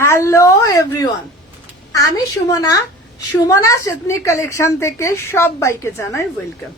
Hello everyone, আমি Sumana ethnic collection থেকে সবাইকে জানাই ওয়েলকাম।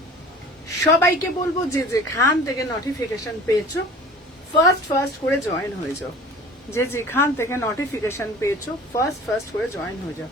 সবাইকে বলবো যে যেখান থেকে নোটিফিকেশন পেয়েছো ফার্স্ট করে জয়েন হয়ে যাও। যে যেখান থেকে নোটিফিকেশন পেয়েছো ফার্স্ট করে জয়েন হয়ে যাও।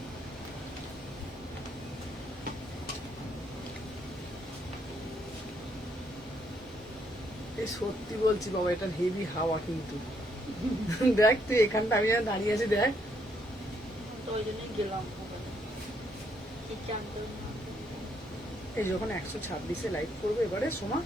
এই সত্যি বলছি বাবা, এটা হেভি হাওয়া কিন্তু। দেখ তুই এখানটা আমি দাঁড়িয়ে আছি, দেখ। এই যখন 126-এ লাইভ করবো এবারে সোমা,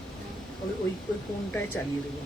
ওই ওই ওই কোনটায় চালিয়ে দেবো,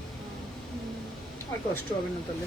আর কষ্ট হবে না তাহলে।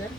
দেখ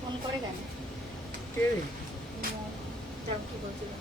ফোন করে কেন? কে রে? কি বলছিল?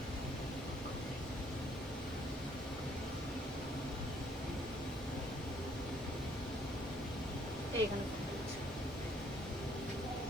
এইখানে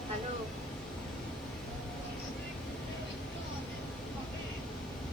হ্যালো,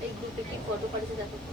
এই গ্রুপে কি ফটো পাঠিয়েছে দেখো তো।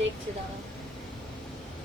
দেখছি দাঁড়া,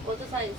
কত সাইজ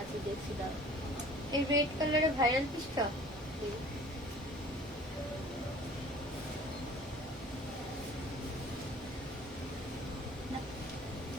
আছে দেখছি দাঁড়া। এই রেড কালারের ভাইরাল পিসটা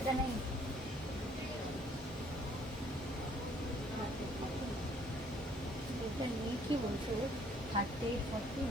এটা নেই। এটা নিয়ে কি বলছো? 38-40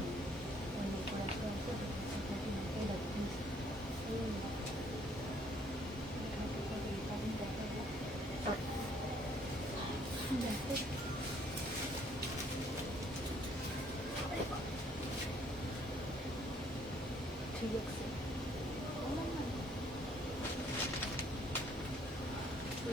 ঠিক আছে।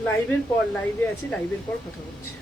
লাইভের পর, লাইভে আছি, লাইভের পর কথা বলছি।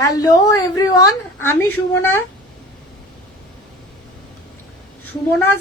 হ্যালো এভরিওয়ান, আমি সুমনা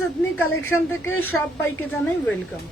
এথনিক কালেকশন থেকে সবাইকে জানাই ওয়েলকাম।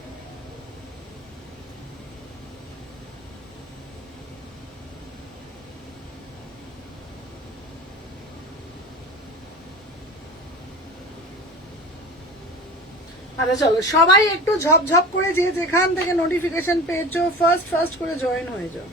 আচ্ছা চলো, সবাই একটু ঝপঝপ করে যে যেখান থেকে নোটিফিকেশন পেয়েছো ফার্স্ট করে জয়েন হয়ে যাও।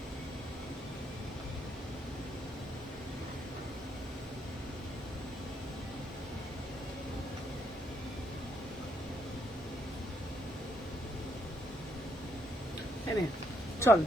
চল,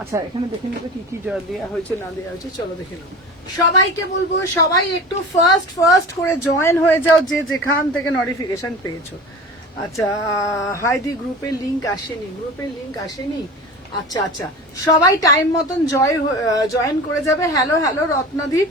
আচ্ছা এখানে দেখে নেবে কি কি দেওয়া হয়েছে না দেওয়া হয়েছে, চলো দেখে নাও। সবাইকে বলবো সবাই একটু ফার্স্ট করে জয়েন হয়ে যাও যে যেখান থেকে নোটিফিকেশন পেয়েছো। আচ্ছা হাইদি, গ্রুপের লিংক আসেনি। আচ্ছা সবাই টাইম মতন জয়েন করে যাবে। হ্যালো রত্নদীপ।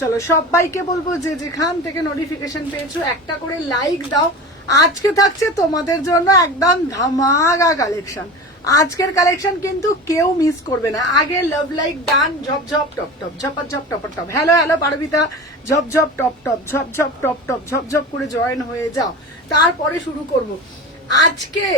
চলো সবাইকে বলবো যে যেখান থেকে নোটিফিকেশন পেয়েছো একটা করে লাইক দাও। আজকে থাকছে তোমাদের জন্য একদম ধামাকা কালেকশন। আজকের কালেকশন কিন্তু কেউ মিস করবে না। আগে লাভ লাইক ডান, ঝপ টপ ঝপাঝপ টপ। হ্যালো পারবিতা, ঝপ টপ ঝপ করে জয়েন হয়ে যাও। তারপরে শুরু করব। আজকে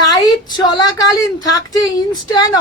লাইভ চলাকালীন থাকছে ইনস্ট্যান্ট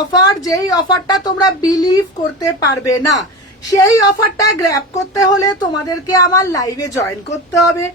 অফার। যেই অফারটা তোমরা বিলিভ করতে পারবে না। সেই অফারটা গ্র্যাব করতে হলে তোমাদেরকে আমার লাইভে জয়েন করতে হবে।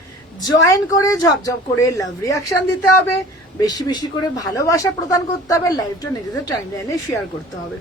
জয়েন করে ঝপঝপ করে লাভ রিয়াকশন দিতে হবে, বেশি করে ভালোবাসা প্রদান করতে হবে, লাইভটা নিজেদের টাইমলাইনে শেয়ার করতে হবে।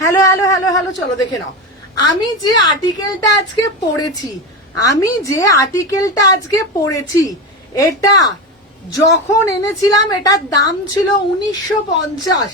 হ্যালো, চলো দেখে নাও। আমি যে আর্টিকেলটা আজকে পড়েছি এটা যখন এনেছিলাম এটার দাম ছিল 1950,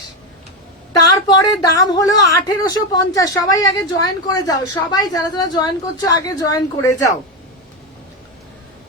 তারপরে দাম হলো 1850। সবাই আগে জয়েন করে যাও, সবাই যারা জয়েন করছো আগে জয়েন করে যাও।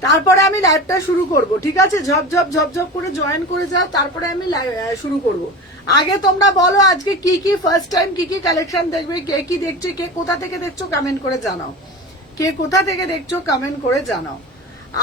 তারপরে আমি লাইভটা শুরু করব, ঠিক আছে? ঝপঝপ ঝপঝপ করে জয়েন করে যাও, তারপরে আমি শুরু করব। আগে তোমরা বলো আজকে কি কি ফার্স্ট টাইম কি কি কালেকশন দেখবে, কে কি দেখছো, কে কোথা থেকে দেখছো কমেন্ট করে জানাও, কে কোথা থেকে দেখছো কমেন্ট করে জানাও।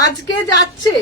আজকে যাচ্ছে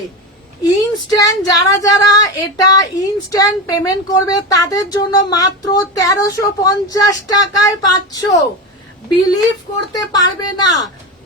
ইনস্ট্যান্ট, যারা যারা এটা ইনস্ট্যান্ট পেমেন্ট করবে তাদের জন্য মাত্র 1350 টাকায় পাচ্ছ। বিলিভ করতে পারবে না।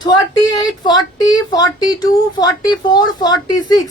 38, 40, 42, 44, 46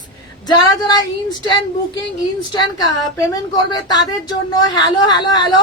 যারা যারা ইনস্ট্যান্ট বুকিং ইনস্ট্যান্ট পেমেন্ট করবে তাদের জন্য হ্যালো হ্যালো হ্যালো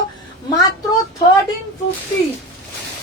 মাত্র 1350।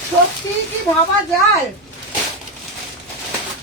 সত্যি কি ভাবা যায়?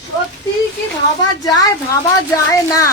সত্যি কি ভাবা যায়? ভাবা যায় না।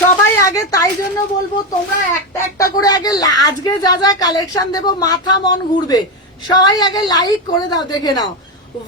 সবাই আগে, তাই জন্য বলবো তোমরা একটা একটা করে আগে আজকে যা যা কালেকশন দেবো মাথা মন ঘুরবে। সবাই আগে লাইক করে দাও, দেখে নাও।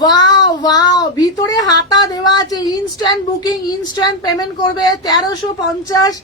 ওয়াও ওয়াও, ভিতরে হাতা দেওয়া আছে। ইনস্ট্যান্ট বুকিং ইনস্ট্যান্ট পেমেন্ট করবে 1350,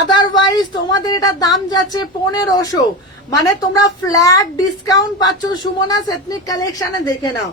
আদারওয়াইজ তোমাদের এটা দাম যাচ্ছে 1500। মানে তোমরা ফ্ল্যাট ডিসকাউন্ট পাচ্ছ সুমনাস এথনিক কালেকশনে। দেখে নাও,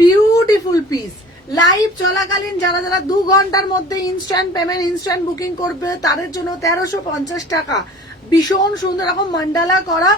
বিউটিফুল পিস। লাইভ চলাকালীন যারা যারা 2 ঘন্টার মধ্যে ইনস্ট্যান্ট পেমেন্ট ইনস্ট্যান্ট বুকিং করবে তাদের জন্য 1350 টাকা। ভীষণ সুন্দর এরকম মান্ডালা করা,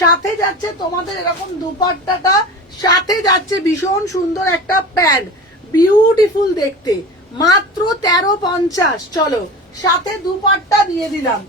সাথে যাচ্ছে তোমাদের এরকম দুপাট্টাটা, সাথে যাচ্ছে ভীষণ সুন্দর একটা প্যান্ট, বিউটিফুল দেখতে, মাত্র 1350। চলো, সাথে দুপাট্টা দিয়ে দিলাম।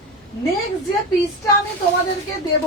নেক্সট যে পিসটা আমি তোমাদেরকে দেব,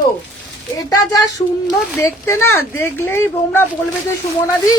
এটা যা সুন্দর দেখতে না, দেখলেই তোমরা বলবে যে সুমনাদি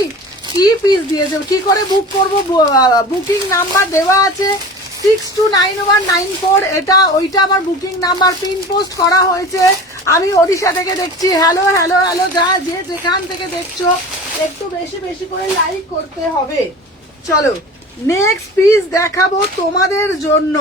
কি পিস দিয়েছে। কি করে বুক করবো? বুকিং নাম্বার দেওয়া আছে 629194। এটা ওইটা আমার বুকিং নাম্বার, পিন পোস্ট করা হয়েছে। আমি ওড়িশা থেকে দেখছি। হ্যালো হ্যালো হ্যালো, যা যে যেখান থেকে দেখছো একটু বেশি বেশি করে লাইক করতে হবে। চলো, নেক্সট পিস দেখাবো তোমাদের জন্য।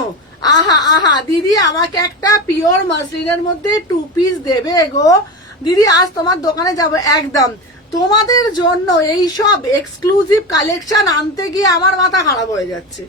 আহা আহা, দিদি আমাকে একটা পিওর মাসলিনের মধ্যে 2 পিস দেবে গো দিদি, আজ তোমার দোকানে যাব। একদম তোমাদের জন্য এই সব এক্সক্লুসিভ কালেকশন আনতে গিয়ে আমার মাথা খারাপ হয়ে যাচ্ছে,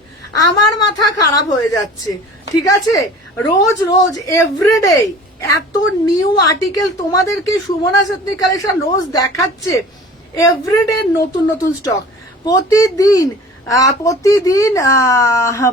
আমার মাথা খারাপ হয়ে যাচ্ছে, ঠিক আছে? রোজ রোজ এভরিডে এত নিউ আর্টিকেল তোমাদেরকে সুমনাস এথনিক কালেকশন রোজ দেখাচ্ছে। এভরিডে নতুন নতুন স্টক, প্রতিদিন প্রতিদিন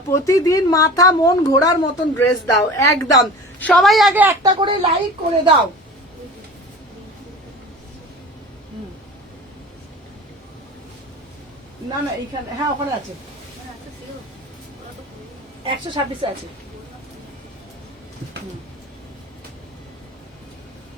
প্রতিদিন মাথা মন ঘোরার মতন ড্রেস দাও। একদম সবাই আগে একটা করে লাইক করে দাও। না না, এইখানে, হ্যাঁ ওখানে আছে, 126 আছে।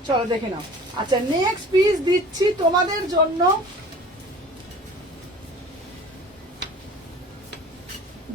চলো দেখে নাও। আচ্ছা, নেক্সট পিস দিচ্ছি তোমাদের জন্য।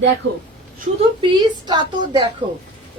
দেখো, শুধু পিসটা তো দেখো,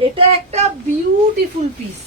এটা একটা বিউটিফুল পিস,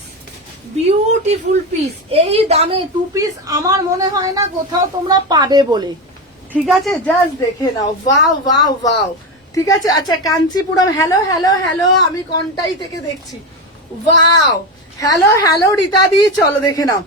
বিউটিফুল পিস। এই দামে 2 পিস আমার মনে হয় না কোথাও তোমরা পাবে বলে, ঠিক আছে? জাস্ট দেখে নাও, ওয়াও ওয়াও ওয়াও, ঠিক আছে? আচ্ছা, কাঞ্চিপুরম, হ্যালো হ্যালো হ্যালো, আমি কন্টাই থেকে দেখছি। ওয়াও, হ্যালো হ্যালো রীতাদি, চলো দেখে নাও।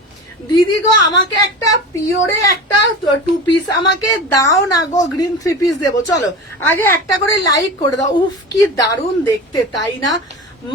দিদি গো, আমাকে একটা পিওরে একটা 2 পিস আমাকে দাও না গো, গ্রিন 3 পিস দেবো। চলো আগে একটা করে লাইক করে দাও। উফ, কি দারুণ দেখতে, তাই না?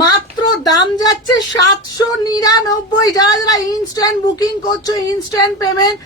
মাত্র দাম যাচ্ছে 799। যারা যারা ইনস্ট্যান্ট বুকিং করছো ইনস্ট্যান্ট পেমেন্ট,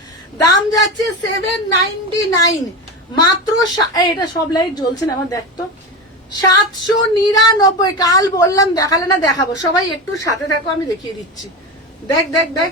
দাম যাচ্ছে 799 মাত্র। এটা সব লাইট জ্বলছে না আমার, দেখতো 799। কাল বললাম দেখালে না, দেখাবো। সবাই একটু সাথে থাকো, আমি দেখিয়ে দিচ্ছি। দেখ দেখ দেখ,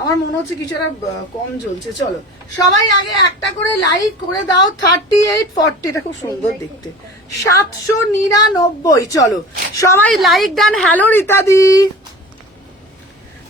আমার মনে হচ্ছে কিছু একটা কম জ্বলছে। চলো সবাই আগে একটা করে লাইক করে দাও। 38, 40, এটা খুব সুন্দর দেখতে, 799। চলো সবাই লাইক ডান। হ্যালো রীতাদি,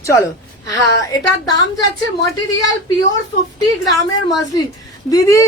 চলো। হ্যাঁ, এটার দাম যাচ্ছে মটেরিয়াল পিওর 50 গ্রামের মাসলিন। দিদি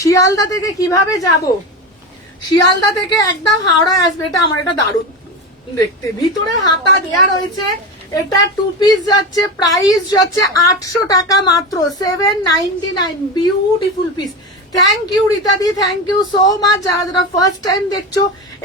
শিয়ালদা থেকে কিভাবে যাব? শিয়ালদা থেকে একদম হাওড়ায় আসবে। এটা আমার, এটা দারুণ দেখতে, ভিতরে হাতা দেয়া রয়েছে। এটা 2 পিস যাচ্ছে, প্রাইস যাচ্ছে 800 টাকা মাত্র, 799। Beautiful piece. থ্যাংক ইউ রীতাদি, থ্যাংক ইউ সো মাচ। যারা যারা ফার্স্ট টাইম দেখছো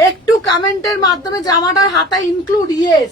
একটু কমেন্টের মাধ্যমে জামাটার হাতা ইনক্লুড, ইয়েস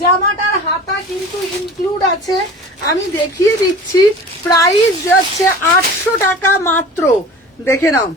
জামাটার হাতা কিন্তু ইনক্লুড আছে, আমি দেখিয়ে দিচ্ছি। প্রাইস যাচ্ছে 800 টাকা মাত্র, দেখে নাও।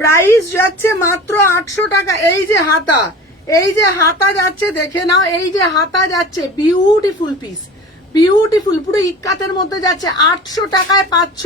প্রাইস যাচ্ছে মাত্র 800 টাকা। এই যে হাতা, এই যে হাতা যাচ্ছে, দেখে নাও, এই যে হাতা যাচ্ছে, বিউটিফুল পিস, বিউটিফুল, পুরো ইক্কাতের মধ্যে যাচ্ছে, 800 টাকায় পাচ্ছ।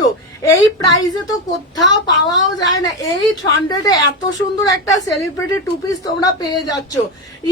এই প্রাইসে তো কোথাও পাওয়াও যায় না। 800 এত সুন্দর একটা সেলিব্রিটি টু পিস তোমরা পেয়ে যাচ্ছ।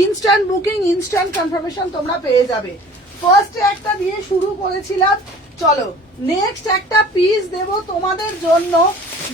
ইনস্ট্যান্ট বুকিং, ইনস্ট্যান্ট কনফার্মেশন তোমরা পেয়ে যাবে। ফার্স্টে একটা দিয়ে শুরু করেছিলাম, চলো নেক্সট একটা পিস দেব তোমাদের জন্য।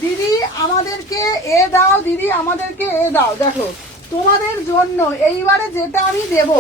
দিদি আমাদেরকে এ দাও, দিদি আমাদেরকে এ দাও। দেখো তোমাদের জন্য এইবারে যেটা আমি দেব,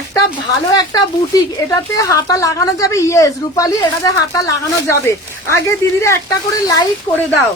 একটা ভালো একটা বুটিক, এটাতে হাতা লাগানো যাবে। ইয়েস রূপালী, এটাতে হাতা লাগানো যাবে। আগে দিদিরা একটা করে লাইক করে দাও,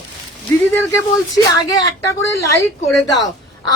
দিদিদেরকে বলছি আগে একটা করে লাইক করে দাও।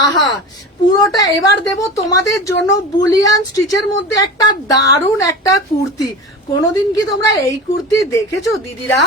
আহা, পুরোটা এবার দেব তোমাদের জন্য বুলিয়ান স্টিচের মধ্যে একটা দারুণ একটা কুর্তি। কোনোদিন কি তোমরা এই কুর্তি দেখেছো দিদিরা?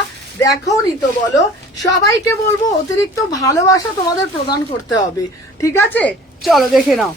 দেখোনি তো বলো। সবাইকে বলবো অতিরিক্ত ভালোবাসা তোমাদের প্রদান করতে হবে, ঠিক আছে? চলো দেখে নাও,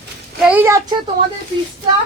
এই যাচ্ছে তোমাদের পিসটা।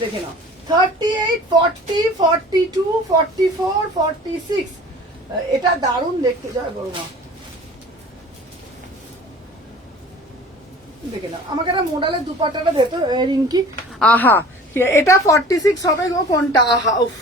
দেখে নাও 38, 40, 42, 44, 46। এটা দারুণ দেখতে, জয় বড়মা। দেখে নাও, আমাকে একটা মোডালের দুপাট্টাটা দিত রিঙ্কি। আহা, এটা 46 হবে গো। কোনটা? আহা উফ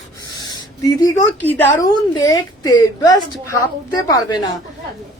দিদি গো, কি দারুণ দেখতে, জাস্ট ভাবতে পারবে না,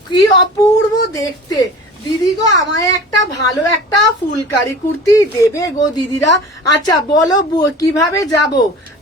কি অপূর্ব দেখতে। দিদি গো, আমায় একটা ভালো একটা ফুলকারি কুর্তি দেবে গো দিদিরা। আচ্ছা বলো কিভাবে যাব,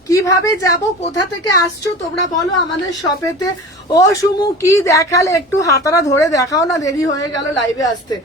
কিভাবে যাব, কোথা থেকে আসছো তোমরা বলো আমাদের শপেতে। ও সুমু, কি দেখালে, একটু হাতারা ধরে দেখাও না, দেরি হয়ে গেল লাইভে আসতে।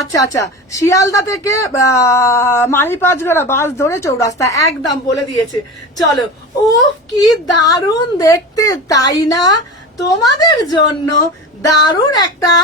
আচ্ছা আচ্ছা, শিয়ালদা থেকে মানিপাঁচগড়া বাস ধরে চৌরাস্তা, একদম বলে দিয়েছে। চলো, ও কি দারুণ দেখতে, তাই না? তোমাদের জন্য দারুণ একটা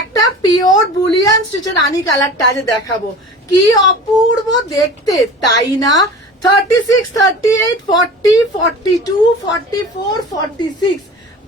একটা পিওর বুলিয়ান স্টিচের রানী কালারটা আজ দেখাবো, কি অপূর্ব দেখতে, তাই না? 36, 38, 40, 42, 44, 46।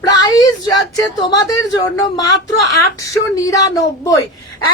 প্রাইস যাচ্ছে তোমাদের জন্য মাত্র 899।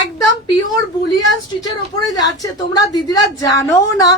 একদম পিওর বুলিয়ান স্টিচের উপরে যাচ্ছে। তোমরা দিদিরা জানো না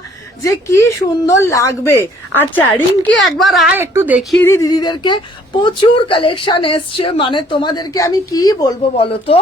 যে কি সুন্দর লাগবে। আচ্ছা রিঙ্কি, একবার আয়, একটু দেখিয়ে দিই দিদিদেরকে। প্রচুর কালেকশন এসছে, মানে তোমাদেরকে আমি কি বলবো বলো তো,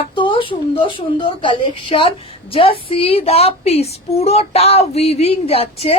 এত সুন্দর সুন্দর কালেকশন। জাস্ট সি দা পিস, পুরোটা উইভিং যাচ্ছে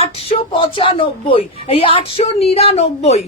895, এই 899।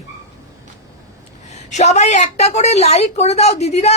সবাই একটা করে লাইক করে দাও দিদিরা,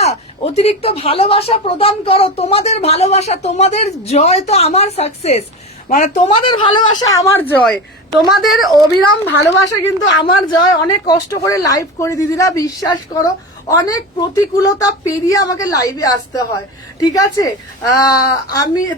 অতিরিক্ত ভালোবাসা প্রদান করো। তোমাদের ভালোবাসা, তোমাদের জয় তো আমার সাকসেস, মানে তোমাদের ভালোবাসা আমার জয়, তোমাদের অবিরাম ভালোবাসা কিন্তু আমার জয়। অনেক কষ্ট করে লাইভ করি দিদিরা, বিশ্বাস করো, অনেক প্রতিকূলতা পেরিয়ে আমাকে লাইভে আসতে হয়, ঠিক আছে?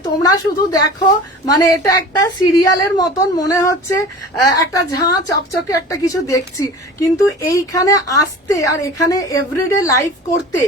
তোমরা শুধু দেখো, মানে এটা একটা সিরিয়ালের মতন মনে হচ্ছে, একটা ঝাঁ চকচকে একটা কিছু দেখছি, কিন্তু এইখানে আসতে আর এখানে এভরিডে লাইভ করতে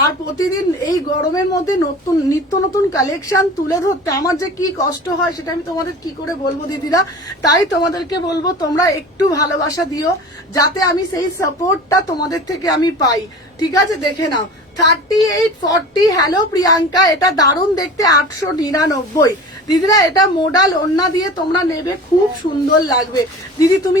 আর প্রতিদিন এই গরমের মধ্যে নতুন নিত্য নতুন কালেকশন তুলে ধরতে আমার যে কি কষ্ট হয় সেটা আমি তোমাদের কি করে বলবো দিদিরা। তাই তোমাদেরকে বলবো তোমরা একটু ভালোবাসা দিও, যাতে আমি সেই সাপোর্টটা তোমাদের থেকে আমি পাই, ঠিক আছে? দেখে নাও 38, 40। হ্যালো প্রিয়াঙ্কা, এটা দারুণ দেখতে, 899। দিদিরা এটা মোডাল ওড়না দিয়ে তোমরা নেবে, খুব সুন্দর লাগবে। দিদি তুমি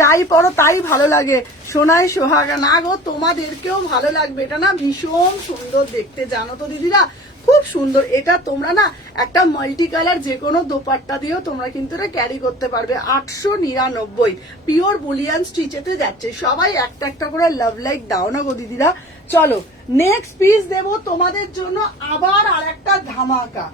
যাই পরো তাই ভালো লাগে, সোনায় সোহাগা। না গো, তোমাদেরকেও ভালো লাগবে, এটা না ভীষণ সুন্দর দেখতে, জানো তো দিদিরা, খুব সুন্দর। এটা তোমরা না একটা মাল্টি কালার যে কোনো দোপাট্টা দিয়েও তোমরা কিন্তু এটা ক্যারি করতে পারবে। 899 পিওর বুলিয়ান স্টিচেতে যাচ্ছে। সবাই একটা একটা করে লাভ লাইক দাও না গো দিদিরা। চলো নেক্সট পিস দেব তোমাদের জন্য, আবার আর একটা ধামাকা,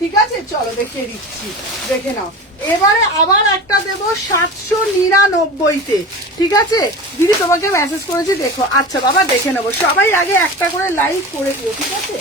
ঠিক আছে? চলো দেখিয়ে দিচ্ছি, দেখে নাও। এবারে আবার একটা দেব 799-তে, ঠিক আছে দিদি? তোমাকে মেসেজ করেছি, দেখো। আচ্ছা বাবা, দেখে নেবো। সবাই আগে একটা করে লাইক করে দিও, ঠিক আছে?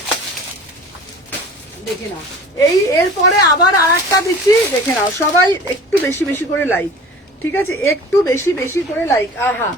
দেখে নাও, এই এরপরে আবার আর একটা দিচ্ছি, দেখে নাও। সবাই একটু বেশি বেশি করে লাইক, ঠিক আছে? একটু বেশি বেশি করে লাইক। আহা,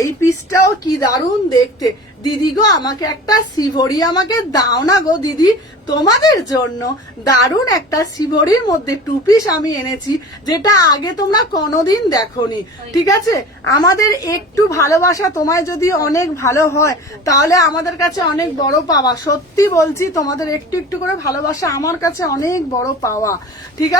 এই পিসটাও কি দারুণ দেখতে। দিদি গো, আমাকে একটা সিভরি আমাকে দাও না গো দিদি, তোমাদের জন্য দারুণ একটা সিভরির মধ্যে টু পিস আমি এনেছি, যেটা আগে তোমরা কোনোদিন দেখোনি, ঠিক আছে? আমাদের একটু ভালোবাসা তোমায় যদি অনেক ভালো হয় তাহলে আমাদের কাছে অনেক বড় পাওয়া। সত্যি বলছি, তোমাদের একটু একটু করে ভালোবাসা আমার কাছে অনেক বড় পাওয়া, ঠিক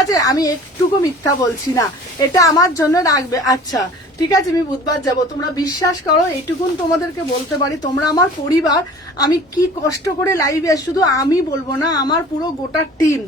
আছে? আমি একটুকু মিথ্যা বলছি না, এটা আমার জন্য রাখবে। আচ্ছা ঠিক আছে, আমি বুধবার যাব, তোমরা বিশ্বাস করো, এইটুকুন তোমাদেরকে বলতে পারি, তোমরা আমার পরিবার। আমি কি কষ্ট করে লাইভে, শুধু আমি বলবো না, আমার পুরো গোটা টিম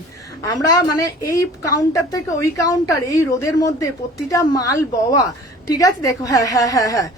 আমরা মানে এই কাউন্টার থেকে ওই কাউন্টার, এই রোদের মধ্যে প্রতিটা মাল বওয়া, ঠিক আছে? দেখো, হ্যাঁ হ্যাঁ হ্যাঁ হ্যাঁ,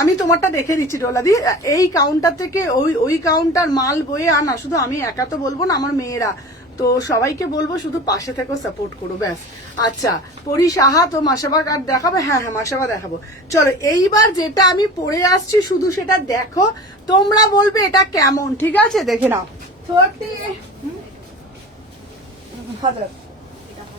আমি তোমারটা দেখে দিচ্ছি ডোলাদি। এই কাউন্টার থেকে ওই কাউন্টার মাল বয়ে আনা, শুধু আমি একা তো বলবো না, আমার মেয়েরা তো সবাইকে বলবো শুধু পাশে থেকে সাপোর্ট করো, ব্যাস। আচ্ছা, পরি সাহা তো মাসাবা কার্ড দেখাবে? হ্যাঁ হ্যাঁ, মাসাবা দেখাবো। চলো এইবার যেটা আমি পরে আসছি শুধু সেটা দেখো, তোমরা বলবে এটা কেমন, ঠিক আছে? দেখে নাও। 30,000,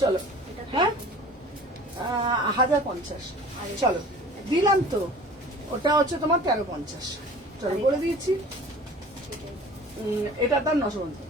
চলো, হ্যাঁ 1050, চলো দিলাম তো। ওটা হচ্ছে তোমার 1350, চলো বলে দিয়েছি। এটার দাম 950।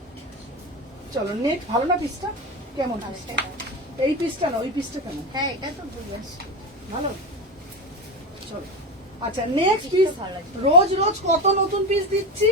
চলো নেক্সট, ভালো না পিসটা? কেমন পিসটা? এই পিসটা না, ওই পিসটা কেমন? হ্যাঁ, এটা তো বুঝলাম। ভালো, চলো। আচ্ছা নেক্সট পিস। রোজ রোজ কত নতুন পিস দিচ্ছি।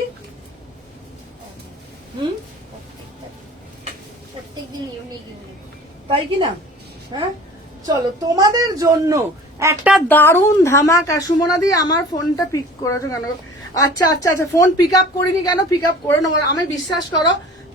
প্রত্যেকদিন ইউনিক ইউনিক, তাই কি না? হ্যাঁ, চলো তোমাদের জন্য একটা দারুণ ধামাকা। সুমনা দি আমার ফোনটা পিক করেছো কেন? আচ্ছা আচ্ছা আচ্ছা, ফোন পিক আপ করিনি কেন? পিক আপ করে নেবো। আমি বিশ্বাস করো,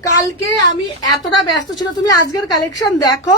কালকে আমি এতটা ব্যস্ত ছিল। তুমি আজকের কালেকশন দেখো,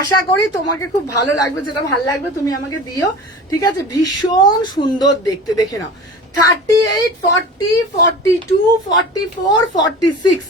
আশা করি তোমাকে খুব ভালো লাগবে। যেটা ভালো লাগবে তুমি আমাকে দিও, ঠিক আছে? ভীষণ সুন্দর দেখতে, দেখে নাও। 38, 40, 42, 44, 46,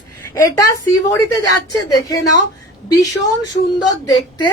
এটা সিভরিতে যাচ্ছে, দেখে নাও। ভীষণ সুন্দর দেখতে,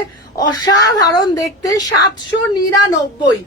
অসাধারণ দেখতে। 799,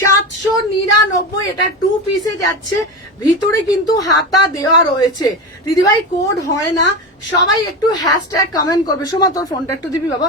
799, এটা 2 পিসে যাচ্ছে। ভিতরে কিন্তু হাতা দেওয়া রয়েছে। দিদিভাই কোড হয় না, সবাই একটু হ্যাশট্যাগ কমেন্ট করবে। সোমা তোর ফোনটা একটু দিবি বাবা।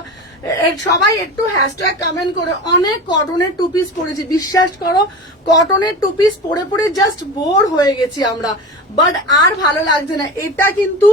সবাই একটু হ্যাশট্যাগ কমেন্ট করে। অনেক কটনের 2 পিস পরেছি, বিশ্বাস করো কটনের 2 পিস পরে পরে জাস্ট বোর হয়ে গেছি আমরা, বাট আর ভালো লাগছে না। এটা কিন্তু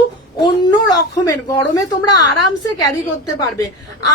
অন্য রকমের, গরমে তোমরা আরামসে ক্যারি করতে পারবে।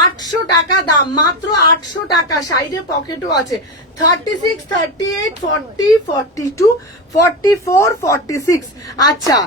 800 টাকা দাম, মাত্র 800 টাকা। সাইডে পকেটও আছে। 36, 38, 40, 42, 44, 46। আচ্ছা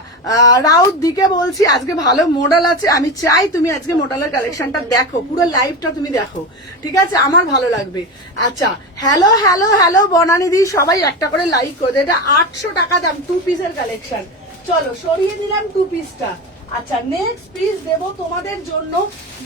রাউত দিকে বলছি, আজকে ভালো মডেল আছে। আমি চাই তুমি আজকে মডেলের কালেকশনটা দেখো, পুরো লাইভটা তুমি দেখো, ঠিক আছে? আমার ভালো লাগবে। আচ্ছা, হ্যালো হ্যালো হ্যালো বনানি দি, সবাই একটা করে লাইক করে দেয়। এটা 800 টাকা দাম, 2 পিসের কালেকশন। চলো সরিয়ে দিলাম 2 পিসটা। আচ্ছা নেক্সট পিস দেবো তোমাদের জন্য।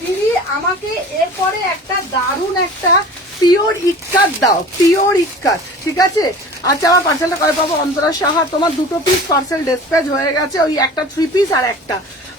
দিদি আমাকে এরপরে একটা দারুণ একটা পিওর ইক্কাত দাও, পিওর ইক্কাত, ঠিক আছে? আচ্ছা আমার পার্সেলটা কবে পাবো? অন্তরা সাহা, তোমার 2টো পিস পার্সেল ডিসপ্যাচ হয়ে গেছে, ওই একটা 3 পিস আর একটা।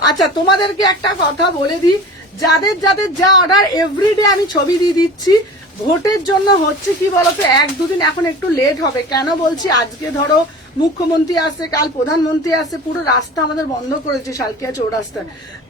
আচ্ছা তোমাদেরকে একটা কথা বলে দিই, যাদের যাদের যা অর্ডার এভরিডে আমি ছবি দিয়ে দিচ্ছি। ভোটের জন্য হচ্ছে কি বলতো, 1-2 দিন এখন একটু লেট হবে। কেন বলছি, আজকে ধরো মুখ্যমন্ত্রী আসছে, কাল প্রধানমন্ত্রী আসছে, পুরো রাস্তা আমাদের বন্ধ করেছে শালকিয়া চৌরাস্তা।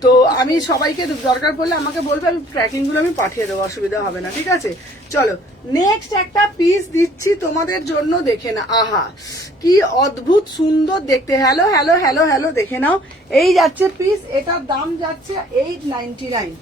তো আমি সবাইকে দরকার পড়লে আমাকে বলবে, আমি ট্র্যাকিং গুলো আমি পাঠিয়ে দেবো, অসুবিধা হবে না, ঠিক আছে? চলো নেক্সট একটা পিস দিচ্ছি তোমাদের জন্য, দেখে না। আহা কি অদ্ভুত সুন্দর দেখতে। হ্যালো হ্যালো হ্যালো হ্যালো, দেখে নাও। এই যাচ্ছে পিস, এটার দাম যাচ্ছে 899।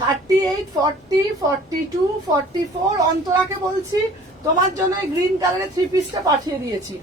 38, 40, 42, 44। অন্তরাকে বলছি তোমার জন্য এই গ্রিন কালারের 3 পিসটা পাঠিয়ে দিয়েছি।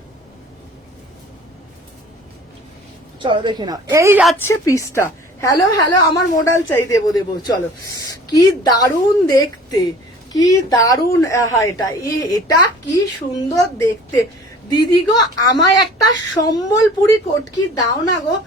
চলো দেখে নাও, এই যাচ্ছে পিসটা। হ্যালো হ্যালো, আমার মডেল চাই, দেবো দেবো। চলো, কি দারুণ দেখতে, কি দারুণ। হ্যাঁ এটা কি সুন্দর দেখতে। দিদি গো, আমায় একটা সম্বলপুরি কটকি দাও না গো।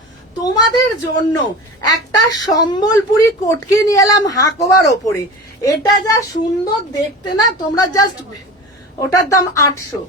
তোমাদের জন্য একটা সম্বলপুরি কটকি নিয়ে এলাম হাকোবার ওপরে। এটা যা সুন্দর দেখতে না, তোমরা জাস্ট। ওটার দাম 800।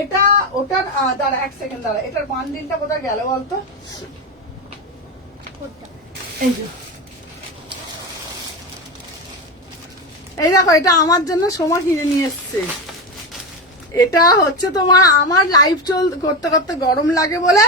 এটা ওটার দাঁড়া 1 সেকেন্ড দাঁড়া, এটার বান্ডিলটা কোথায় গেল বলতো? এই দেখো, এটা আমার জন্য সোমা কিনে নিয়ে এসছে। এটা হচ্ছে তোমার, আমার লাইভ করতে করতে গরম লাগে বলে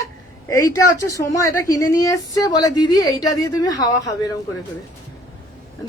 এইটা হচ্ছে সোমা এটা কিনে নিয়ে এসছে। বলে দিদি এইটা দিয়ে তুমি হাওয়া খাবে এরকম করে করে।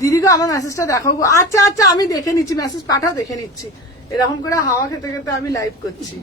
দিদিকে আমার মেসেজটা দেখো গো। আচ্ছা আচ্ছা, আমি দেখে নিচ্ছি, মেসেজ পাঠাও, দেখে নিচ্ছি। এরকম করে হাওয়া খেতে খেতে আমি লাইভ করছি।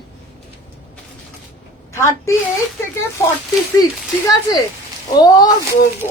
38 থেকে 46, ঠিক আছে?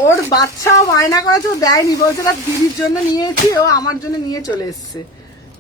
ওর বাচ্চাও বায়না করেছে, ও দেয়নি, বলছে না দিদির জন্য নিয়েছি, ও আমার জন্য নিয়ে চলে এসছে,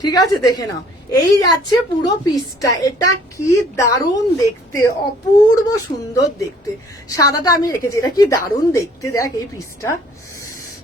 ঠিক আছে? দেখে নাও, এই যাচ্ছে পুরো পিসটা। এটা কি দারুণ দেখতে, অপূর্ব সুন্দর দেখতে। সাদাটা আমি রেখেছি, এটা কি দারুণ দেখতে। দেখ এই পিসটা,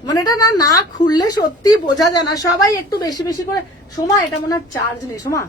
মানে এটা না খুললে সত্যি বোঝা যায় না। সবাই একটু বেশি বেশি করে। সোমা এটা মনে হয় চার্জ নেই। সোমা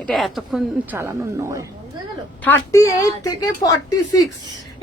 এটা এতক্ষণ চালানো নয়। বুঝে গেল 38 থেকে 46,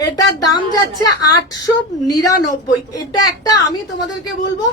এটার দাম যাচ্ছে 899। এটা একটা আমি তোমাদেরকে বলবো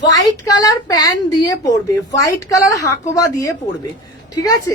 হোয়াইট কালার প্যান্ট দিয়ে পরবে, হোয়াইট কালার হাকোবা দিয়ে পরবে, ঠিক আছে?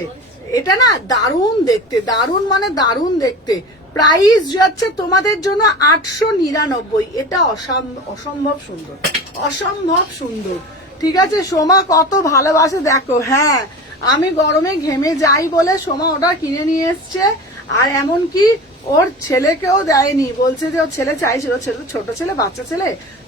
এটা না দারুণ দেখতে, দারুণ মানে দারুণ দেখতে। প্রাইস যাচ্ছে তোমাদের জন্য 899। এটা অসম্ভব সুন্দর, অসম্ভব সুন্দর, ঠিক আছে? সোমা কত ভালোবাসে দেখো। হ্যাঁ, আমি গরমে ঘেমে যাই বলে সোমা ওটা কিনে নিয়ে এসছে, আর এমনকি ওর ছেলেকেও দেয়নি, বলছে যে ওর ছেলে চাইছিল, ছোট ছেলে, বাচ্চা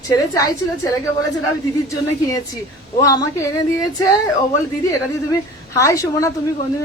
ছেলে চাইছিল, ছেলেকে বলেছে আমি দিদির জন্য কিনেছি, ও আমাকে এনে দিয়েছে। ও বলে দিদি এটা দিয়ে তুমি, হাই সুমনা তুমি কোনদিন,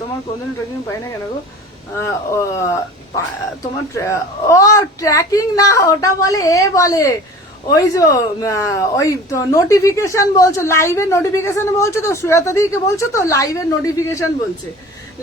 তোমার কোনদিন ট্রেকিং পাই না কেন গো? তোমার ও ট্র্যাকিং না, ওটা বলে বলে ওই যে ওই নোটিফিকেশন বলছো, লাইভের নোটিফিকেশন বলছো তো, সুয়াতা দিকে বলছো তো, লাইভের নোটিফিকেশন বলছে।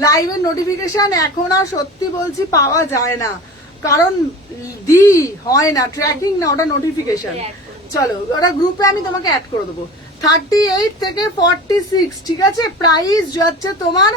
লাইভের নোটিফিকেশন এখন আর সত্যি বলছি পাওয়া যায় না, কারণ হয় না, ট্র্যাকিং না, ওটা নোটিফিকেশন। চলো ওটা গ্রুপে আমি তোমাকে অ্যাড করে দেবো। 38 থেকে 46, ঠিক আছে? প্রাইস যাচ্ছে তোমার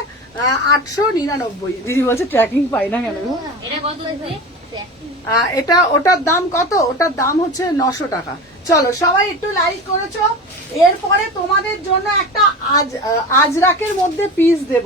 899। দিদি বলছে ট্র্যাকিং পাই না কেন? এটা কত দিবে? এটা ওটার দাম কত? ওটার দাম হচ্ছে 900 টাকা। চলো সবাই একটু লাইক করেছো। এরপরে তোমাদের জন্য একটা আজরাকের মধ্যে পিস দেব,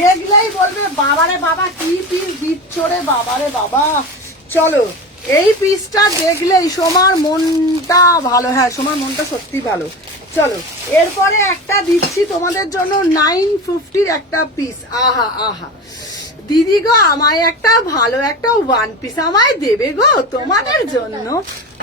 দেখলেই বলবে বাবারে বাবা কি পিস দিচ্ছ রে বাবারে বাবা। চলো এই পিসটা দেখলেই সোমার মনটা ভালো, হ্যাঁ সোমার মনটা সত্যি ভালো। চলো এরপরে একটা দিচ্ছি তোমাদের জন্য 950 একটা পিস। আহা আহা দিদি গো, আমায় একটা ভালো একটা ওয়ান পিস আমায় দেবে গো তোমাদের জন্য,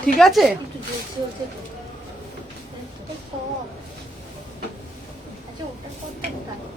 ঠিক আছে? একটু জুসি হচ্ছে তো। এটা কম। আচ্ছা ওটা কত টাকা?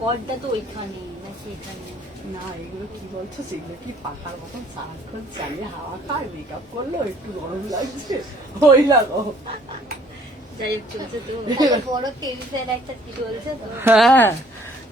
কডটা তো ওইখানে নাকি এখানে? না এগুলো কি বলছো, সেগুলো কি পাখার মতন সারাক্ষণ চালিয়ে হাওয়া খায়, মেকআপ করলেও একটু গরম লাগছে, ওই লাগো। যাই হোক চলছে তো, বড় কেভি ফ্যান একটা কি চলছে তো। হ্যাঁ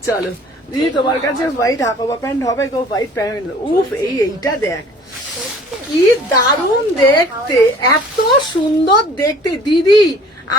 চলো দিদি তোমার কাছে হোয়াইট হাকোবা প্যান্ট হবে গো, হোয়াইট প্যান্ট। উফ এইটা দেখ কি দারুণ দেখতে, এত সুন্দর দেখতে। দিদি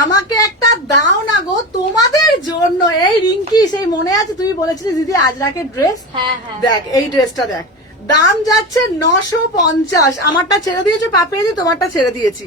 আমাকে একটা দাও না গো তোমাদের জন্য। এই রিঙ্কি, সেই মনে আছে তুমি বলেছিলে দিদি আজরাকের ড্রেস? হ্যাঁ হ্যাঁ দেখ এই ড্রেসটা দেখ, দাম যাচ্ছে 950। আমারটা ছেড়ে দিয়েছো পাপিয়ে, তোমারটা ছেড়ে দিয়েছি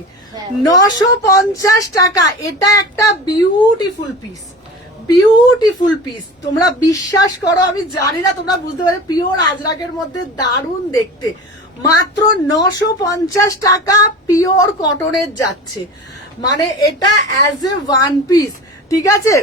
950 টাকা। এটা একটা বিউটিফুল পিস, বিউটিফুল পিস। তোমরা বিশ্বাস করো, আমি জানি না তোমরা বুঝতে পারো, পিওর আজরাকের মধ্যে দারুণ দেখতে। মাত্র 950 টাকা পিওর কটনের যাচ্ছে, মানে এটা অ্যাজ এ ওয়ান পিস, ঠিক আছে?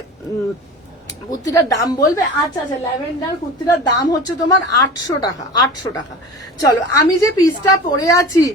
কুর্তিটার দাম বলবে? আচ্ছা আচ্ছা, ল্যাভেন্ডার কুর্তিটার দাম হচ্ছে তোমার 800 টাকা, 800 টাকা। চলো আমি যে পিসটা পরে আছি,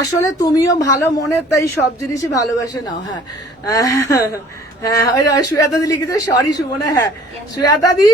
আসলে তুমিও ভালো মনে, তাই সব জিনিসই ভালোবাসে নাও। হ্যাঁ হ্যাঁ ওই সুয়াতা দি লিখেছে, সরি সুমনা। হ্যাঁ সুয়াতা দি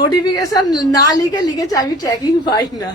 নোটিফিকেশন না লিখেছে আমি ট্র্যাকিং পাই না।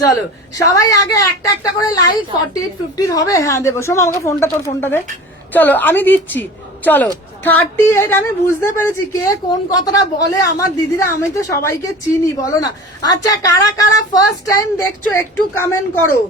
চলো সবাই আগে একটা একটা করে লাইক 48-50 হবে। হ্যাঁ দেবো, শোনো আমাকে ফোনটা, তোর ফোনটা দে। চলো আমি দিচ্ছি। চলো 38 আমি বুঝতে পেরেছি কে কোন কথাটা বলে আমার দিদিরা, আমি তো সবাইকে চিনি, বলো না? আচ্ছা কারা কারা ফার্স্ট টাইম দেখছো একটু কমেন্ট করো,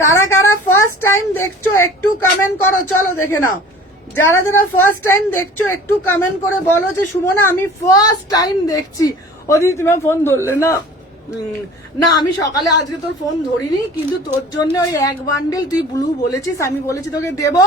কারা কারা ফার্স্ট টাইম দেখছো একটু কমেন্ট করো। চলো দেখে নাও, যারা যারা ফার্স্ট টাইম দেখছো একটু কমেন্ট করে বলো যে সুমনা আমি ফার্স্ট টাইম দেখছি। ও দিদি তুমি ফোন ধরলে না? না আমি সকালে আজকে তোর ফোন ধরিনি, কিন্তু তোর জন্য ওই এক বান্ডেল তুই ব্লু বলেছিস, আমি বলেছি তোকে দেবো,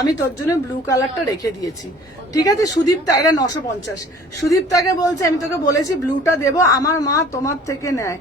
আমি তোর জন্য ব্লু কালারটা রেখে দিয়েছি, ঠিক আছে? সুদীপ্তা, এটা 950। সুদীপ্তাকে বলছে আমি তোকে বলেছি ব্লুটা দেবো, আমার মা তোমার থেকে নেয়।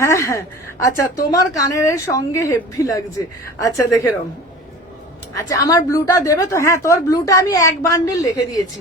হ্যাঁ হ্যাঁ আচ্ছা, তোমার কানের সঙ্গে হেভি লাগছে। আচ্ছা দেখে নাও, আচ্ছা আমার ব্লুটা দেবে তো? হ্যাঁ তোর ব্লুটা আমি এক বান্ডেল রেখে দিয়েছি।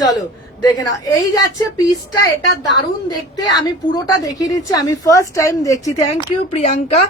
চলো দেখে নাও, এই যাচ্ছে পিসটা, এটা দারুণ দেখতে। আমি পুরোটা দেখিয়ে দিচ্ছি, আমি ফার্স্ট টাইম দেখছি। Thank you Priyanka.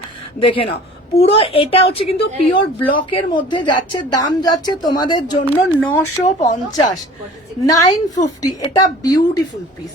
দেখে নাও পুরো, এটা হচ্ছে কিন্তু পিওর ব্লকের মধ্যে যাচ্ছে, দাম যাচ্ছে তোমাদের জন্য 950, 950। এটা beautiful piece,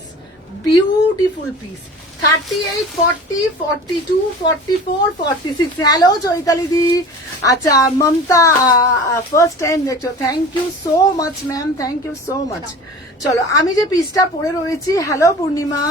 beautiful piece. 38, 40, 42, 44, 46। Hello Chaitali di. আচ্ছা মমতা ফার্স্ট টাইম দেখছো, thank you so much ma'am, thank you so much. চলো আমি যে পিসটা পরে রয়েছি, হ্যালো পূর্ণিমা,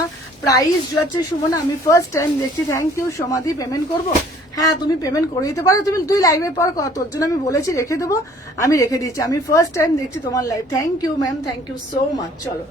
প্রাইস যাচ্ছে সুমন, আমি ফার্স্ট টাইম দেখছি, থ্যাংক ইউ। সমাধি পেমেন্ট করবো? হ্যাঁ তুমি পেমেন্ট করে দিতে পারো, তুই লাইভের পর তোর জন্য আমি বলেছি রেখে দেবো, আমি রেখে দিচ্ছি। আমি ফার্স্ট টাইম দেখছি তোমার live, thank you ma'am, thank you so much. চলো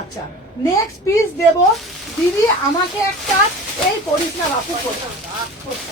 আচ্ছা নেক্সট পিস দেব দিদি আমাকে একটা, এই পড়িস না বাপু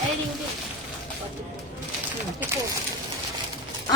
এই রিঙ্কি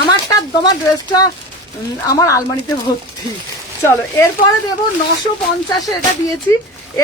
আমারটা, তোমার ড্রেসটা আমার আলমারিতে ভর্তি। চলো এরপরে দেব 950 এটা দিয়েছি।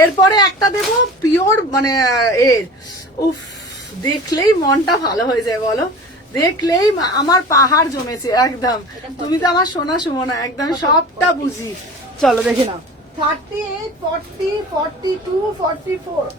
এরপরে একটা দেব পিওর মানে এর, উফ দেখলেই মনটা ভালো হয়ে যায় বলো, দেখলেই আমার পাহাড় জমেছে একদম। তুমি তো আমার সোনা সুমনা, একদম সবটা বুঝি। চলো দেখে নাও 38, 40, 42, 44,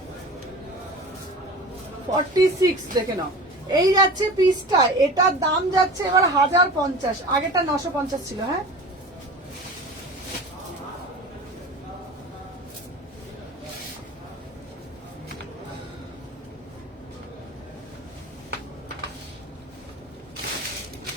46 দেখে নাও। এই যাচ্ছে পিসটা, এটার দাম যাচ্ছে এবার 1050, আগেটা 950 ছিল। হ্যাঁ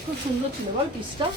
খুব সুন্দর ছিল বল পিসটা।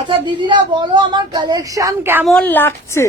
আচ্ছা দিদিরা বলো আমার কালেকশন কেমন লাগছে।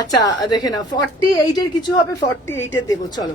আচ্ছা দেখে না 48 এর কিছু হবে, 48 এর দেবো। চলো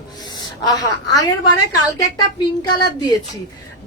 আহা, আগের বারে কালকে একটা পিঙ্ক কালার দিয়েছি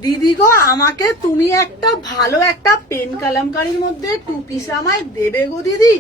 দিদি গো, আমাকে তুমি একটা ভালো একটা পেন কালামকারীর মধ্যে 2 পিস আমায় দেবে গো দিদি,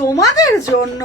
তোমাদের জন্য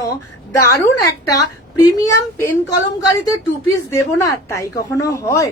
দারুণ একটা প্রিমিয়াম পেন কলমকারীতে 2 পিস দেবো না, তাই কখনো হয়?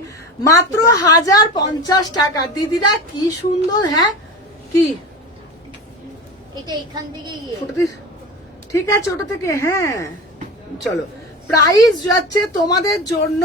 মাত্র 1050 টাকা দিদিরা, কি সুন্দর। হ্যাঁ কি এটা এখান থেকে ঠিক আছে ওটা থেকে, হ্যাঁ চলো প্রাইস যাচ্ছে তোমাদের জন্য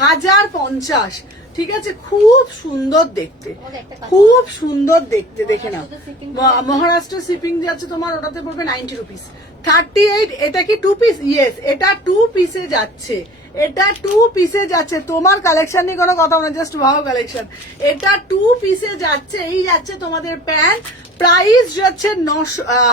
1050। ঠিক আছে, খুব সুন্দর দেখতে, খুব সুন্দর দেখতে। দেখে নাও মহারাষ্ট্র শিপিং যাচ্ছে তোমার, ওটাতে পড়বে 90 রুপিস। 38 এটা কি 2 পিস? ইয়েস এটা 2 পিসে যাচ্ছে, এটা 2 পিসে যাচ্ছে। তোমার কালেকশন নিয়ে কোনো কথা না, জাস্ট ভাও কালেকশন। এটা 2 পিসে যাচ্ছে। এই যাচ্ছে তোমাদের প্যান্ট, প্রাইস যাচ্ছে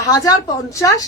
1050।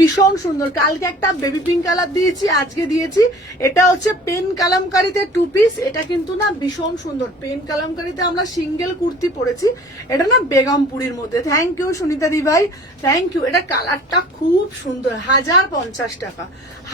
ভীষণ সুন্দর। কালকে একটা বেবি পিঙ্ক কালার দিয়েছি, আজকে দিয়েছি এটা হচ্ছে পেন কালামকারীতে 2 পিস। এটা কিন্তু না ভীষণ সুন্দর, পেন কালামকারীতে আমরা সিঙ্গেল কুর্তি পরেছি, এটা না বেগমপুরীর মধ্যে। থ্যাংক ইউ সুনিতা দি ভাই, থ্যাংক ইউ। এটা কালারটা খুব সুন্দর। 1050 টাকা,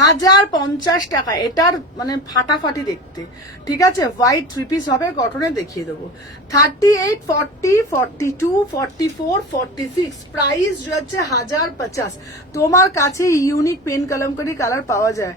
1050 টাকা। এটার মানে ফাটাফাটি দেখতে। ঠিক আছে, হোয়াইট 3 পিস হবে, কটনে দেখিয়ে দেবো। 38, 40, 42, 44, 46 প্রাইস যাচ্ছে 1050। তোমার কাছে ইউনিক পেন কলমকারী কালার পাওয়া যায়।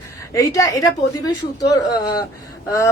এটা প্রদীপের সুতোর,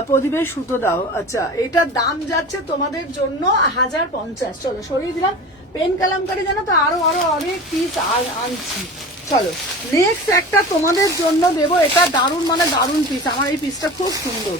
প্রদীপের সুতো দাও। আচ্ছা এটার দাম যাচ্ছে তোমাদের জন্য 1050। চলো সরিয়ে দিলাম। পেন কলমকারী জানো তো আরো আরো অনেক পিস আনছি। চলো নেক্সট একটা তোমাদের জন্য দেবো, এটা দারুণ মানে দারুণ পিস, আমার এই পিসটা খুব সুন্দর।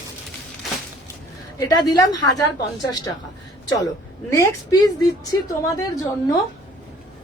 এটা দিলাম 1050 টাকা। চলো নেক্সট পিস দিচ্ছি তোমাদের জন্য,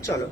চলো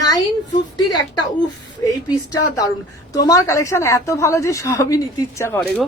950 একটা। উফ এই পিসটা দারুণ। তোমার কালেকশন এত ভালো যে সবই নিতে ইচ্ছা করে গো।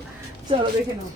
চলো দেখে নাও।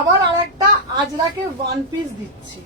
আবার আরেকটা আজরাকের 1 পিস দিচ্ছি,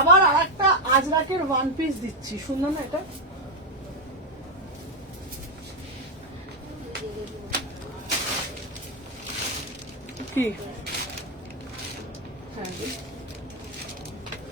আবার আরেকটা আজরাকের 1 পিস দিচ্ছি। সুন্দর না এটা? কি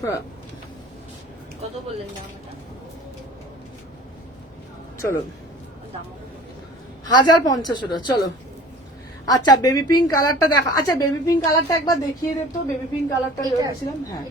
হ্যাঁ কত বললেন? চলো 1050 টাকা। চলো আচ্ছা বেবি পিঙ্ক কালারটা দেখো। আচ্ছা বেবি পিঙ্ক কালারটা একবার দেখিয়ে দিত, বেবি পিঙ্ক কালারটা দিয়েছিলাম। হ্যাঁ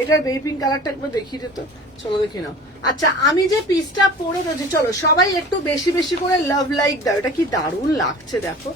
এটার বেবি পিঙ্ক কালারটা একবার দেখিয়ে দিত। চলো দেখে নাও। আচ্ছা আমি যে পিসটা পরে রয়েছে, চলো সবাই একটু বেশি বেশি করে লাভ লাইক দাও। এটা কি দারুণ লাগছে দেখো,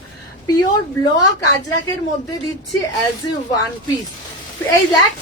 পিওর ব্লক আজরাকের মধ্যে দিচ্ছি অ্যাজ এ 1 পিস। এই দেখ,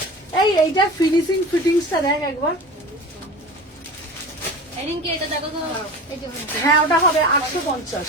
এইটার ফিনিশিং ফিটিংসটা দেখ একবার। হ্যাঁ ওটা হবে 850।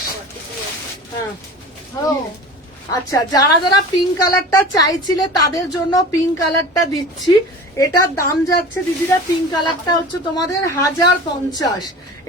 হ্যাঁ আচ্ছা যারা যারা পিঙ্ক কালারটা চাইছিলে তাদের জন্য পিঙ্ক কালারটা দিচ্ছি। এটার দাম যাচ্ছে দিদিরা, পিঙ্ক কালারটা হচ্ছে তোমাদের 1050।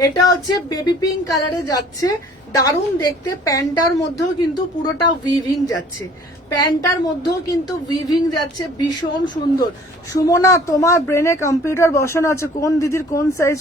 এটা হচ্ছে বেবি পিঙ্ক কালারে যাচ্ছে, দারুণ দেখতে। প্যান্টার মধ্যেও কিন্তু পুরোটা উইভিং যাচ্ছে, প্যান্টার মধ্যেও কিন্তু উইভিং যাচ্ছে, ভীষণ সুন্দর। সুমনা তোমার ব্রেনে কম্পিউটার বসানো আছে, কোন দিদির কোন সাইজ,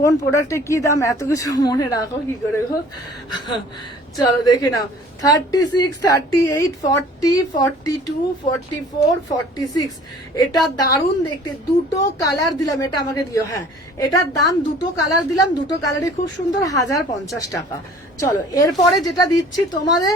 কোন প্রোডাক্টে কি দাম, এত কিছু মনে রাখো কি করে গো। চলো দেখে নাও 36, 38, 40, 42, 44, 46। এটা দারুণ দেখতে, দুটো কালার দিলাম, এটা আমাকে দিও। হ্যাঁ, এটার দাম দুটো কালার দিলাম, দুটো কালারে খুব সুন্দর, 1050 টাকা। চলো এরপরে যেটা দিচ্ছি তোমাদের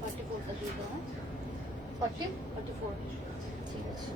44টা দিয়ে দাও, 40, 44, ঠিক আছে।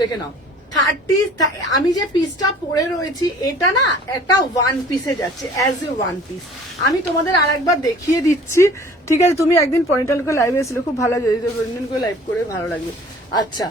দেখে নাও 30। আমি যে পিসটা পরে রয়েছি এটা না একটা ওয়ান পিসে যাচ্ছে, অ্যাজ এ ওয়ান পিস। আমি তোমাদের আর একবার দেখিয়ে দিচ্ছি, ঠিক আছে? তুমি একদিন পনিটাল করে লাইভে এসেছিলে, খুব ভালো লাগে, পনিটাল করে লাইভ করে ভালো লাগবে। আচ্ছা,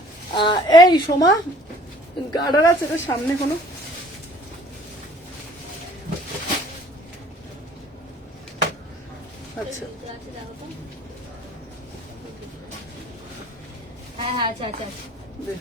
এই সোমা গার্ডার আছে এটা সামনে কোনো? আচ্ছা, হ্যাঁ হ্যাঁ, আচ্ছা আচ্ছা আচ্ছা। দে।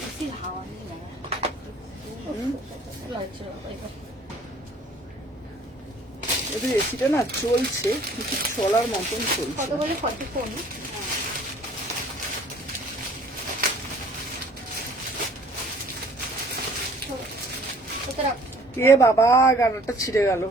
বেশি হাওয়া নেই না। লাগছে বাবা এবার। এদের এসিটা না চলছে, কিন্তু চলার মতন চলছে কত না। বলে 44 না? কত রাখ? কে বাবা, গাড়াটা ছিঁড়ে গেল।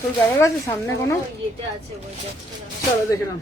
তোর গাড়ার আছে সামনে কোনো? ইয়েতে আছে ওই দেখতে দাও। চলো দেখে নাও।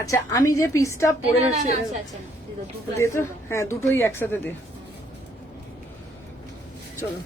আচ্ছা, আমি যে পিসটা পরে না, না, রয়েছি না, আছে, আছে, দিয়ে দাও, দুটো দিয়ে তো, আছে, দাও। হ্যাঁ দুটোই একসাথে দে। চলো,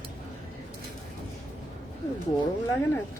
গরম লাগে না এত?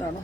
দাঁড়া,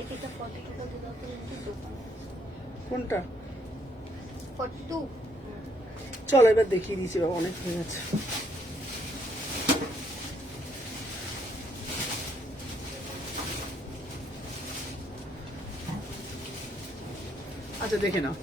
এটা 42 করে দাও তো, এই দোকানে। কোনটা? 42। চলো এবার দেখিয়ে দিচ্ছি, বাবা অনেক হয়ে গেছে। আচ্ছা দেখে নাও।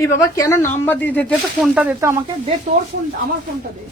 এই বাবা কেন নাম্বার দিয়ে দিতে, তো ফোনটা দে তো আমাকে, দে তোর ফোন, আমার ফোনটা দে।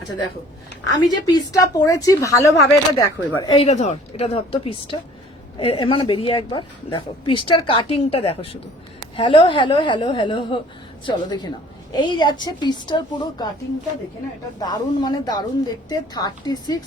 আচ্ছা দেখো, আমি যে পিসটা পরেছি ভালোভাবে এটা দেখো এবার। এইটা ধর, এটা ধর তো পিসটা, মানে বেরিয়ে একবার দেখো পিসটার কাটিংটা দেখো শুধু। হ্যালো হ্যালো হ্যালো হ্যালো, চলো দেখে নাও। এই যাচ্ছে পিসটার পুরো কাটিংটা, দেখে না? এটা দারুণ, মানে দারুণ দেখতে। 36,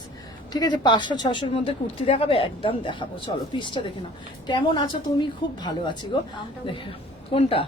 ঠিক আছে? 500-600-র মধ্যে কুর্তি দেখাবে, একদম দেখাবো। চলো পিসটা দেখে নাও। কেমন আছো তুমি? খুব ভালো আছি গো। দেখে নাও। কোনটা?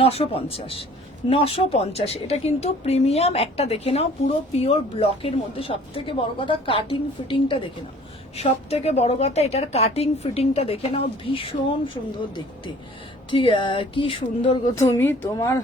950, 950। এটা কিন্তু প্রিমিয়াম একটা, দেখে নাও, পুরো পিওর ব্লকের মধ্যে। সব থেকে বড় কথা কাটিং ফিটিংটা দেখে নাও, সব থেকে বড় কথা এটার কাটিং ফিটিংটা দেখে নাও, ভীষণ সুন্দর দেখতে। ঠিক, কি সুন্দর গো তুমি, তোমার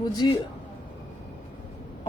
বুঝি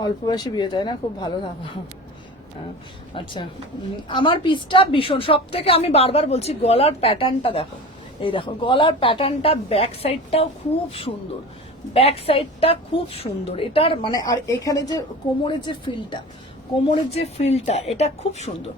অল্প বয়সে বিয়ে, তাই না? খুব ভালো থাকো। আচ্ছা, আমার পিসটা ভীষণ, সব থেকে আমি বারবার বলছি গলার প্যাটার্নটা দেখো। এই দেখো গলার প্যাটার্নটা, ব্যাক সাইডটাও খুব সুন্দর, ব্যাক সাইডটা খুব সুন্দর এটার, মানে আর এখানে যে কোমরের যে ফিলটা, কোমরের যে ফিলটা, এটা খুব সুন্দর।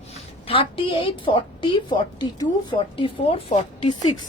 38, 40, 42, 44, 46,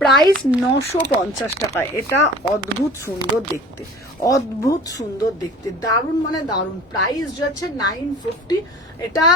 প্রাইস 950 টাকা। এটা অদ্ভুত সুন্দর দেখতে, অদ্ভুত সুন্দর দেখতে, দারুণ মানে দারুণ। প্রাইস যাচ্ছে 950। এটা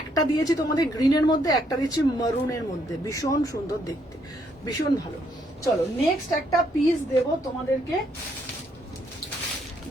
একটা দিয়েছি তোমাদের গ্রিনের মধ্যে, একটা দিয়েছি মারুনের মধ্যে, ভীষণ সুন্দর দেখতে, ভীষণ ভালো। চলো নেক্সট একটা পিস দেব তোমাদেরকে।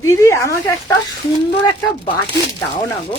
দিদি আমাকে একটা সুন্দর একটা বাটিক দাও না গো,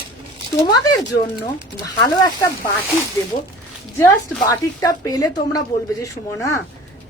তোমাদের জন্য ভালো একটা বাটিক দেব। জাস্ট বাটিকটা পেলে তোমরা বলবে যে সুমনা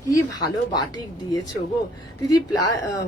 কি ভালো বাটিক দিয়েছো গো দিদি।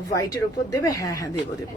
হোয়াইটের ওপর দেবে? হ্যাঁ হ্যাঁ দেবো দেবো।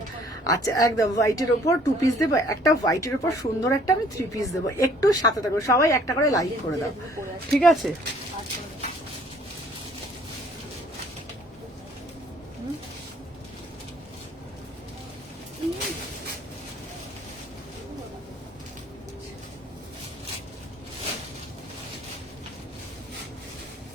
আচ্ছা একদম হোয়াইটের ওপর 2 পিস দেবো, একটা হোয়াইটের ওপর সুন্দর একটা আমি 3 পিস দেবো। একটু সাথে থাকো, সবাই একটা করে লাইক করে দাও, ঠিক আছে?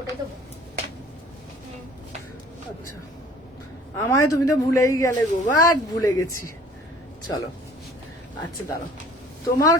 ওটাই দেবো। আচ্ছা, আমায় তুমি তো ভুলেই গেলে গো, বাট ভুলে গেছি। চলো, আচ্ছা দাঁড়াও, তোমার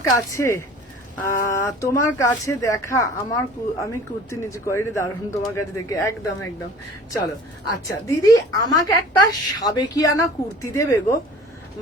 কাছে দেখা আমি কুর্তি নিচে করি দারুন তোমার কাছে দেখে, একদম একদম। চলো, আচ্ছা দিদি আমাকে একটা সাবেকিয়ানা কুর্তি দেবে গো,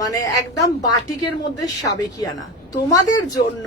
মানে একদম বাটিকের মধ্যে সাবেকিয়ানা তোমাদের জন্য,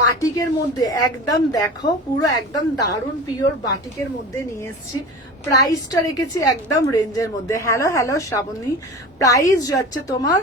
বাটিকের মধ্যে একদম দেখো পুরো একদম দারুন পিওর বাটিকের মধ্যে নিয়ে এসেছি। প্রাইসটা রেখেছি একদম রেঞ্জের মধ্যে। হ্যালো হ্যালো শ্রাবণী, প্রাইস যাচ্ছে তোমার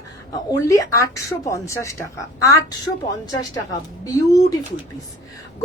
অনলি 850 টাকা, 850 টাকা। Beautiful piece.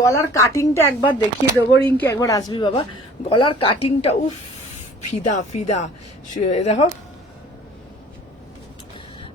গলার কাটিংটা একবার দেখিয়ে দেবো, রিঙ্কি একবার আসবি বাবা। গলার কাটিংটা উফ, ফিদা ফিদা। দেখো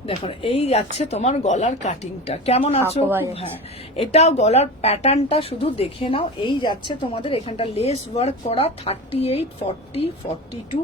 দেখো, এই যাচ্ছে তোমার গলার কাটিংটা, কেমন আছো? হ্যাঁ, এটাও গলার প্যাটার্নটা শুধু দেখে নাও। এই যাচ্ছে তোমাদের এখানটা লেস ওয়ার্ক করা, 38, 40, 42,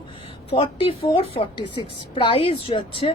44, 46। প্রাইস যাচ্ছে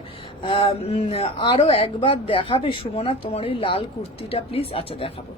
আরো একবার দেখাবে সুমনা তোমার ওই লাল কুর্তিটা প্লিজ? আচ্ছা দেখাবো,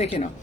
দেখে নাও।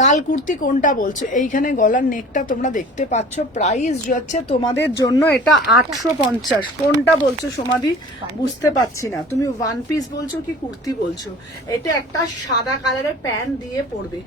লাল কুর্তি কোনটা বলছো? এইখানে গলার নেকটা তোমরা দেখতে পাচ্ছ। প্রাইস যাচ্ছে তোমাদের জন্য এটা 850। কোনটা বলছো সোমাদি? বুঝতে পারছি না, তুমি ওয়ান পিস বলছো কি কুর্তি বলছো? এটা একটা সাদা কালারের প্যান্ট দিয়ে পরবে,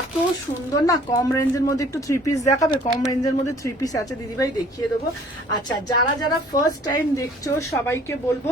এত সুন্দর না। কম রেঞ্জের মধ্যে একটু থ্রি পিস দেখাবে? কম রেঞ্জের মধ্যে থ্রি পিস আছে দিদিভাই, দেখিয়ে দেবো। আচ্ছা, যারা যারা ফার্স্ট টাইম দেখছো সবাইকে বলবো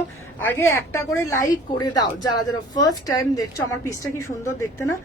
আগে একটা করে লাইক করে দাও। যারা যারা ফার্স্ট টাইম দেখছো, আমার পিসটা কি সুন্দর দেখতে না?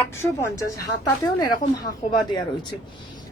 850। হাতাতেও না এরকম হাকোবা দেওয়া রয়েছে,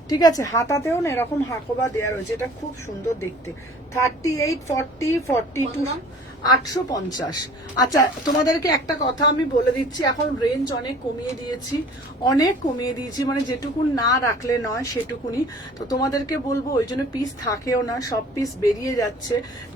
ঠিক আছে? হাতাতেও না এরকম হাকোবা দেওয়া রয়েছে, এটা খুব সুন্দর দেখতে। 38, 40, 42, 850। আচ্ছা, তোমাদেরকে একটা কথা আমি বলে দিচ্ছি, এখন রেঞ্জ অনেক কমিয়ে দিয়েছি, অনেক কমিয়ে দিয়েছি, মানে যেটুকুন না রাখলে নয় সেটুকুনি। তো তোমাদেরকে বলবো ওই জন্য পিস থাকেও না, সব পিস বেরিয়ে যাচ্ছে।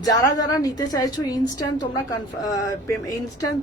যারা যারা নিতে চাইছো ইনস্ট্যান্ট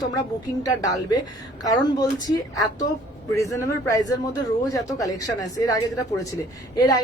তোমরা বুকিংটা ডালবে, কারণ বলছি এত রিজনেবল প্রাইসের মধ্যে রোজ এত কালেকশন আছে। এর আগে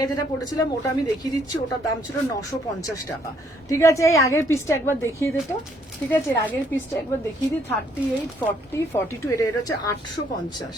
যেটা পড়েছিলাম ওটা আমি দেখিয়ে দিচ্ছি, ওটার দাম ছিল 950 টাকা, ঠিক আছে? এই আগের পিসটা একবার দেখিয়ে দিত, ঠিক আছে? এর আগের পিসটা একবার দেখিয়ে দিই। 38, 40, 42, এটা হচ্ছে 850।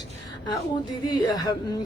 ও দিদি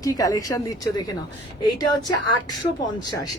কি কালেকশন দিচ্ছ দেখে নাও। এইটা হচ্ছে 850।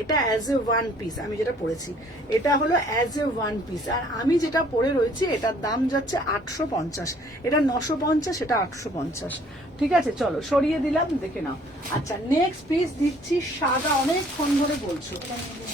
এটা অ্যাজ এ ওয়ান পিস আমি যেটা পড়েছি, এটা হলো অ্যাজ এ ওয়ান পিস। আর আমি যেটা পরে রয়েছি এটার দাম যাচ্ছে 850। এটা 950, এটা 850, ঠিক আছে? চলো সরিয়ে দিলাম, দেখে নাও। আচ্ছা, নেক্সট পিস দিচ্ছি সাদা, অনেকক্ষণ ধরে বলছো।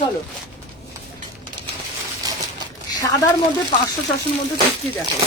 চলো, সাদার মধ্যে 500-600 মধ্যে কুর্তি দেখাবো।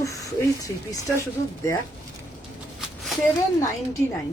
উফ, এই থ্রি পিসটা শুধু দেখ, 799।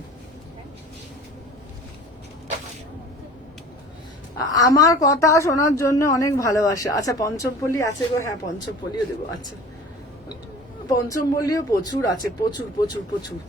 আমার কথা শোনার জন্য অনেক ভালোবাসা। আচ্ছা, পঞ্চমপল্লী আছে গো? হ্যাঁ, পঞ্চমপল্লীও দেবো। আচ্ছা, পঞ্চমপল্লীও প্রচুর আছে, প্রচুর প্রচুর প্রচুর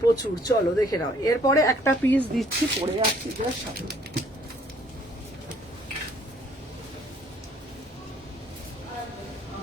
প্রচুর। চলো দেখে নাও, এরপরে একটা পিস দিচ্ছি, পরে আসছি সাথে।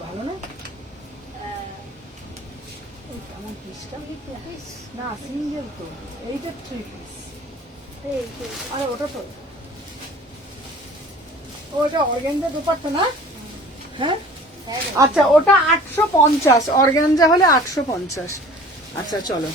ভালো না? কেমন পিসটা? না, সিঙ্গেল তো, এইটা থ্রি পিস। আরে ওটা তো, ওটা অর্গানজা দোপাট্টা না? হ্যাঁ, আচ্ছা, ওটা 850, অর্গানজা হলে 850। আচ্ছা চলো,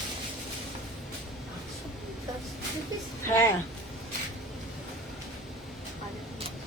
হ্যাঁ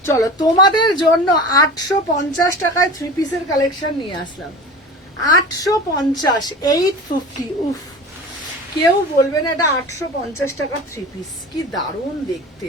চলো, তোমাদের জন্য 850 টাকায় থ্রি পিসের কালেকশন নিয়ে আসলাম। 850, 850। উফ, কেউ বলবে না এটা 850 টাকা থ্রি পিস, কি দারুণ দেখতে।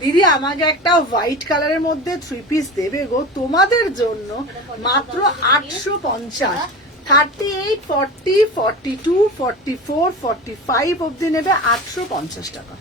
দিদি আমাকে একটা হোয়াইট কালারের মধ্যে থ্রি পিস দেবে গো তোমাদের জন্য, মাত্র 850। 38, 40, 42, 44, 45 অব্দি নেবে, 850 টাকা।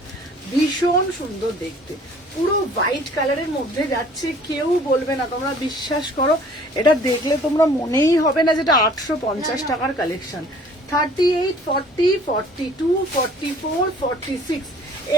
ভীষণ সুন্দর দেখতে, পুরো হোয়াইট কালারের মধ্যে যাচ্ছে, কেউ বলবে না, তোমরা বিশ্বাস করো, এটা দেখলে তোমরা মনেই হবে না যেটা 850 টাকার collection. 38, 40, 42, 44, 46,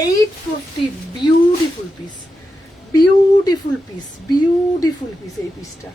850। Beautiful piece, beautiful piece, beautiful piece. এই পিসটা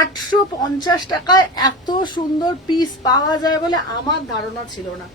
850 টাকায় এত সুন্দর পিস পাওয়া যায় বলে আমার ধারণা ছিল না,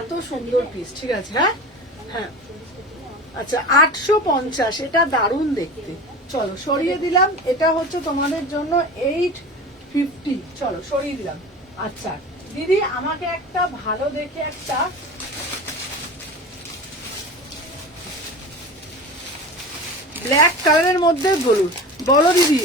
এত সুন্দর পিস, ঠিক আছে? হ্যাঁ হ্যাঁ, আচ্ছা 850, এটা দারুণ দেখতে। চলো সরিয়ে দিলাম, এটা হচ্ছে তোমাদের জন্য 850। চলো সরিয়ে দিলাম। আচ্ছা, দিদি আমাকে একটা ভালো দেখে একটা ব্ল্যাক কালারের মধ্যে বলুন, বলো দিদি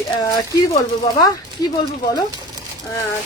কি বলবো বাবা, কি বলবো বলো,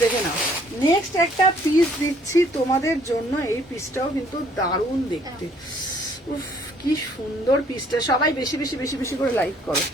দেখে নাও। নেক্সট একটা পিস দিচ্ছি তোমাদের জন্য, এই পিসটাও কিন্তু দারুণ দেখতে। উফ কি সুন্দর পিসটা, সবাই বেশি বেশি বেশি বেশি করে লাইক করো।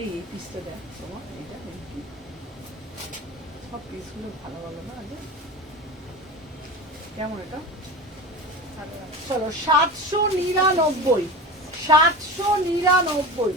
এই পিসটা দেখ তোমার, এটা সব পিসগুলো ভালো ভালো না আগে, কেমন এটা? চলো 799, 799।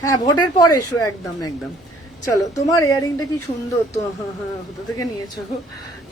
হ্যাঁ ভোটের পর এসো, একদম একদম। চলো তোমার ইয়ারিংটা কি সুন্দর তো, কোথা থেকে নিয়েছো?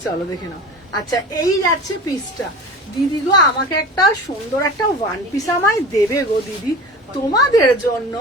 চলো দেখে নাও। আচ্ছা এই যাচ্ছে পিসটা। দিদি গো আমাকে একটা সুন্দর একটা ওয়ান পিস আমায় দেবে গো দিদি, তোমাদের জন্য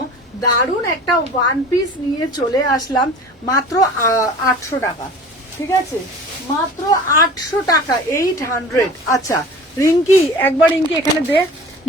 দারুণ একটা ওয়ান পিস নিয়ে চলে আসলাম, মাত্র 800 টাকা। ঠিক আছে, মাত্র 800 টাকা, 800। আচ্ছা রিঙ্কি একবার, রিঙ্কি এখানে দে,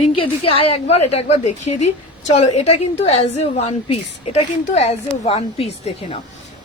রিঙ্কি এদিকে আয় একবার, এটা একবার দেখিয়ে দিই। চলো এটা কিন্তু অ্যাজ এ ওয়ান পিস, এটা কিন্তু অ্যাজ এ ওয়ান পিস, দেখে নাও।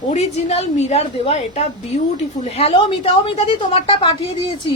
অরিজিনাল মিরার দেওয়া, এটা বিউটিফুল। হ্যালো মিতা, ও মিতাদি তোমারটা পাঠিয়ে দিয়েছি,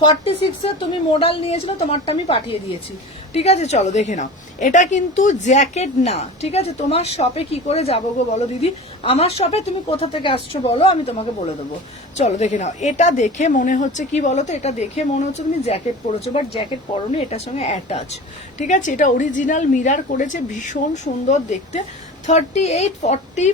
46 এর তুমি মডেল নিয়েছিল, তোমারটা আমি পাঠিয়ে দিয়েছি। ঠিক আছে চলো দেখে নাও। এটা কিন্তু জ্যাকেট না, ঠিক আছে। তোমার শপে কি করে যাবো গো বলো দিদি, আমার শপে তুমি কোথা থেকে আসছো বলো, আমি তোমাকে বলে দেবো। চলো দেখে নাও। এটা দেখে মনে হচ্ছে কি বলো তো, এটা দেখে মনে হচ্ছে তুমি জ্যাকেট পরেছো, বাট জ্যাকেট পরোনি, এটার সঙ্গে অ্যাটাচ। ঠিক আছে, এটা অরিজিনাল মিরার করেছে, ভীষণ সুন্দর দেখতে। 38, 40,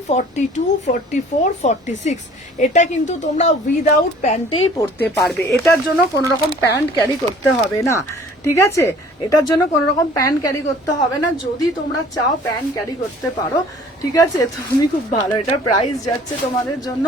42, 44, 46, এটা কিন্তু তোমরা উইদাউট প্যান্টেই পরতে পারবে। এটার জন্য কোনো রকম প্যান্ট ক্যারি করতে হবে না, ঠিক আছে। এটার জন্য কোনো রকম প্যান্ট ক্যারি করতে হবে না, যদি তোমরা চাও প্যান্ট ক্যারি করতে পারো, ঠিক আছে। তুমি খুব ভালো। এটার প্রাইস যাচ্ছে তোমাদের জন্য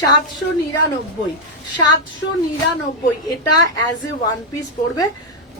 799, 799। এটা অ্যাজ এ ওয়ান পিস পড়বে,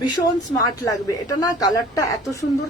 ভীষণ স্মার্ট লাগবে। এটা না কালারটা এত সুন্দর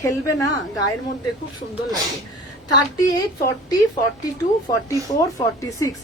খেলবে না গায়ের মধ্যে, খুব সুন্দর লাগবে। 38, 40, 42, 44, 46।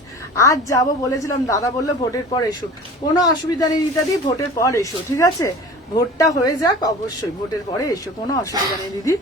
আজ যাবো বলেছিলাম, দাদা বললে ভোটের পর এসো, কোনো অসুবিধা নেই দিদি, ভোটের পর এসো, ঠিক আছে। ভোটটা হয়ে যাক, অবশ্যই ভোটের পরে এসো, কোনো অসুবিধা নেই দিদি।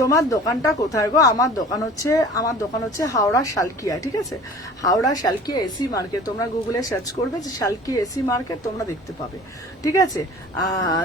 তোমার দোকানটা কোথায় গো? আমার দোকান হচ্ছে হাওড়া শালকিয়া, ঠিক আছে। হাওড়া শালকিয়া এসি মার্কেট, তোমরা গুগলে সার্চ করবে যে শালকিয়া এসি মার্কেট, তোমরা দেখতে পাবে, ঠিক আছে।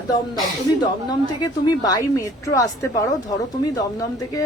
দমদম, তুমি দমদম থেকে তুমি বাই মেট্রো আসতে পারো। ধরো তুমি দমদম থেকে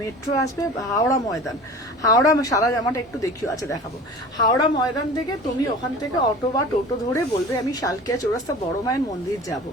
মেট্রো আসবে হাওড়া ময়দান, হাওড়া সারা জামাটা একটু দেখিও, আচ্ছা দেখাবো। হাওড়া ময়দান থেকে তুমি ওখান থেকে অটো বা টোটো ধরে বলবে আমি শালকিয়া চৌরাস্তা বড় মায়ের মন্দির যাব।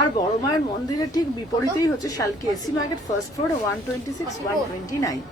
আর বড় মায়ের মন্দিরের ঠিক বিপরীতেই হচ্ছে Salkia AC market, first floor, 126, 129,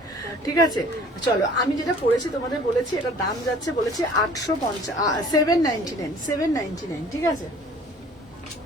ঠিক আছে। চলো আমি যেটা পড়েছি তোমাদের বলেছি, এটা দাম যাচ্ছে বলেছি 850, 799, 799, ঠিক আছে।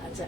আচ্ছা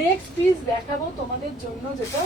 নেক্সট পিস দেখাবো তোমাদের জন্য, যেটা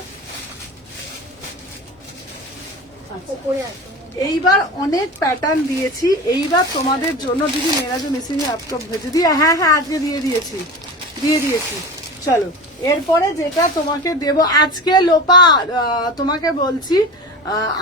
এইবার অনেক প্যাটার্ন দিয়েছি, এইবার তোমাদের জন্য দিদি মেরা যে মিসিং ল্যাপটপ ভেজে দিয়ে, হ্যাঁ হ্যাঁ আজকে দিয়ে দিয়েছি। চলো এরপরে যেটা তোমাকে দেব আজকে, লোপা তোমাকে বলছি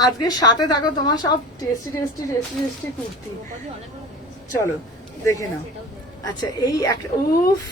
আজকে সাথে থাকো, তোমার সব tasty tasty tasty tasty kurti. চলো দেখে নাও। আচ্ছা এই একটা, উফ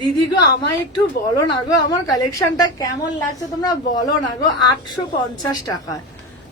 দিদি গো আমায় একটু বলো না গো, আমার কালেকশনটা কেমন লাগছে তোমরা বলো না গো। 850 টাকা,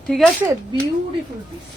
ঠিক আছে, বিউটিফুল পিস।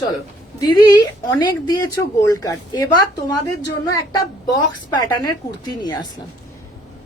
চলো দিদি অনেক দিয়েছো গোল্ড কার্ড, এবার তোমাদের জন্য একটা বক্স প্যাটার্নের কুর্তি নিয়ে আসলাম।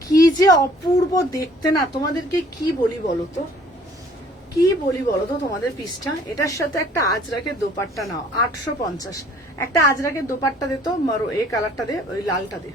কি যে অপূর্ব দেখতে না, তোমাদেরকে কি বলি বলো তো, কি বলি বলো তো তোমাদের পিসটা। এটার সাথে একটা আজরাকের দোপাট্টা নাও, 850। একটা আজরাকের দোপাট্টা দে তো, মারো এই কালারটা দে, ওই লালটা দে।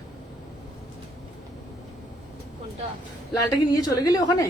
লালটা কি নিয়ে চলে গেলি ওখানে?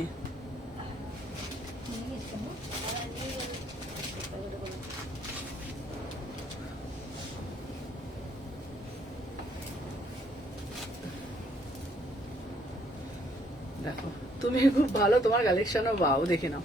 দেখো তুমি খুব ভালো, তোমার কালেকশনও বাও, দেখে নাও।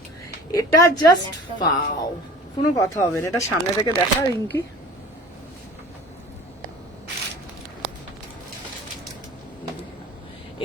এটা জাস্ট পাও, কোনো কথা হবে না। এটা সামনে থেকে দেখা রিঙ্কি।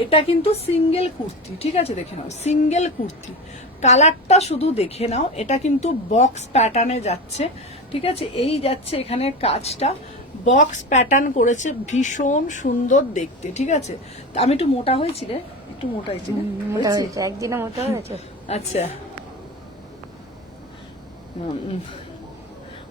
এটা কিন্তু সিঙ্গেল কুর্তি, ঠিক আছে, দেখে নাও সিঙ্গেল কুর্তি। কালারটা শুধু দেখে নাও, এটা কিন্তু বক্স প্যাটার্নে যাচ্ছে, ঠিক আছে। এই যাচ্ছে এখানে কাজটা বক্স প্যাটার্ন করেছে, ভীষণ সুন্দর দেখতে, ঠিক আছে। তা আমি একটু মোটা হয়েছি রে, একটু মোটা হয়েছি না? হয়েছি? একদিনে মোটা হয়েছে। আচ্ছা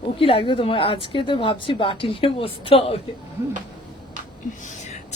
ও কি লাগবে তোমার? আজকে তো ভাবছি বাটি নিয়ে বসতে হবে।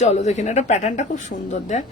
চলো দেখে না, এটা প্যাটার্নটা খুব সুন্দর, দেখ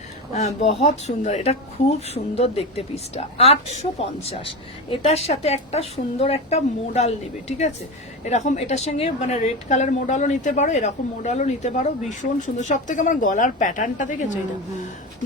বহুত সুন্দর, এটা খুব সুন্দর দেখতে পিসটা। 850। এটার সাথে একটা সুন্দর একটা মোডাল নেবে, ঠিক আছে। এরকম এটার সঙ্গে মানে রেড কালার মোডালও নিতে পারো, এরকম মোডালও নিতে পারো, ভীষণ সুন্দর। সব থেকে আমার গলার প্যাটার্নটা দেখেছো? এটা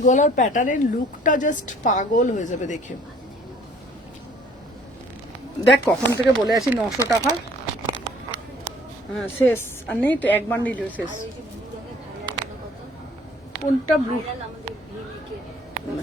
গলার প্যাটার্নের লুকটা জাস্ট পাগল হয়ে যাবে দেখে। দেখ কখন থেকে বলে আছি 900 টাকা, হ্যাঁ শেষ আর নেই তো, এক বান্ডিল শেষ। কোনটা ব্লু?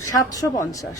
750।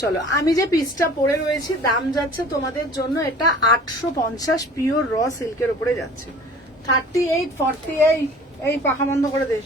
চলো আমি যে পিসটা পরে রয়েছি দাম যাচ্ছে তোমাদের জন্য এটা 850, পিওর র সিল্কের উপরে যাচ্ছে। 38, 48, এই পাখা বন্ধ করে দে।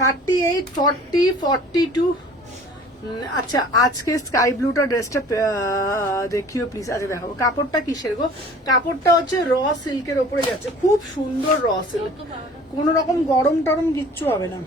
38, 40, 42। আচ্ছা আজকে স্কাই ব্লুটা ড্রেসটা দেখিও প্লিজ। আচ্ছা দেখো কাপড়টা কিসের গো? কাপড়টা হচ্ছে র সিল্কের উপরে যাচ্ছে, খুব সুন্দর র সিল্ক, কোন রকম গরম টরম কিচ্ছু হবে না।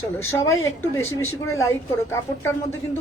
চলো সবাই একটু বেশি বেশি করে লাইক করো। কাপড়টার মধ্যে কিন্তু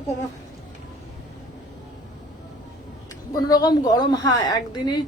কোন রকম গরম, হ্যাঁ একদিনই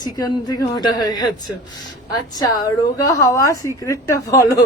চিকেন থেকে মোটা হয়ে গেছে। আচ্ছা রোগা হওয়া সিক্রেটটা বলো।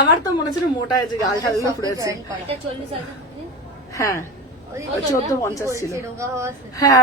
আমার তো মনে হচ্ছে মোটা হয়েছে, গাল ঠালগুলো ফুটেছে। হ্যাঁ 1450 ছিল। হ্যাঁ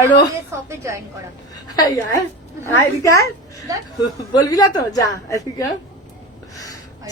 বলবি না তো, যা এদিকে।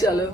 চলো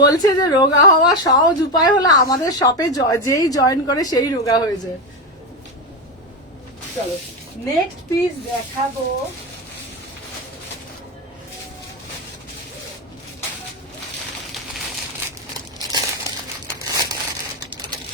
বলছে যে রোগা হওয়া সহজ উপায় হলো আমাদের শপে যেই জয়েন করে সেই রোগা হয়ে যায়। চলো নেক্সট পিস দেখাবো।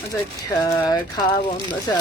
আচ্ছা খাওয়া বন্ধ। আচ্ছা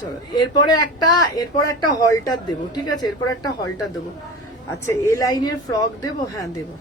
চলো এরপরে একটা হলটার দেবো, ঠিক আছে, এরপর একটা হলটার দেবো। আচ্ছা এ লাইনের ফ্রক দেবো, হ্যাঁ দেবো।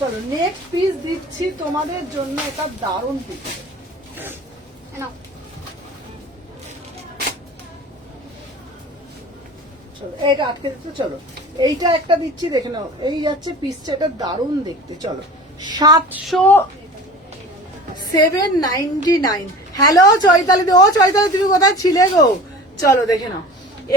চলো নেক্সট পিস দিচ্ছি তোমাদের জন্য, এটা দারুণ পিস। চলো এইটা আটকে দিতে। চলো এইটা একটা দিচ্ছি, দেখে নাও। এই যাচ্ছে পিসটা, এটা দারুণ দেখতে। চলো 799। হ্যালো চৈতালি, ও চৈতালি তুমি কোথায় ছিলে গো? চলো দেখে নাও।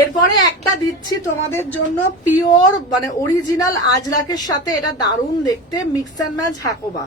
এরপরে একটা দিচ্ছি তোমাদের জন্য পিওর মানে অরিজিনাল আজরাকের সাথে, এটা দারুণ দেখতে, mix and match Hakoba.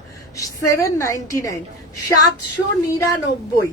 799, 799।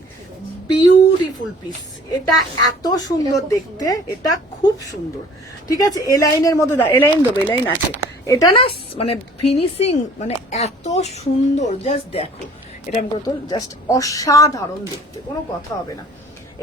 Beautiful piece, এটা এত সুন্দর দেখতে, এটা খুব সুন্দর, ঠিক আছে। এ লাইনের মধ্যে এ লাইন দেবো, এ লাইন আছে। এটা না মানে ফিনিশিং মানে এত সুন্দর, জাস্ট দেখো। এটা আমি তো জাস্ট অসাধারণ দেখতে, কোনো কথা হবে না।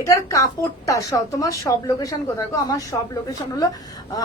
এটার কাপড়টা তোমার সব লোকেশন কোথায় গো? আমার সব লোকেশন হলো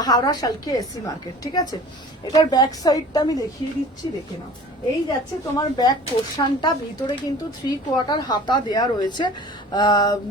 হাওড়া শালকে এসি মার্কেট, ঠিক আছে। এটার ব্যাক সাইডটা আমি দেখিয়ে দিচ্ছি, দেখে নাও। এই যাচ্ছে তোমার ব্যাক পোর্শনটা, ভিতরে কিন্তু 3/4 হাতা দেয়া রয়েছে।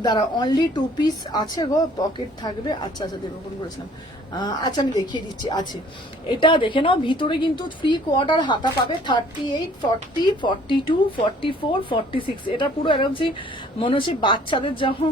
দাঁড়া অনলি 2 পিস আছে গো, পকেট থাকবে। আচ্ছা আচ্ছা দেবো, ফোন করেছিলাম। আচ্ছা আমি দেখিয়ে দিচ্ছি, আছে। এটা দেখে নাও, ভিতরে কিন্তু 3/4 হাতা পাবে। 38, 40, 42, 44, 46। এটা পুরো এরকম মনে হচ্ছে বাচ্চাদের যখন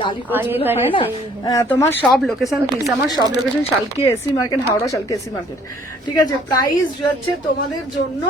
লালি কোচগুলো হয় না। তোমার সব লোকেশন প্লিজ, আমার সব location Salkia AC market, Howrah Salkia AC market, ঠিক আছে। প্রাইস যাচ্ছে তোমাদের জন্য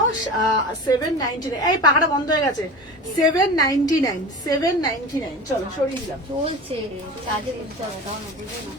799। এই পাখাটা বন্ধ হয়ে গেছে। 799, 799। চলো সরিয়ে দিলাম। চলছে চার্জে বুঝতে হবে, তখন বুঝবে না।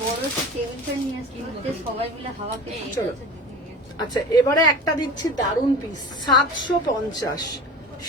বড় টেবিল ফ্যান নিয়ে আসতে সবাই মিলে হাওয়া খেয়ে। চলো আচ্ছা এবারে একটা দিচ্ছি দারুন পিস 750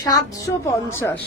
750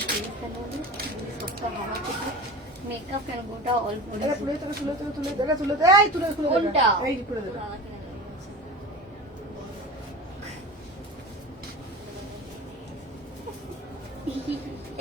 মেকআপ এর গোটা অল্প তুলে তুলে তুলে তুলে তুলে দেখা তুলে দে এই তুলে তুলে কোনটা? এই তুলে দে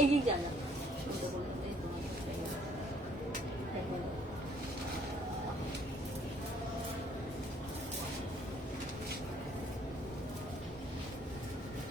এই যে জানা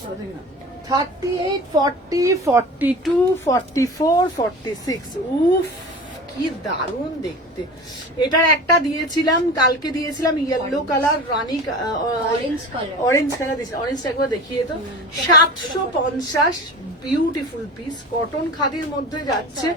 চলো দেখি না 38 40 42 44 46 উফ কি দারুণ দেখতে এটার একটা দিয়েছিলাম কালকে দিয়েছিলাম ইয়েলো কালার রানী অরেঞ্জ কালার অরেঞ্জ কালার দিয়েছি অরেঞ্জটা একবার দেখিয়ে তো 750 বিউটিফুল পিস কটন খাদির মধ্যে যাচ্ছে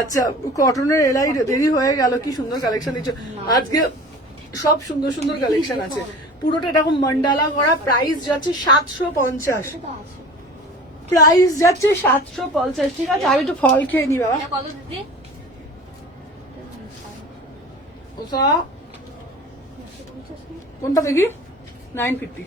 আচ্ছা কটনের এলাই দেরি হয়ে গেল কি সুন্দর কালেকশন দিচ্ছ আজকে সব সুন্দর সুন্দর কালেকশন আছে পুরোটা এরকম মন্ডালা করা প্রাইস যাচ্ছে 750 প্রাইস যাচ্ছে 750 ঠিক আছে আমি একটু ফল খেয়ে নি বাবা কত দিদি ওটা কোনটা দেখি 950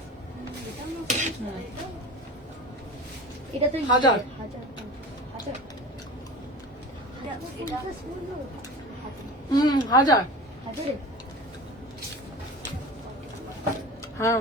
এটা তো হাজার। হাজার হাজার হাজারে হ্যাঁ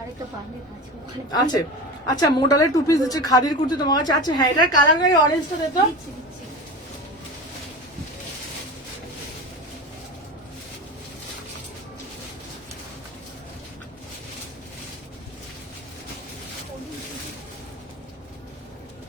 আরেকটা পানি আছে আছে আচ্ছা মোডালের টু পিস দিচ্ছে খাদির কুর্তি তোমার কাছে আছে হ্যাঁ এটার কালার গাড়ি অরেঞ্জটা দে তো দিচ্ছি দিচ্ছি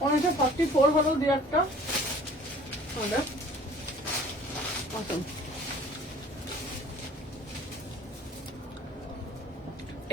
অনেকটা 44 হলো দিয়ে একটা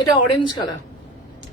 এটা অরেঞ্জ কালার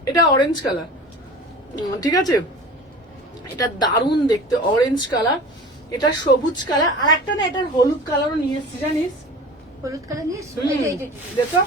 এটা অরেঞ্জ কালার ঠিক আছে এটা দারুণ দেখতে অরেঞ্জ কালার এটা সবুজ কালার আর একটা না এটার হলুদ কালারও নিয়ে এসছি জানিস হলুদ কালার নিয়ে দেখো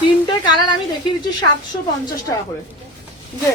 তিনটে কালার আমি দেখিয়ে দিচ্ছি 750 টাকা করে যে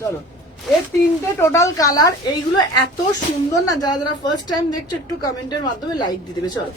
চলো এই তিনটে টোটাল কালার এইগুলো এত সুন্দর না যারা যারা ফার্স্ট টাইম দেখছো একটু কমেন্টের মাধ্যমে লাইক দিয়ে দেবে চলো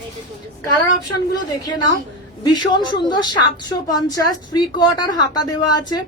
কালার অপশন গুলো দেখে নাও ভীষণ সুন্দর 750 3/4 হাতা দেওয়া আছে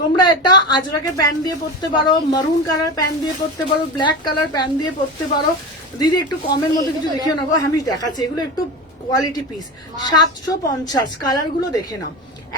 তোমরা এটা আজরাকে প্যান্ট দিয়ে পরতে পারো মারুন কালার প্যান্ট দিয়ে পরতে পারো ব্ল্যাক কালার প্যান্ট দিয়ে পরতে পারো দিদি একটু কমের মধ্যে কিছু দেখিও না গো আমি দেখাচ্ছি এগুলো একটু কোয়ালিটি পিস 750 কালার গুলো দেখে নাও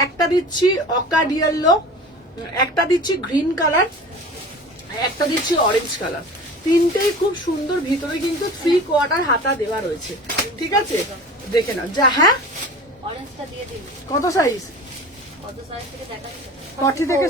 একটা দিচ্ছি অকাড ইয়েলো একটা দিচ্ছি গ্রিন কালার একটা দিচ্ছি অরেঞ্জ কালার তিনটেই খুব সুন্দর ভিতরে কিন্তু 3/4 হাতা দেওয়া রয়েছে ঠিক আছে দেখে নাও যা হ্যাঁ অরেঞ্জটা দিয়ে দিন কত সাইজ কত সাইজ থেকে দেখাচ্ছি 40 থেকে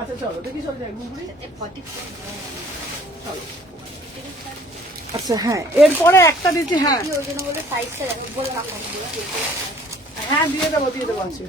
আচ্ছা চলো দেখি চলো যাই ঘুরঘুরি চলো আচ্ছা হ্যাঁ এরপরে একটা দিচ্ছি হ্যাঁ ওই জন্য বলে সাইজটা বলে রাখো হ্যাঁ দিয়ে দেবো আছে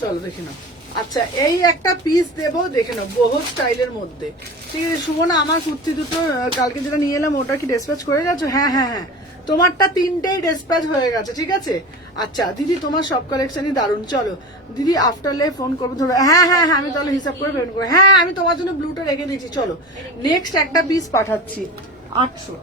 চলো দেখে নাও আচ্ছা এই একটা পিস দেবো দেখে নাও বহু স্টাইলের মধ্যে ঠিক আছে সুমনা আমার কুর্তি দুটো কালকে যেটা নিয়ে এলাম ওটা কি ডিসপ্যাচ করে গেছো হ্যাঁ হ্যাঁ হ্যাঁ তোমারটা তিনটেই ডিসপ্যাচ হয়ে গেছে ঠিক আছে আচ্ছা দিদি তোমার সব কালেকশনই দারুণ চলো দিদি আফটার লাইফ ফোন করবো ধরো হ্যাঁ হ্যাঁ হ্যাঁ আমি তাহলে হিসাব করে পেমেন্ট করবো হ্যাঁ আমি তোমার জন্য ব্লুটা রেখে দিয়েছি চলো নেক্সট একটা পিস পাঠাচ্ছি 800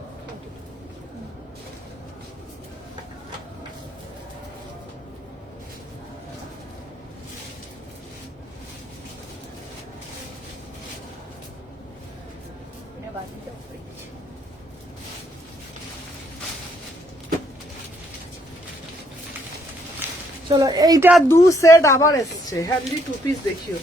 চলো এইটা 2 সেট আবার এসছে হ্যাঁ দিদি 2 পিস দেখিও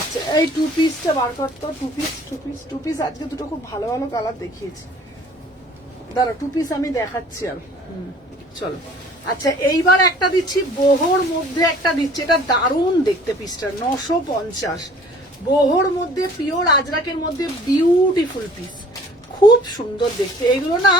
আচ্ছা এই 2 পিসটা বার করতো 2 পিস আজকে দুটো খুব ভালো ভালো কালার দেখিয়েছি দাঁড়া 2 পিস আমি দেখাচ্ছি আর চলো আচ্ছা এইবার একটা দিচ্ছি বহর মধ্যে একটা দিচ্ছি এটা দারুণ দেখতে পিসটা 950 বহর মধ্যে পিওর আজরাকের মধ্যে বিউটিফুল পিস খুব সুন্দর দেখতে এগুলো না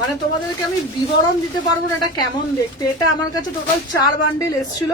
মানে তোমাদেরকে আমি বিবরণ দিতে পারবো না এটা কেমন দেখতে এটা আমার কাছে টোটাল 4 বান্ডিল এসেছিল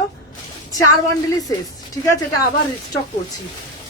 4 বান্ডিলই শেষ ঠিক আছে এটা আবার রিস্টক করছি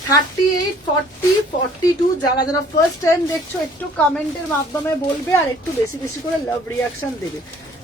38 40 42 যারা যারা ফার্স্ট টাইম দেখছো একটু কমেন্টের মাধ্যমে বলবে আর একটু বেশি বেশি করে লাভ রিয়াকশন দেবে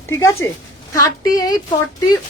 ঠিক আছে 38 40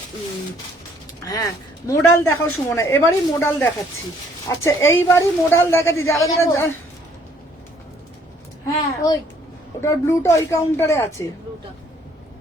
হ্যাঁ মোডাল দেখাও সুমনা এবারই মোডাল দেখাচ্ছি আচ্ছা এইবারই মোডাল দেখাচ্ছি যারা যারা হ্যাঁ ওই ওটার ব্লুটা ওই কাউন্টারে আছে, ব্লুটা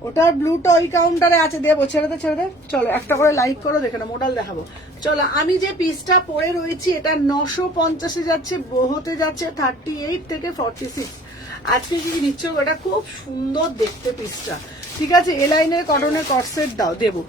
ওটার ব্লুটা ওই কাউন্টারে আছে, দেবো, ছেড়ে দে ছেড়ে দে। চলো একটা করে লাইক করো, দেখে না মডেল দেখাবো। চলো আমি যে পিসটা পরে রয়েছি এটা 950 যাচ্ছে, হতে যাচ্ছে 38 থেকে 46। আজকে কি নিচ্ছ, এটা খুব সুন্দর দেখতে পিসটা, ঠিক আছে। এ লাইনের কটনের কটসেট দাও, দেবো।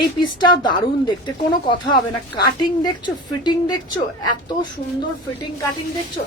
এই পিসটা দারুণ দেখতে, কোনো কথা হবে না। কাটিং দেখছো, ফিটিং দেখছো, এত সুন্দর ফিটিং কাটিং দেখছো।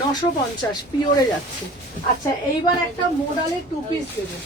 950 পিওরে যাচ্ছে। আচ্ছা এইবার একটা মোডালের 2 পিস দেবো,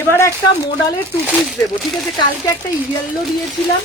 এবার একটা মোডালের 2 পিস দেবো, ঠিক আছে। কালকে একটা ইয়েলো দিয়েছিলাম,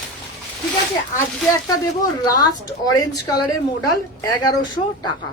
ঠিক আছে। আজকে একটা দেবো রাস্ট অরেঞ্জ কালারের মোডাল, 1100 টাকা।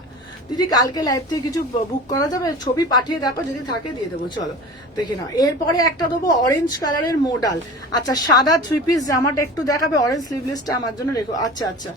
দিদি কালকে লাইভ থেকে কিছু বুক করা যাবে? ছবি পাঠিয়ে দেখো, যদি থাকে দিয়ে দেবো। চলো দেখে নাও। এরপরে একটা দেবো অরেঞ্জ কালারের মোডাল। আচ্ছা সাদা 3 পিস জামাটা একটু দেখাবে, অরেঞ্জ স্লিভলেসটা আমার জন্য রেখো। আচ্ছা আচ্ছা,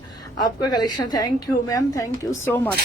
আপনার collection, thank you ma'am, thank you so much.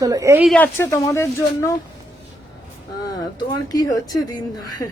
চলো এই যাচ্ছে তোমাদের জন্য। তোমার কি হচ্ছে দিন ধরে,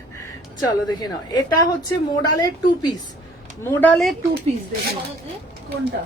চলো দেখে নাও। এটা হচ্ছে মোডালের 2 পিস, মোডালের 2 পিস দেখে নাও। কোনটা?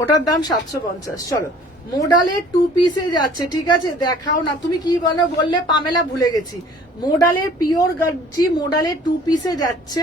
ওটার দাম 750। চলো মোডালের 2 পিসে যাচ্ছে, ঠিক আছে। দেখাও না, তুমি কি বললে পামেলা, ভুলে গেছি। মোডালের পিওর গার্জি মোডালের 2 পিসে যাচ্ছে,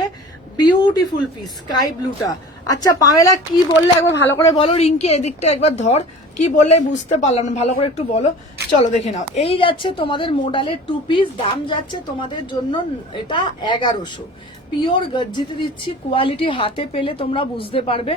বিউটিফুল পিস স্কাই ব্লুটা। আচ্ছা পামেলা কি বললে একবার ভালো করে বলো, রিঙ্কি এদিকটা একবার ধর, কি বললে বুঝতে পারলাম না, ভালো করে একটু বলো। চলো দেখে নাও, এই যাচ্ছে তোমাদের মোডালের 2 পিস, দাম যাচ্ছে তোমাদের জন্য এটা 1100। পিওর গর্জিতে দিচ্ছি, কোয়ালিটি হাতে পেলে তোমরা বুঝতে পারবে,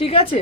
ঠিক আছে।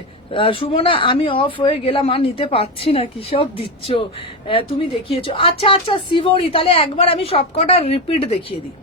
সুমনা আমি অফ হয়ে গেলাম, আর নিতে পারছি না, কি সব দিচ্ছ তুমি, দেখিয়েছো। আচ্ছা আচ্ছা সিভরি, তাহলে একবার আমি সবকটা রিপিট দেখিয়ে দিই,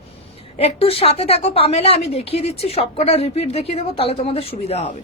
একটু সাথে থাকো পামেলা, আমি দেখিয়ে দিচ্ছি, সবকটা রিপিট দেখিয়ে দেবো, তাহলে তোমাদের সুবিধা হবে,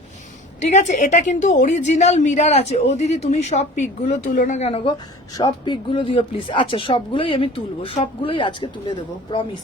ঠিক আছে। এটা কিন্তু অরিজিনাল মিরার আছে। ও দিদি তুমি সব পিকগুলো তুলো না কেন গো, সব পিকগুলো দিও প্লিজ। আচ্ছা সবগুলোই আমি তুলবো, সবগুলোই আজকে তুলে দেবো, প্রমিস,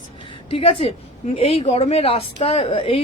ঠিক আছে। এই গরমে রাস্তায়, এই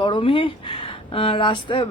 গরমে রাস্তায়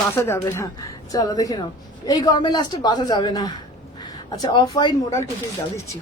বাসা যাবে না, চলো দেখে নাও। এই গরমে লাস্টে বাসা যাবে না। আচ্ছা অফ হোয়াইট মোডাল 2 পিস দাও, দিচ্ছি।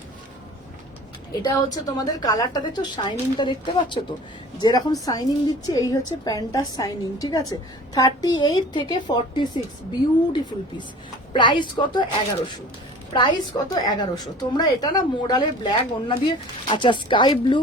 এটা হচ্ছে তোমাদের কালারটা দেখছো, শাইনিংটা দেখতে পাচ্ছ তো, যেরকম শাইনিং দিচ্ছে এই হচ্ছে প্যান্টটার শাইনিং, ঠিক আছে। 38 থেকে 46, বিউটিফুল পিস। প্রাইস কত? 1100। প্রাইস কত? 1100। তোমরা এটা না মোডালের ব্ল্যাক ওড়না দিয়ে, আচ্ছা স্কাই ব্লু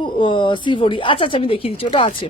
সিভরি, আচ্ছা আচ্ছা আমি দেখিয়ে দিচ্ছি, ওটা আছে,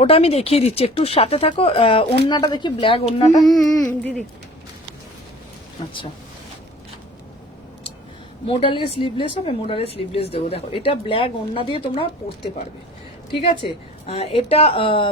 ওটা আমি দেখিয়ে দিচ্ছি, একটু সাথে থাকো। ওড়নাটা দেখি, ব্ল্যাক ওড়নাটা দিদি। আচ্ছা মোডালের স্লিভলেস হবে, মোডালের স্লিভলেস দেবো। দেখো এটা ব্ল্যাক ওড়না দিয়ে তোমরা পরতে পারবে, ঠিক আছে। এটা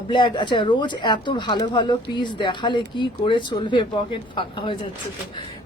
ব্ল্যাক। আচ্ছা রোজ এত ভালো ভালো পিস দেখালে কি করে চলবে, পকেট ফাঁকা হয়ে যাচ্ছে তো।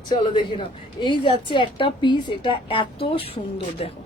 চলো দেখে নাও, এই যাচ্ছে একটা পিস, এটা এত সুন্দর। দেখো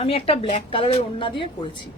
আমি একটা ব্ল্যাক কালারের ওড়না দিয়ে পরেছি,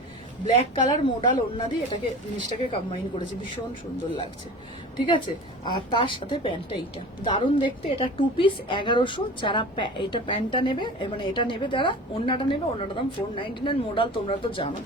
ব্ল্যাক কালার মোডাল ওড়না দিয়ে এটাকে জিনিসটাকে কম্বাইন করেছি, ভীষণ সুন্দর লাগছে, ঠিক আছে। আর তার সাথে প্যান্টটা এইটা দারুণ দেখতে, এটা 2 পিস 1100। যারা এটা প্যান্টটা নেবে, মানে এটা নেবে, যারা ওড়নাটা নেবে, ওড়নাটার দাম 499। মোডাল তোমরা তো জানো,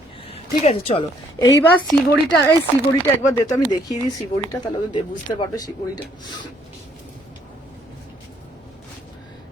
ঠিক আছে। চলো এইবার সিভরিটা, এই সিভরিটা একবার দেখতে আমি দেখিয়ে দিই সিভরিটা, তাহলে ওদের বুঝতে পারবে সিভরিটা।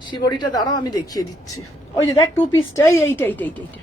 সিভরিটা দাঁড়াও আমি দেখিয়ে দিচ্ছি, ওই যে দেখ 2 পিসটা, এইটা এইটা এইটা এইটা।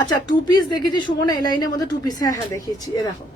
আচ্ছা 2 পিস দেখেছি সুমনা, এই লাইনের মধ্যে 2 পিস, হ্যাঁ হ্যাঁ দেখিয়েছি। এ দেখো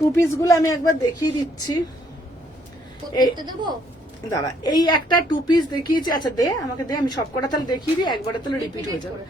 2 পিস গুলো আমি একবার দেখিয়ে দিচ্ছি, দাঁড়া। এই একটা 2 পিস দেখিয়েছি, আচ্ছা দে আমাকে, দে আমি সবকটা তাহলে দেখিয়ে দিই, একবারে তাহলে রিপিট হয়ে যাবে।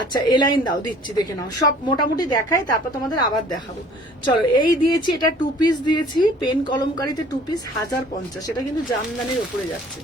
আচ্ছা এ লাইন দাও, দিচ্ছি, দেখে নাও। সব মোটামুটি দেখাই, তারপর তোমাদের আবার দেখাবো। চলো এই দিয়েছি, এটা 2 পিস দিয়েছি, পেন কলমকারিতে 2 পিস 1050। এটা কিন্তু জামদানির ওপরে যাচ্ছে,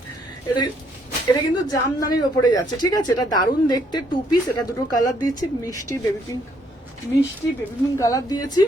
এটা কিন্তু জামদানির ওপরে যাচ্ছে, ঠিক আছে। এটা দারুণ দেখতে 2 পিস। এটা দুটো কালার দিয়েছি, মিষ্টি বেবি পিঙ্ক কালার দিয়েছি,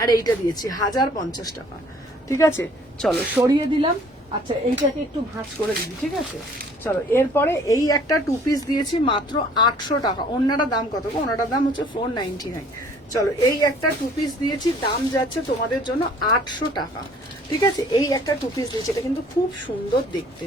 আর এইটা দিয়েছি 1050 টাকা, ঠিক আছে। চলো সরিয়ে দিলাম। আচ্ছা এইটাকে একটু ভাঁজ করে দিবি, ঠিক আছে। চলো এরপরে এই একটা 2 পিস দিয়েছি মাত্র 800 টাকা। ওড়নাটার দাম কত? ওড়নাটার দাম হচ্ছে 499। চলো এই একটা 2 পিস দিয়েছি, দাম যাচ্ছে তোমাদের জন্য 800 টাকা, ঠিক আছে, এই একটা 2 পিস দিয়েছি, এটা কিন্তু খুব সুন্দর দেখতে।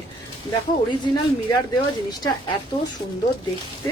দেখো অরিজিনাল মিরার দেওয়া জিনিসটা এত সুন্দর দেখতে,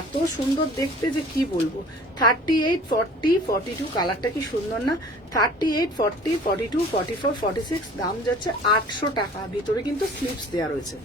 এত সুন্দর দেখতে যে কি বলবো। 38, 40, 42 কালারটা কি সুন্দর না? 38, 40, 42, 44, 46 দাম যাচ্ছে 800 টাকা। ভিতরে কিন্তু স্লিপস দেওয়া রয়েছে,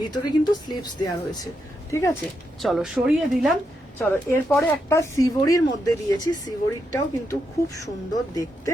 ভিতরে কিন্তু স্লিপস দেওয়া রয়েছে। ঠিক আছে, চলো সরিয়ে দিলাম। চলো এরপরে একটা সিভরির মধ্যে দিয়েছি, সিভরিটাও কিন্তু খুব সুন্দর দেখতে,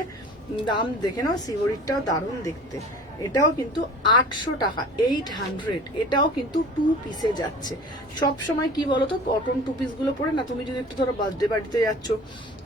দাম দেখে নাও, সিভরিটাও দারুণ দেখতে। এটাও কিন্তু 800 টাকা, 800। এটাও কিন্তু 2 পিসে যাচ্ছে। সব সময় কি বলতো, কটন 2 পিস গুলো পরে না, তুমি যদি একটু ধরো বার্থডে পার্টিতে যাচ্ছ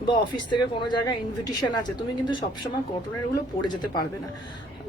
বা অফিস থেকে কোনো জায়গায় ইনভিটেশন আছে, তুমি কিন্তু সবসময় কটনের গুলো পরে যেতে পারবে না।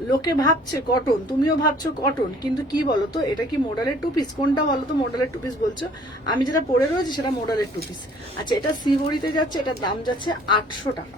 লোকে ভাবছে কটন, তুমিও ভাবছো কটন, কিন্তু কি বলতো, এটা কি মডেলের 2 পিস? কোনটা বলো তো মডেলের 2 পিস বলছো? আমি যেটা পরে রয়েছি সেটা মডেলের 2 পিস। আচ্ছা, এটা সিভরিতে যাচ্ছে, এটার দাম যাচ্ছে 800 টাকা।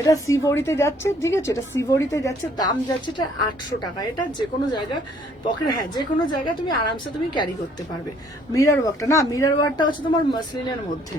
এটা সিভরিতে যাচ্ছে, ঠিক আছে, এটা সিভরিতে যাচ্ছে, দাম যাচ্ছে এটা 800 টাকা। এটা যে কোনো জায়গায় পকেট, হ্যাঁ যে কোনো জায়গায় তুমি আরামসে তুমি ক্যারি করতে পারবে। মিরার ওয়ার্কটা না, মিরার ওয়ার্কটা হচ্ছে তোমার মাসলিনের মধ্যে,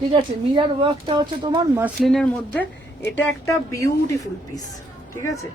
ঠিক আছে, মিরার ওয়ার্কটা হচ্ছে তোমার মাসলিনের মধ্যে। এটা একটা বিউটিফুল পিস, ঠিক আছে,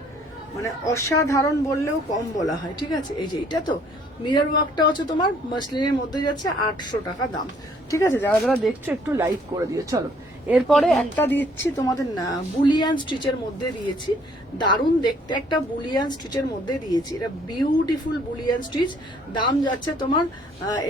মানে অসাধারণ বললেও কম বলা হয়। ঠিক আছে, এই যে এটা তো মিরার ওয়ার্কটা হচ্ছে তোমার মাসলিনের মধ্যে যাচ্ছে 800 টাকা দাম। ঠিক আছে, যারা যারা দেখছো একটু লাইক করে দিও। চলো এরপরে একটা দিচ্ছি তোমাদের না, বুলিয়ান স্টিচের মধ্যে দিয়েছি, দারুণ দেখতে একটা বুলিয়ান স্টিচের মধ্যে দিয়েছি। এটা বিউটিফুল বুলিয়ান স্টিচ, দাম যাচ্ছে তোমার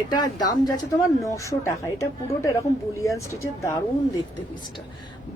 এটা দাম যাচ্ছে তোমার 900 টাকা। এটা পুরোটা এরকম বুলিয়ান স্টিচের, দারুণ দেখতে পিসটা,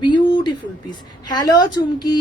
বিউটিফুল পিস। হ্যালো চুমকি,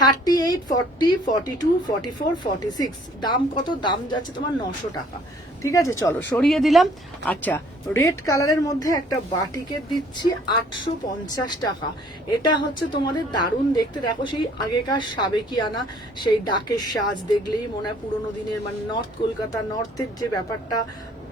38, 40, 42, 44, 46 দাম কত? দাম যাচ্ছে তোমার 900 টাকা। ঠিক আছে, চলো সরিয়ে দিলাম। আচ্ছা, রেড কালারের মধ্যে একটা বাটিকের দিচ্ছি 850 টাকা। এটা হচ্ছে তোমাদের দারুণ দেখতে, দেখো সেই আগেকার সাবেকিয়ানা সেই ডাকের সাজ দেখলেই মনে হয় পুরোনো দিনের, মানে নর্থ কলকাতা, নর্থের যে ব্যাপারটা,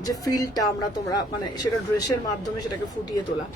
যে ফিলটা আমরা তোমরা মানে সেটা ড্রেসের মাধ্যমে সেটাকে ফুটিয়ে তোলা।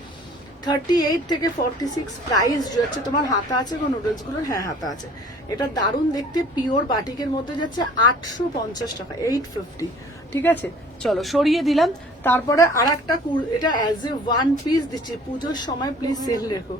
38 থেকে 46 প্রাইস যাচ্ছে তোমার। হাতা আছে গো নুডলস গুলোর? হ্যাঁ হাতা আছে। এটা দারুণ দেখতে, পিওর বাটিকের মধ্যে যাচ্ছে 850 টাকা, 850। ঠিক আছে, চলো সরিয়ে দিলাম। তারপরে আর একটা এটা অ্যাজ এ 1 পিস দিচ্ছি, পুজোর সময় প্লিজ সেল রেখো।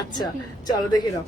আচ্ছা চলো দেখে নাও,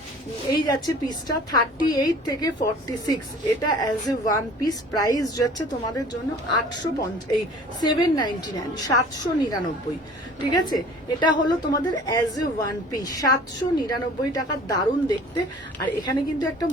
এই যাচ্ছে পিসটা 38 থেকে 46। এটা অ্যাজ এ 1 পিস, প্রাইস যাচ্ছে তোমাদের জন্য 799, 799। ঠিক আছে, এটা হলো তোমাদের অ্যাজ এ 1 পিস 799 টাকা, দারুণ দেখতে। আর এখানে কিন্তু একটা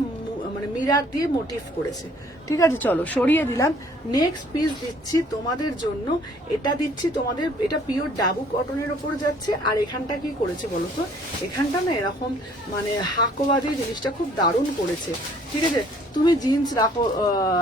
মানে মিরার দিয়ে মোটিভ করেছে। ঠিক আছে, চলো সরিয়ে দিলাম। নেক্সট পিস দিচ্ছি তোমাদের জন্য, এটা দিচ্ছি তোমাদের, এটা পিওর ডাবু কটনের ওপর যাচ্ছে। আর এখানটা কি করেছে বলো তো, এখানটা না এরকম মানে হাকোবাদী জিনিসটা খুব দারুণ করেছে। ঠিক আছে, তুমি জিন্স রাখো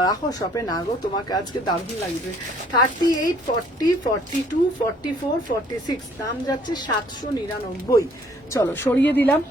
রাখো শপে না গো, তোমাকে আজকে দারুণ লাগবে। 38, 40, 42, 44, 46 দাম যাচ্ছে 799। চলো সরিয়ে দিলাম।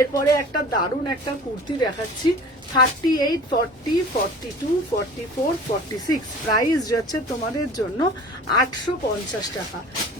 এরপরে একটা দারুণ একটা কুর্তি দেখাচ্ছি, 38, 40, 42, 44, 46 প্রাইস যাচ্ছে তোমাদের জন্য 850 টাকা।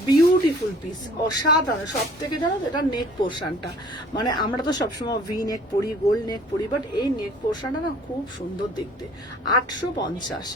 বিউটিফুল পিস, অসাধারণ। সব থেকে জানো এটা নেক পোর্শনটা, মানে আমরা তো সবসময় ভি নেক পরি, গোল নেক পরি, বাট এই নেক পোর্শনটা না খুব সুন্দর দেখতে, 850।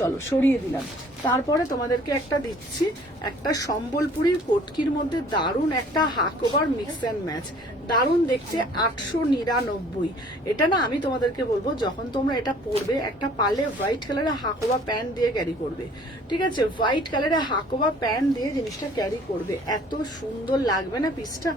চলো সরিয়ে দিলাম। তারপরে তোমাদেরকে একটা দিচ্ছি, একটা সম্বলপুরীর কটকির মধ্যে দারুণ একটা হাকোবার মিক্স অ্যান্ড ম্যাচ, দারুণ দেখতে, 899। এটা না আমি তোমাদেরকে বলবো, যখন তোমরা এটা পরবে একটা পারলে হোয়াইট কালারের হাকোবা প্যান্ট দিয়ে ক্যারি করবে। ঠিক আছে, হোয়াইট কালারের হাকোবা প্যান্ট দিয়ে জিনিসটা ক্যারি করবে, এত সুন্দর লাগবে না পিসটা।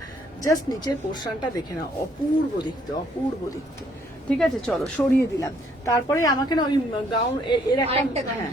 জাস্ট নিচের পোর্শনটা দেখে নাও, অপূর্ব দেখতে, অপূর্ব দেখতে। ঠিক আছে, চলো সরিয়ে দিলাম। তারপরে আমাকে না ওই গাউন এর একটা, হ্যাঁ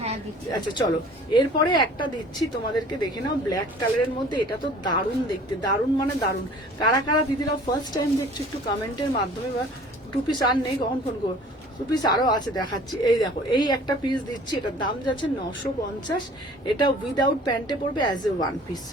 আচ্ছা চলো এরপরে একটা দিচ্ছি তোমাদেরকে, দেখে নাও ব্ল্যাক কালারের মধ্যে। এটা তো দারুণ দেখতে, দারুণ মানে দারুণ। কারা কারা দিদিরা ফার্স্ট টাইম দেখছো একটু কমেন্টের মাধ্যমে, বা 2 পিস আর নেই, কখন ফোন করো, 2 পিস আরো আছে দেখাচ্ছি। এই দেখো, এই একটা পিস দিচ্ছি, এটার দাম যাচ্ছে 950। এটা উইদাউট প্যান্টে পড়বে অ্যাজ এ 1 পিস।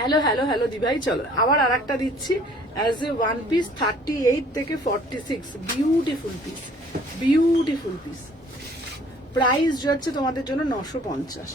হ্যালো হ্যালো হ্যালো দিভাই, চলো আবার আর একটা দিচ্ছি অ্যাজ এ 1 পিস, 38 থেকে 46 beautiful piece, beautiful piece. Price যাচ্ছে তোমাদের জন্য 950।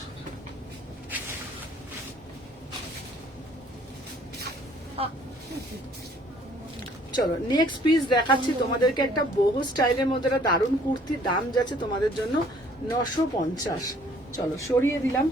চলো নেক্সট পিস দেখাচ্ছি তোমাদেরকে, একটা বহু স্টাইলের মধ্যে একটা দারুণ কুর্তি, দাম যাচ্ছে তোমাদের জন্য 950। চলো সরিয়ে দিলাম।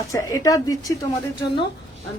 আচ্ছা, এটা দিচ্ছি তোমাদের জন্য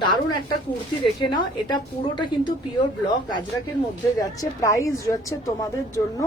দারুণ একটা কুর্তি দেখে নাও। এটা পুরোটা কিন্তু পিওর ব্লক আজরাকের মধ্যে যাচ্ছে। প্রাইস যাচ্ছে তোমাদের জন্য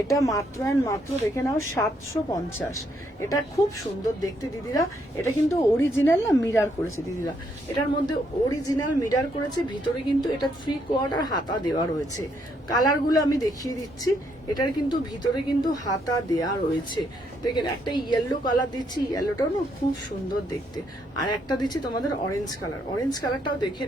এটা মাত্র অ্যান্ড মাত্র দেখে নাও 750। এটা খুব সুন্দর দেখতে দিদিরা। এটা কিন্তু অরিজিনাল না মিরার করেছে দিদিরা, এটার মধ্যে অরিজিনাল মিরার করেছে। ভিতরে কিন্তু এটা 3/4 হাতা দেওয়া রয়েছে। কালারগুলো আমি দেখিয়ে দিচ্ছি। এটার কিন্তু ভিতরে কিন্তু হাতা দেয়া রয়েছে। দেখেন একটা ইয়েলো কালার দিচ্ছি, ইয়েলোটাও না খুব সুন্দর দেখতে। আর একটা দিচ্ছি তোমাদের অরেঞ্জ কালার। অরেঞ্জ কালারটাও দেখে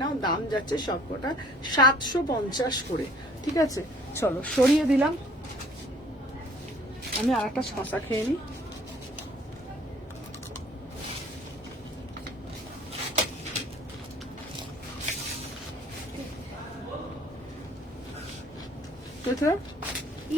নাও। দাম যাচ্ছে সবকটা 750 করে। ঠিক আছে, চলো সরিয়ে দিলাম। আমি আর একটা শশা খেয়ে নিই।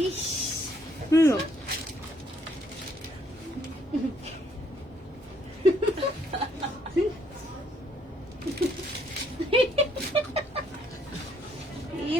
ইস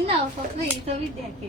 না সবাই এইসবই দেখে।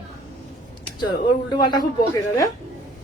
চলো, ওর উল্টো পাল্টা খুব বকে না রে,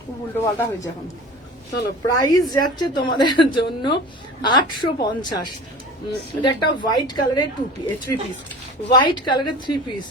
খুব উল্টো পাল্টা হয়েছে এখন। চলো, প্রাইস যাচ্ছে তোমাদের জন্য 850। এটা একটা হোয়াইট কালারের 3 পিস, হোয়াইট কালারের 3 পিস।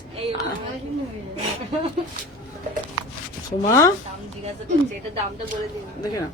সোমা দাম জিজ্ঞাসা করছে, এটা দামটা বলে দিন। দেখে না,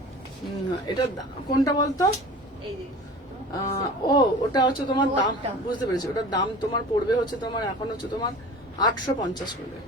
এটা কোনটা বলতো? এই যে ওটা হচ্ছে তোমার দাম, ওটা। বুঝতে পেরেছি। ওটার দাম তোমার পড়বে হচ্ছে তোমার এখন হচ্ছে তোমার 850 পড়বে।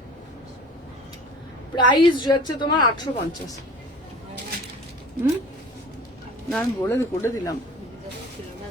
প্রাইস যাচ্ছে তোমার 850। না আমি বলে দিলাম। ছিল না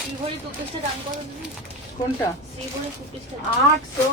শ্রীভরি টুপিসের দাম কত দিদি? কোনটা? শ্রীভরি টুপিসের 800।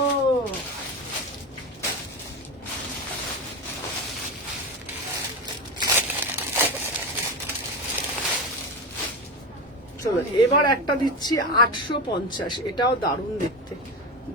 চলো, এবার একটা দিচ্ছি 850। এটাও দারুণ দেখতে,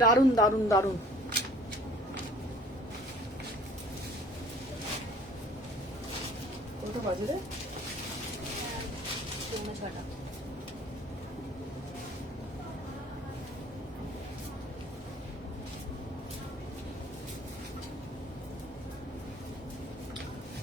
দারুণ দারুণ দারুণ। কত বাজে রে? 6টা।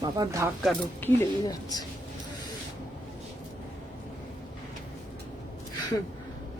বাবা ধাক্কা ধুক্কি লেগে যাচ্ছে।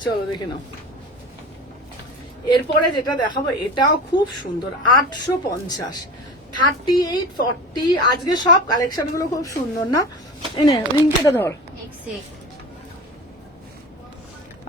চলো দেখে নাও। এরপরে যেটা দেখাবো এটাও খুব সুন্দর, 850, 38, 40। আজকে সব কালেকশন গুলো খুব সুন্দর না? এনে রিঙ্কেটা ধর।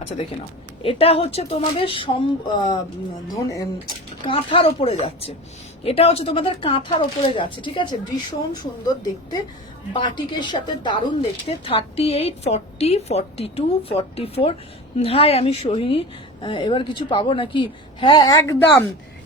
আচ্ছা দেখে নাও, এটা হচ্ছে তোমাদের কাঁথার ওপরে যাচ্ছে। এটা হচ্ছে তোমাদের কাঁথার ওপরে যাচ্ছে, ঠিক আছে? ভীষণ সুন্দর দেখতে, বাটিকের সাথে দারুণ দেখতে। 38, 40, 42, 44। হাই, আমি সোহিনী। এবার কিছু পাবো নাকি? হ্যাঁ একদম,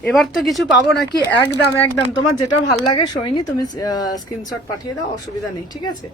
এবার তো কিছু পাবো নাকি? একদম একদম, তোমার যেটা ভাল লাগে সোহিনী তুমি স্ক্রিনশট পাঠিয়ে দাও, অসুবিধা নেই, ঠিক আছে?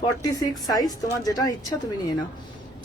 46 সাইজ, তোমার যেটা ইচ্ছা তুমি নিয়ে নাও।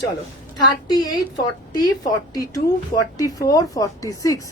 চলো, 38, 40, 42, 44, 46।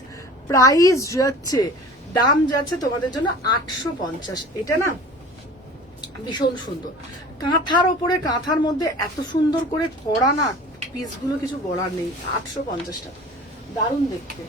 প্রাইস যাচ্ছে, দাম যাচ্ছে তোমাদের জন্য 850। এটা না ভীষণ সুন্দর, কাঁথার ওপরে, কাঁথার মধ্যে এত সুন্দর করে করা না পিসগুলো, কিছু বলার নেই। 850 টাকা, দারুণ দেখতে।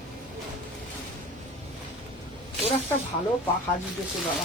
ওর একটা ভালো পাখা দিতেছে বাবা।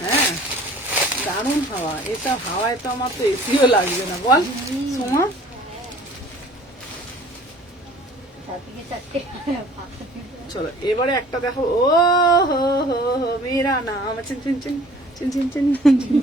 হ্যাঁ দারুণ হাওয়া, এটা হাওয়ায় তো আমার তো এসিও লাগবে না, বল সোমা? চলো এবারে একটা দেখো। ও হো হো হো মেরা নাম চিন চিন চিন চিন চিন চিন চিন।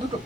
দুটো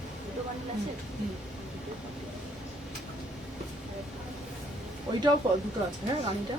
ওইটাও দুটো আছে। হ্যাঁ রানীটা,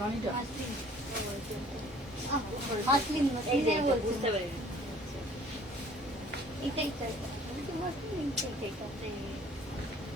রানীটা বুঝতে পারি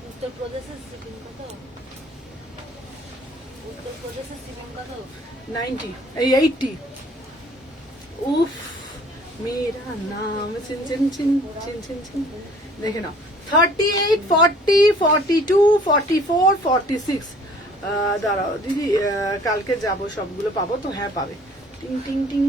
উত্তরপ্রদেশের সিকিম কত? উত্তরপ্রদেশের সিকিম কত? 90, এই 80। উফ মেরা নাম চিন চিন চিন চিন চিন চিন। দেখে নাও, 38, 40, 42, 44, 46। দাঁড়াও দিদি, কালকে যাব, সবগুলো পাবো তো? হ্যাঁ পাবে। টিং টিং টিং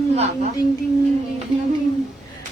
টিং টিং টিং টিং।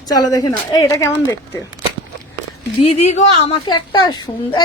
চলো দেখে নাও। এই এটা কেমন দেখতে দিদি গো, আমাকে একটা সুন্দর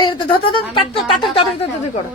তাড়াতাড়ি করো,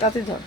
তাতে ধর।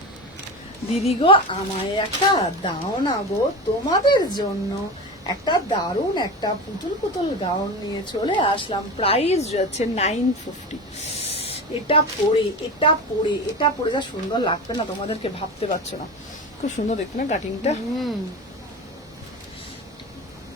দিদি গো আমায় একটা দাও না গো, তোমাদের জন্য একটা দারুণ একটা পুতুল পুতুল গাউন নিয়ে চলে আসলাম। প্রাইস যাচ্ছে 950। এটা পরে যা সুন্দর লাগবে না তোমাদেরকে ভাবতে পারছো না, খুব সুন্দর দেখতে না কাটিংটা।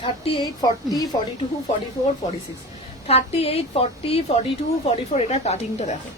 38, 40, 42, 44, 46, 38, 40, 42, 44, এটা কাটিংটা দেখো,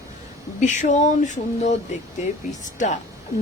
ভীষণ সুন্দর দেখতে পিসটা।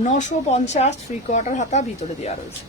950 3/4 হাতা ভিতরে দেওয়া রয়েছে,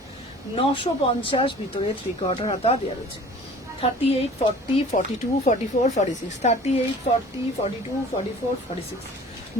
950 ভিতরে 3/4 হাতা দেওয়া রয়েছে। 38, 40, 42, 44, 46, 38, 40, 42, 44, 46,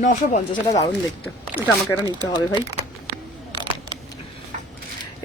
950। এটা দারুণ দেখতে, এটা আমাকে এটা নিতে হবে ভাই,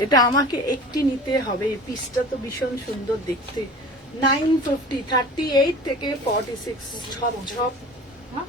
এটা আমাকে একটি নিতে হবে। এই পিসটা তো ভীষণ সুন্দর দেখতে। 950, 38 থেকে 46, ঝপ ঝপ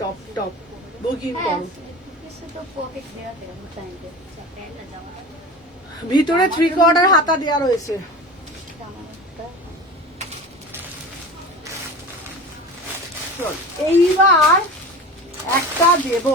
টপ টপ বুকিং করো। ভিতরে 3/4 হাতা দেওয়া রয়েছে। এইবার একটা দেব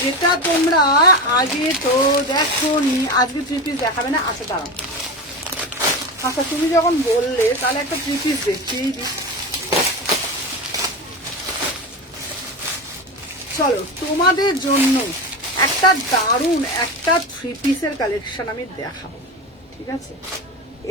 যেটা তোমরা আগে তো দেখোনি, আজকে 3 পিস দেখাবে না? আচ্ছা দাঁড়াও, আচ্ছা তুমি যখন বললে তাহলে একটা 3 পিস দেখছি। চলো তোমাদের জন্য একটা দারুণ একটা 3 পিসের কালেকশন আমি দেখাবো, ঠিক আছে?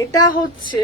এটা হচ্ছে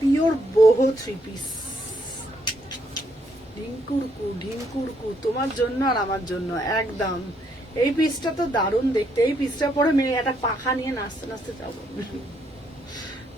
পিওর বোহো 3 পিস, ঢিঙ্কুরকু তোমার জন্য আর আমার জন্য একদম। এই পিসটা তো দারুণ দেখতে, এই পিসটা পরে মেয়ে একটা পাখা নিয়ে নাচতে নাচতে যাবো।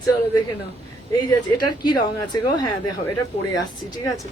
চলো দেখে নাও। এই যে এটার কি রং আছে গো? হ্যাঁ দেখো, এটা পরে আসছি, ঠিক আছে?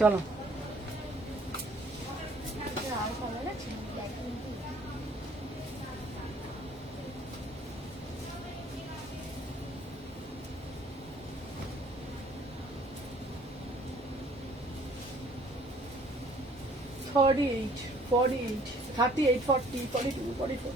চলো। $48, $48, $38, $40, $42, $44।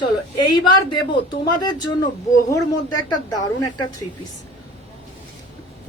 চলো এইবার দেব তোমাদের জন্য বোহোর মধ্যে একটা দারুণ একটা 3 পিস,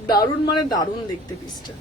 দারুণ মানে দারুণ দেখতে পিসটা।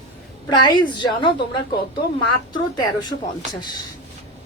প্রাইস জানো তোমরা কত? মাত্র 1350।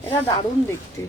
এটা দারুণ দেখতে।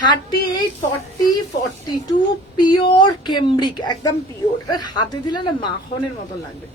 38, 40, 42 পিওর কেমব্রিক, একদম পিওর। এটা হাতে দিলে না মাখনের মতন লাগবে,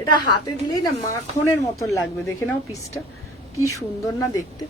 এটা হাতে দিলেই না মাখনের মতন লাগবে। দেখে নাও পিসটা কি সুন্দর না দেখতে।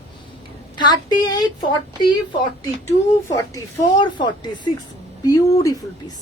38, 40, 42, 44, 46, beautiful piece,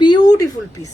beautiful piece.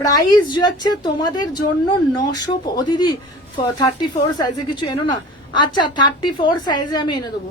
Price যাচ্ছে তোমাদের জন্য 900। ও দিদি 34 সাইজে কিছু এনো না? আচ্ছা 34 সাইজে আমি এনে দেবো,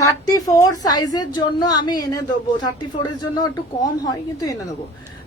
34 সাইজের জন্য আমি এনে দেবো। 34 এর জন্য একটু কম হয় কিন্তু এনে দেবো।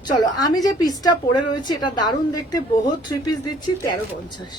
চলো আমি যে পিসটা পরে রয়েছে এটা দারুণ দেখতে, বহু 3 পিস দিচ্ছি 1350,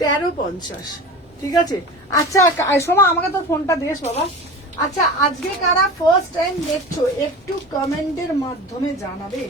1350, ঠিক আছে? আচ্ছা সোমা আমাকে তো ফোনটা দিস বাবা। আচ্ছা আজকে কারা ফার্স্ট টাইম দেখছো একটু কমেন্টের মাধ্যমে জানাবে।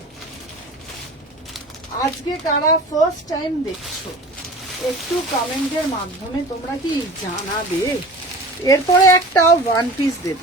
আজকে কারা ফার্স্ট টাইম দেখছো একটু কমেন্টের মাধ্যমে তোমরা কি জানাবে। এরপরে একটা 1 পিস দেব।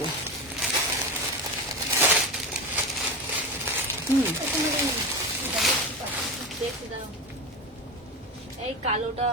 এই কালোটা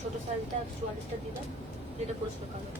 ছোট সাইজটা 44টা দিলাম, যেটা পরিষ্কার কালো।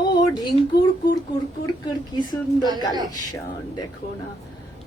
ও ঢিঙ্কুর কুর কুর কুর কুর কি সুন্দর কালেকশন দেখো না।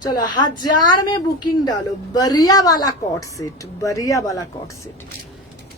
चलो 1000 में बुकिंग डालो, बरिया वाला कॉट सेट, बरिया वाला कॉट सेट।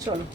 चलो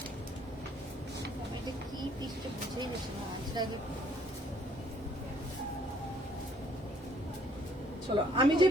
চলো আমি যে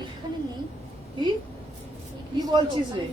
কি বলছিস রে?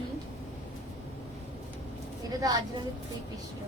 এটা তো আজরালের 3 পিসটা।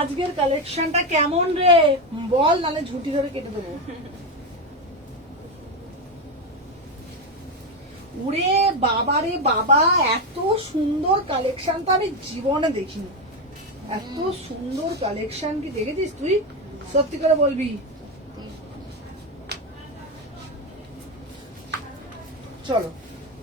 আজকের কালেকশনটা কেমন রে বল, নালে ঝুটি ধরে কেটে দেবো। উরে বাবা রে বাবা, এত সুন্দর কালেকশন তো আমি জীবনে দেখিনি। এত সুন্দর কালেকশন কি দেখেছিস তুই? সত্যি করে বলবি। চলো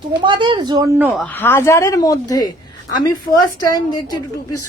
তোমাদের জন্য 1000-এর মধ্যে আমি ফার্স্ট টাইম দেখছি একটু 2 পিস।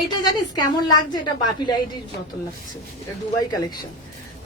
এইটা জানিস কেমন লাগছে? এটা বাপি লাইটের মতন লাগছে, এটা দুবাই কালেকশন।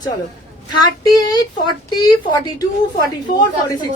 চলো 38, 40, 42, 44, 46।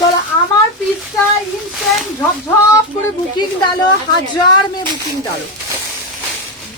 চলো আমার পিসটা ইনস্ট্যান্ট ঝপঝপ করে बुकिंग डालो, 1000 में बुकिंग डालो।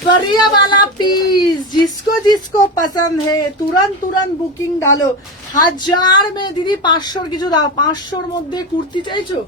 बढ़िया वाला पीस जिसको जिसको पसंद है तुरंत तुरंत बुकिंग डालो। 1000 में দিদি 500 কিছু দাও, 500-র মধ্যে কুর্তি চাইছো?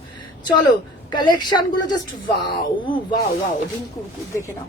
চলো কালেকশন গুলো জাস্ট ওয়াও ওয়াও ওয়াও, কুরকুর দেখে নাও।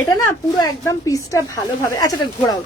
এটা না পুরো একদম পিসটা ভালোভাবে, আচ্ছা এটা ঘোরাও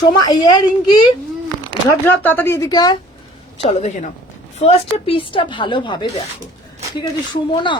সোমা, রিঙ্কি ঝপঝপ তাড়াতাড়ি এদিকে আয়। চলো দেখে নাও ফার্স্ট পিসটা ভালোভাবে দেখো, ঠিক আছে? সুমনা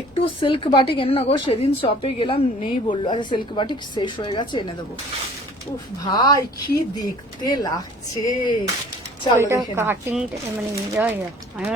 একটু সিল্ক বাটিক এনে না গো, সেদিন শপে গেলাম নেই বললো। আচ্ছা সিল্ক বাটিক শেষ হয়ে গেছে, এনে দেবো। উফ ভাই কি দেখতে লাগছে। চলো দেখে নাও। কাটিং মানে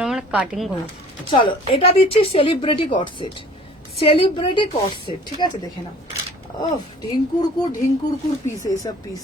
আমি কাটিং করব। চলো এটা দিচ্ছি সেলিব্রিটি কটসেট, সেলিব্রিটি কটসেট, ঠিক আছে? দেখে নাও ও ঢিঙ্কুরকুর পিস, এইসব পিস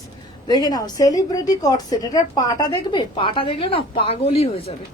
দেখে নাও। সেলিব্রিটি কটসেট, এটার পাটা দেখবে, পাটা দেখলে না পাগলই হয়ে যাবে।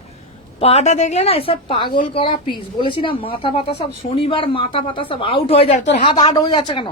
পাটা দেখলে না এসব পাগল করা পিস। বলেছি না মাথা পাতা সব, শনিবার মাথা পাতা সব আউট হয়ে যাবে। তোর হাত আউট হয়ে যাচ্ছে কেন?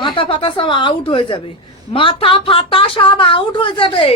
মাথা পাতা সব আউট হয়ে যাবে, মাথা ফাতা সব আউট হয়ে যাবে।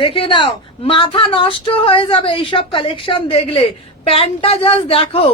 দেখে নাও মাথা নষ্ট হয়ে যাবে এইসব কালেকশন দেখলে। প্যান্টটা জাস্ট দেখো,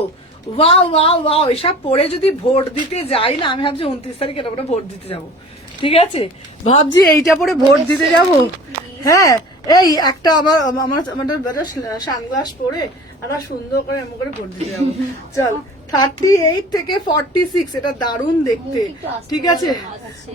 ওয়াও ওয়াও ওয়াও। এসব পরে যদি ভোট দিতে যাই না, আমি ভাবছি 29 তারিখ এটা পরে ভোট দিতে যাব, ঠিক আছে? ভাবছি এইটা পরে ভোট দিতে যাব। হ্যাঁ এই একটা আমার সানগ্লাস পরে একটা সুন্দর করে এমন করে ভোট দিতে যাবো। চল 38 থেকে 46, এটা দারুণ দেখতে, ঠিক আছে?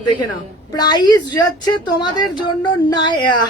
দেখে নাও প্রাইস যাচ্ছে তোমাদের জন্য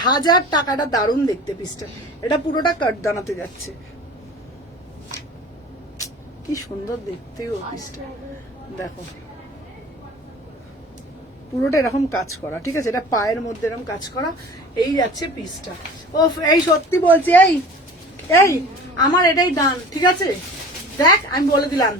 1000 টাকাটা। দারুণ দেখতে পিসটা, এটা পুরোটা কাটদানাতে যাচ্ছে, কি সুন্দর দেখতে ও পিসটা। দেখো পুরোটা এরকম কাজ করা, ঠিক আছে? এটা পায়ের মধ্যে এরকম কাজ করা, এই যাচ্ছে পিসটা। ও এই সত্যি বলছি, এই আমার এটাই ডান, ঠিক আছে? দেখ আমি বলে দিলাম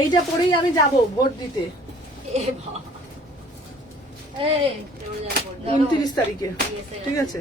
এইটা পরেই আমি যাব ভোট দিতে 29 তারিখে, ঠিক আছে?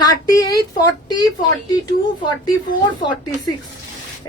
38, 40, 42, 44, 46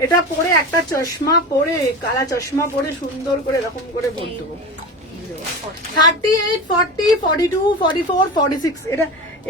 এটা পরে একটা চশমা পরে, কালা চশমা পরে সুন্দর করে এরকম করে ভোট দেবো। 38, 40, 42, 44, 46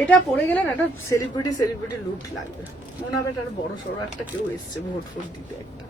এটা পরে গেলে না একটা সেলিব্রিটি লুক লাগবে, মনে হবে এটা বড় সড়ো একটা কেউ এসছে ভোট দিতে, একটা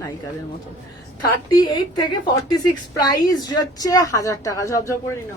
নায়িকাদের মতো। 38 থেকে 46 প্রাইস হচ্ছে 1000 টাকা। ঝপঝপ করে নিন।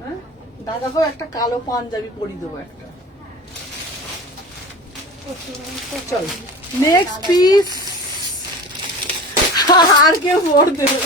হ্যাঁ দাদাকেও একটা কালো পাঞ্জাবি পরিয়ে দেবো একটা। চল নেক্সট পিস। আর কেউ ভোট দেবে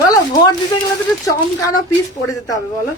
বলো? ভোট দিতে গেলে তো চমকানো পিস পরে যেতে হবে, বলো?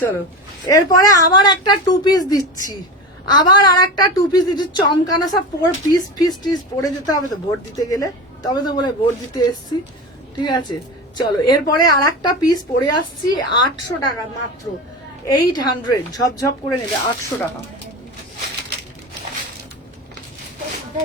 চলো এরপরে আবার একটা 2 পিস দিচ্ছি, আবার আর একটা 2 পিস দিচ্ছি চমকানো সব পিস পরে যেতে হবে তো ভোট দিতে গেলে, তবে তো বলে ভোট দিতে এসছি, ঠিক আছে? চলো এরপরে আর একটা পিস পরে আসছি 800 টাকা মাত্র, 800। ঝপঝপ করে নেবে 800 টাকা।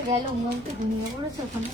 গেল ঘুমিয়ে পড়েছে ওখানে।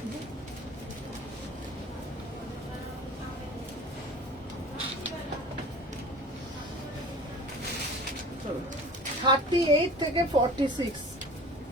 38 থেকে 46,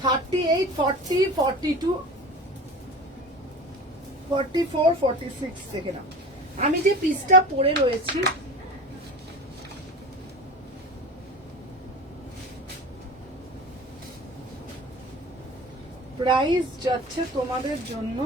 38, 40, 42, 44, 46 থেকে না আমি যে পিসটা পরে রয়েছি, প্রাইস যাচ্ছে তোমাদের জন্য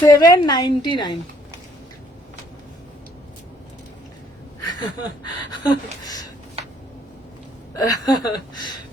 $799।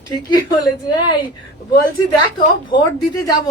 ঠিকই বলেছে। এই বলছি দেখো ভোট দিতে যাব,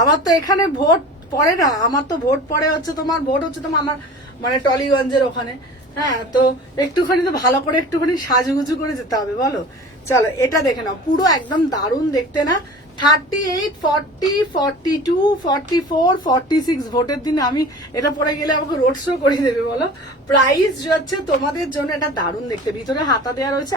আমার তো এখানে ভোট পড়ে না, আমার তো ভোট পড়ে হচ্ছে তোমার ভোট হচ্ছে তোমার আমার মানে টলিগঞ্জের ওখানে। হ্যাঁ তো একটুখানি তো ভালো করে একটুখানি সাজুগুজু করে যেতে হবে, বলো? চলো এটা দেখে নাও, পুরো একদম দারুণ দেখতে না? 38, 40, 42, 44, 46 ভোটের দিন আমি এটা পরে গেলে আমাকে রোড শো করে দেবে বলো। প্রাইস হচ্ছে তোমাদের জন্য এটা দারুণ দেখতে, ভিতরে হাতা দেওয়া রয়েছে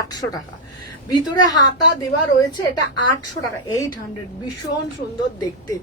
800 টাকা, ভিতরে হাতা দেওয়া রয়েছে এটা 800 টাকা, 800, ভীষণ সুন্দর দেখতে।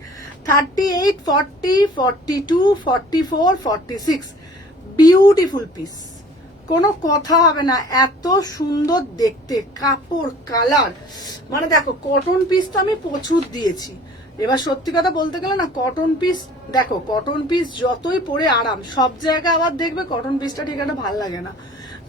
38, 40, 42, 44, 46 বিউটিফুল পিস, কোনো কথা হবে না, এত সুন্দর দেখতে, কাপড় কালার, মানে দেখো কটন পিস তো আমি প্রচুর দিয়েছি। এবার সত্যি কথা বলতে গেলে না, কটন পিস দেখো, কটন পিস যতই পরে আরাম, সব জায়গায় আবার দেখবে কটন পিসটা ঠিক একটা ভালো লাগে না,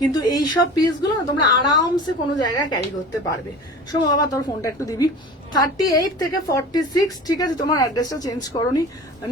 কিন্তু এই সব পিসগুলো না তোমরা আরামসে কোনো জায়গায় ক্যারি করতে পারবে। শোনো বাবা, তোর ফোনটা একটু দিবি। 38 থেকে 46, ঠিক আছে, তোমার অ্যাড্রেসটা চেঞ্জ করোনি?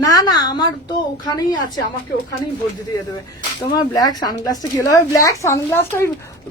না না, আমার তো ওখানেই আছে, আমাকে ওখানেই ভোট দিতে যেতে হবে। তোমার ব্ল্যাক সানগ্লাসটা কি হলো? ব্ল্যাক সানগ্লাসটা ওই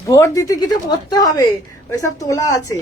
ভোট দিতে গিয়ে পড়তে হবে, ওইসব তোলা আছে।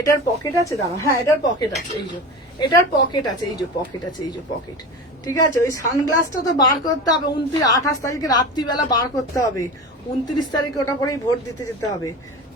এটার পকেট আছে, দাঁড়া, হ্যাঁ এটার পকেট আছে, এই যে এটার পকেট আছে, এই যে পকেট আছে, এই যে পকেট, ঠিক আছে। ওই সানগ্লাসটা তো বার করতে হবে 28 তারিখে রাত্রিবেলা বার করতে হবে, 29 তারিখে ওটা পরেই ভোট দিতে যেতে হবে।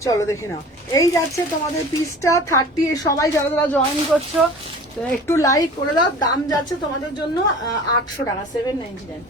চলো দেখে নাও, এই যাচ্ছে তোমাদের পিসটা 30। সবাই যারা যারা জয়েন করছো তো একটু লাইক করে দাও। দাম যাচ্ছে তোমাদের জন্য 800 টাকা, 799।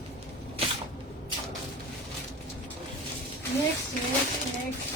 Next next next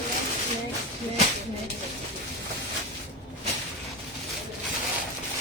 next next next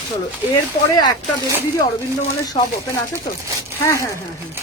চলো, এরপরে একটা দেবে দিদি, অরবিন্দ মলের সব ওপেন আছে তো? হ্যাঁ হ্যাঁ হ্যাঁ হ্যাঁ,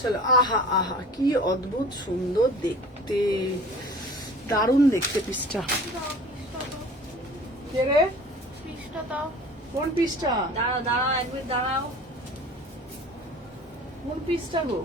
চলো। আহা আহা, কি অদ্ভুত সুন্দর দেখতে, দারুণ দেখতে পিসটা। কে রে? কোন পিসটা? দাঁড়াও দাঁড়াও, একবার দাঁড়াও। কোন পিসটা গো?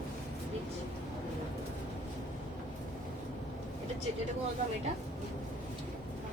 এটা কোন দাম? এটা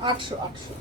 800, 800।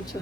আচ্ছা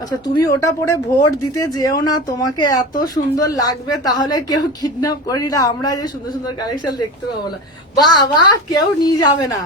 আচ্ছা, তুমি ওটা পরে ভোট দিতে যেও না, তোমাকে এত সুন্দর লাগবে, তাহলে কেউ কিডন্যাপ করি না, আমরা যে সুন্দর সুন্দর কালেকশন দেখতে পাবো না। বাবা, কেউ নিয়ে যাবে না,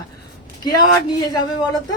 কে আবার নিয়ে যাবে বলো তো?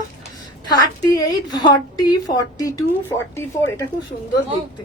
38, 40, 42, 44, এটা খুব সুন্দর দেখতে,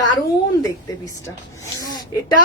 দারুণ দেখতে পিসটা। এটা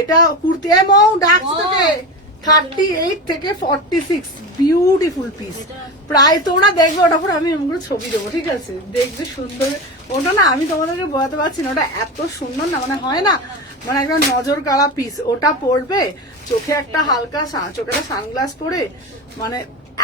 এটা কুর্তি, এমন ডাকছে তোকে। 38 থেকে 46 বিউটিফুল পিস। প্রায় তোমরা দেখবে, ওটা পরে আমি এমন করে ছবি দেবো, ঠিক আছে, দেখবে সুন্দর। ওটা না আমি তোমাদেরকে বোঝাতে পারছি না, ওটা এত সুন্দর না, মানে হয় না, মানে একদম নজর কাড়া পিস। ওটা পরবে, চোখে একটা হালকা চোখে একটা সানগ্লাস পরে, মানে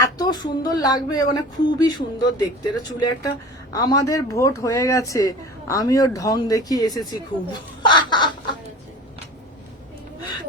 এত সুন্দর লাগবে, মানে খুবই সুন্দর দেখতে। এটা চুলে একটা, আমাদের ভোট হয়ে গেছে, আমিও ঢং দেখিয়ে এসেছি খুব।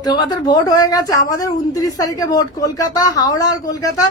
তোমাদের ভোট হয়ে গেছে, আমাদের 29 তারিখে ভোট, কলকাতা, হাওড়া আর কলকাতা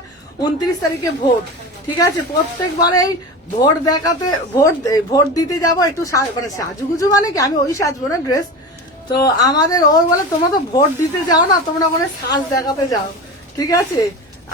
29 তারিখে ভোট, ঠিক আছে। প্রত্যেকবারেই ভোট দেখাতে, ভোট দিতে যাব একটু মানে সাজুগুজু, মানে কি আমি ওই সাজবো না ড্রেস তো, আমাদের ওর বলে তোমরা তো ভোট দিতে যাও না, তোমরা বলে সাজ দেখাতে যাও, ঠিক আছে।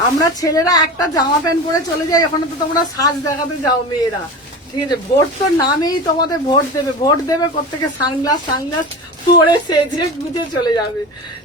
আমরা ছেলেরা একটা জামা প্যান্ট পরে চলে যাই, ওখানে তো তোমরা সাজ দেখাতে যাও মেয়েরা, ঠিক আছে। ভোট তো নামেই তোমাদের ভোট দেবে, ভোট দেবে কোত্থেকে, সানগ্লাস পরে সেজে গুজে চলে যাবে।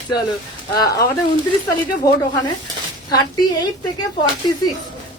চলো, আমাদের 29 তারিখে ভোট ওখানে। 38 থেকে 46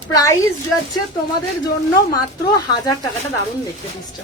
প্রাইস যাচ্ছে তোমাদের জন্য মাত্র 1000 টাকাটা, দারুণ দেখতে পিসটা।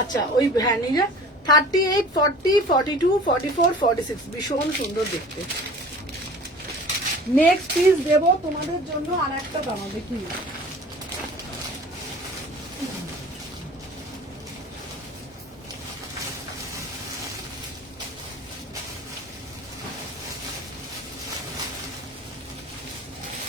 আচ্ছা, ওই হ্যাঁ নিজে 38, 40, 42, 44, 46 ভীষণ সুন্দর দেখতে। নেক্সট পিস দেবো তোমাদের জন্য আর একটা দাম দেখি।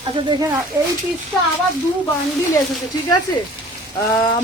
আচ্ছা দেখে না, এই পিসটা আবার 2 বান্ডিল এসেছে, ঠিক আছে।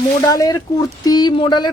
মোডালের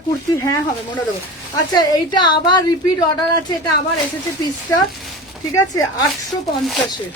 কুর্তি, হ্যাঁ হবে, মোডা দেবো। আচ্ছা, এইটা আবার রিপিট অর্ডার আছে, এটা আবার এসেছে পিসটা, ঠিক আছে, 850-এর।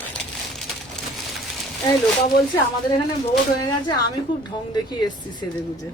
এই লোকা বলছে আমাদের এখানে ভোট হয়ে গেছে, আমি খুব ঢং দেখিয়ে এসছি সেজে গুজে।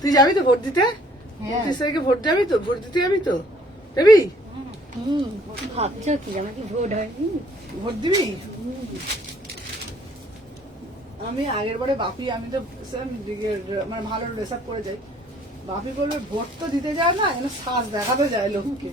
তুই যাবি তো ভোট দিতে? 29 তারিখে ভোট যাবি তো? ভোট দিতে যাবি তো? দেবি? ভাবছো কি আমার কি ভোট হয়নি? ভোট দিবি? আমি আগের বারে বাপি, আমি তো মানে ভালো ড্রেস আপ করে যাই, বাপি বলবে ভোট তো দিতে যাও না, এখানে সাজ দেখাতে যায় লোককে।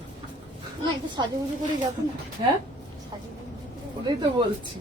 না, একটু সাজুগুজু করে যাবো না? হ্যাঁ, সাজুগুজু করে ওটাই তো বলছি।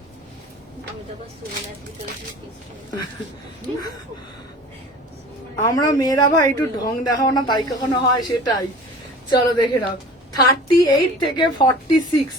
আমি তো আবার সুমনার ভিতরে আমরা মেয়েরা ভাই একটু ঢং দেখাও না, তাই কখনো হয়, সেটাই। চলো দেখে নাও 38 থেকে 46,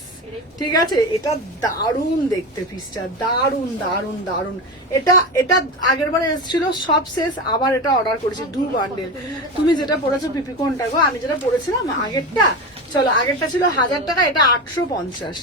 ঠিক আছে। এটা দারুণ দেখতে পিসটা, দারুণ দারুণ দারুণ। এটা এটা আগের বারে এসেছিল, সব শেষ, আবার এটা অর্ডার করেছি 2 বান্ডেল। তুমি যেটা পড়েছো পিপি কোনটা গো? আমি যেটা পড়েছিলাম আগেরটা, চলো আগেরটা ছিল 1000 টাকা, এটা 850।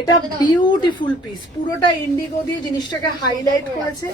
এটা বিউটিফুল পিস, পুরোটা ইন্ডিগো দিয়ে জিনিসটাকে হাইলাইট করেছে,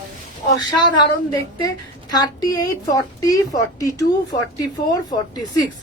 অসাধারণ দেখতে। 38, 40, 42, 44, 46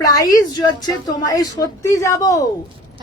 প্রাইস যাচ্ছে তোমার। এই সত্যি যাবো,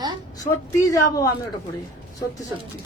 হ্যাঁ সত্যি যাবো আমি ওটা পরে, সত্যি সত্যি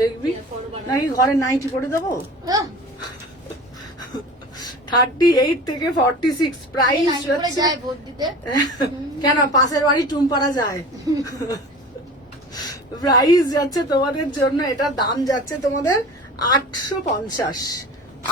দেখবি নাকি ঘরে নাইটি পরে দেবো। 38 থেকে 46 প্রাইস যাচ্ছে। যায় ভোট দিতে। কেন পাশের বাড়ি টুমপাড়া যায়। প্রাইস যাচ্ছে তোমাদের জন্য, এটা দাম যাচ্ছে তোমাদের 850।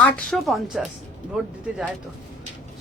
850 ভোট দিতে যায় তো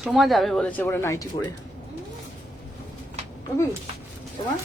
সোমা যাবে বলেছে ওরা নাইটি পরে। বুঝলি তোমার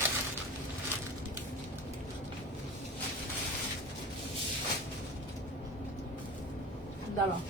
দাঁড়াও,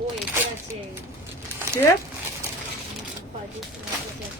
ও এসে আছে কে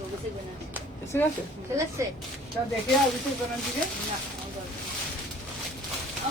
অভিষেক ব্যানার্জি এসে গেছে? চলেছে তা দেখে অভিষেক ব্যানার্জিকে। না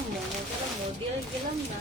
মনে করো মোদি আর গেলাম না।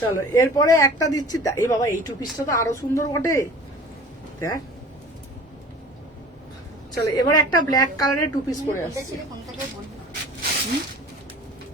চলো এরপরে একটা দিচ্ছি, এই বাবা এই টু পিসটা তো আরো সুন্দর বটে, দেখ। চলো এবার একটা ব্ল্যাক কালারের টু পিস পরে কোনটা আসছে। ছেড়ে কোনটাকে বলবো,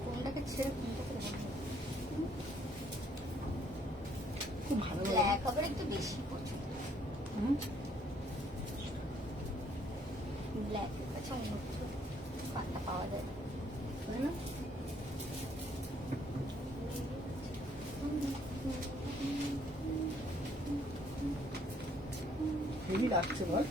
কোনটাকে ছেড়ে কোনটাকে বলবো। খুব ভালো লাগে। ব্ল্যাক আবার একটু বেশি পছন্দ, হুম, ব্ল্যাক এর কাছে অন্য কিছু পাতা পাওয়া যায় না। তাই না? হেভি লাগছে বল,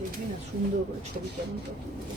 দেখবি না সুন্দর করে ছবি কেমন তো তুলবে।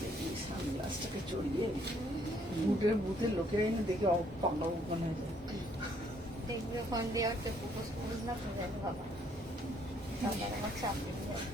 দেখবি সানগ্লাসটাকে চড়িয়ে বুথের লোকেরা এনে দেখে পাগল মনে হয়ে যায়। দেখবি ওখান দিয়ে একটা প্রপোজ করিস না তো দেখ বাবা, তাহলে আমার চাপ দিয়ে যাবে।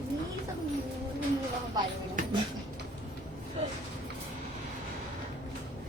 এই সব নিয়ে বাবা বাইরে বেরোবে।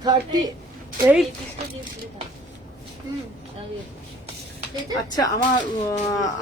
38। হুম আচ্ছা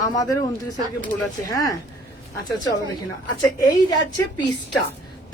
আমাদের 29 তারিখে ভোট আছে, হ্যাঁ। আচ্ছা চলো দেখি না। আচ্ছা এই যাচ্ছে পিসটা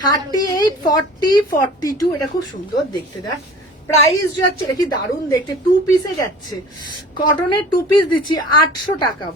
38, 40, 42, এটা খুব সুন্দর দেখতে, দেখ। প্রাইস যাচ্ছে, এটা কি দারুণ দেখতে, 2 পিসে যাচ্ছে। কটনের 2 পিস দিচ্ছি 800 টাকা।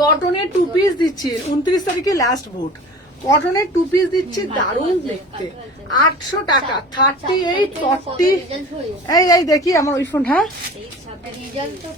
কটনের 2 পিস দিচ্ছি, 29 তারিখে লাস্ট ভোট। কটনের 2 পিস দিচ্ছি, দারুণ দেখতে, 800 টাকা। 38, 40, এই দেখি আমার ওই ফোন, হ্যাঁ রেজাল্ট তো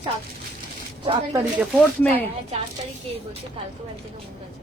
4 তারিখে 4 মে। 4 তারিখে বলছে, কালকেও এক জায়গায় ভোট আছে।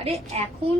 আরে এখন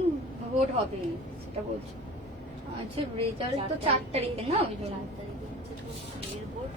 ভোট হবে সেটা বলছি। আচ্ছা রেজাল্ট তো 4 তারিখে না, ওই জন্য 4 তারিখে হচ্ছে তো এর ভোট,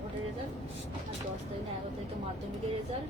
ভোটের রেজাল্ট, আর 10 তারিখে 11 তারিখে মাধ্যমিকের রেজাল্ট,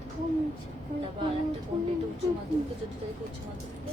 তারপর আরেকটা কোন ডেটে উচ্চ মাধ্যমিক, 14 তারিখে উচ্চ মাধ্যমিকে।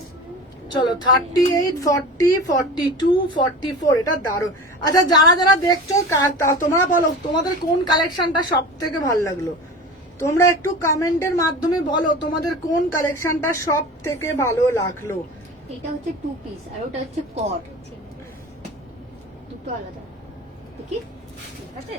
চলো 38, 40, 42, 44, এটা দারুণ। আচ্ছা যারা যারা দেখছো তোমরা বলো তোমাদের কোন কালেকশনটা সব থেকে ভালো লাগলো। তোমরা একটু কমেন্টের মাধ্যমে বলো তোমাদের কোন কালেকশনটা সব থেকে ভালো লাগলো। এটা হচ্ছে 2 পিস আর ওটা হচ্ছে কট, দুটো আলাদা। দেখি ঠিক আছে।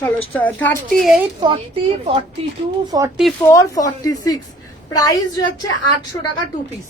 চলো 38, 40, 42, 44, 46 প্রাইস যাচ্ছে 800 টাকা 2 পিস।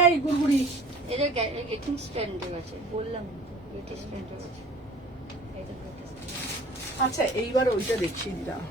এই গুড়গুড়ি এদের গেটিং স্ট্যান্ডার্ড আছে, বললাম গেটিং স্ট্যান্ডার্ড আছে। আচ্ছা এইবার ওইটা দেখিয়ে দিলাম।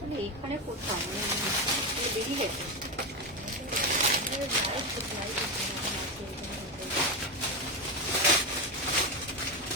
মানে এখানে কোথাও মানে বেরিয়ে গেছে।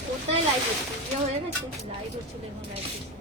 কোথায় লাইভ হচ্ছে, ইয়ে হয়ে গেছে লাইভ হচ্ছিল, এখন লাইভ হচ্ছে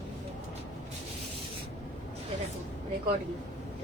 এরকম রেকর্ডিং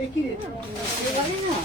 একই রেট বলে না।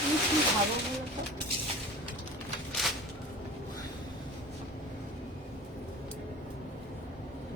তুমি কি ভাবো বলো তো?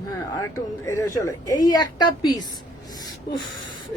হ্যাঁ আর একটা এটা চলো এই একটা পিস, উফ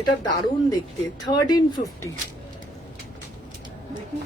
এটা দারুণ দেখতে, 1350। দেখি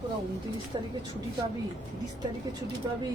তোরা 29 তারিখে ছুটি পাবি, 30 তারিখে ছুটি পাবি,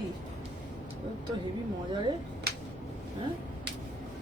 তোর তো হেভি মজা রে। হ্যাঁ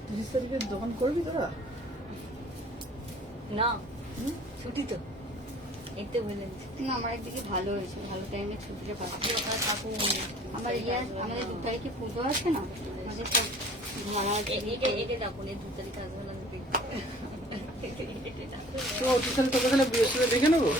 30 তারিখে দোকান করবি তোরা? না ছুটি তো এতে বলেন না আমার একদিকে ভালো হয়েছে, ভালো টাইমে ছুটিটা পাচ্ছি। ওখানে থাকুন। আমার আমাদের 2 তারিখে পুজো আছে না, আমাদের সব ভাড়া একে ডাকুন, এই 2 তারিখ আসবে না। তো তাহলে তোকে তাহলে বৃহস্পতি দেখে নেবো।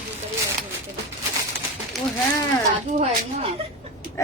ও হ্যাঁ দাদু হয় না,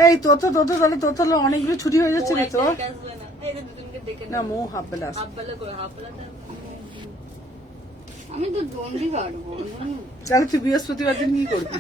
এই তোর তাহলে অনেকগুলো ছুটি হয়ে যাচ্ছে রে তোর। আসবে না, এই যে দুদিনকে দেখে না মো হাফ বেলা আসবে। হাফ বেলা করে, হাফ বেলা আমি তো দণ্ডি পারবো। তাহলে তুই বৃহস্পতিবার দিন কি করবি?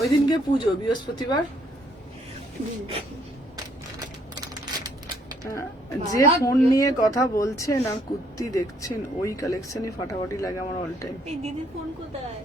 ওই দিনকে পুজো, বৃহস্পতিবার। যে ফোন নিয়ে কথা বলছেন আর কুর্তি দেখছেন ওই কালেকশনই ফাটাফাটি লাগে আমার অল টাইম। এই দিদির ফোন কোথায়?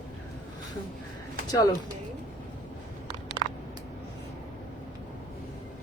চলো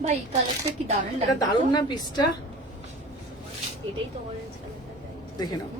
ভাই কালারটা কি দারুণ এটা লাগছে। দারুণ না পিসটা? এটাই তো অরেঞ্জ কালারটা। দেখে নাও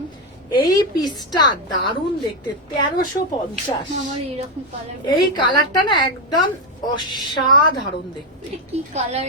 এই পিসটা দারুণ দেখতে, 1350। আমার এরকম কালার, এই কালারটা না একদম অসাধারণ দেখতে। কি কালার,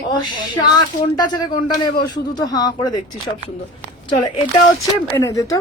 কোনটা ছেড়ে কোনটা নেবো, শুধু তো হাঁ করে দেখছি, সব সুন্দর। চলো এটা হচ্ছে এনে দে তো।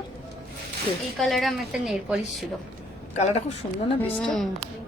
এই কালারে আমার একটা নেল পলিশ ছিল। কালারটা খুব সুন্দর না পিসটা?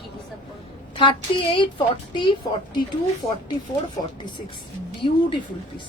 কি হিসাব করবো? 38, 40, 42, 44, 46 বিউটিফুল পিস।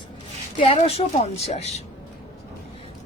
1350,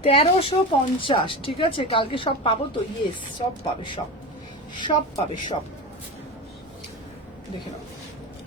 1350। ঠিক আছে কালকে সব পাবো তো? ইয়েস সব পাবে, সব পাবে সব। দেখে নাও।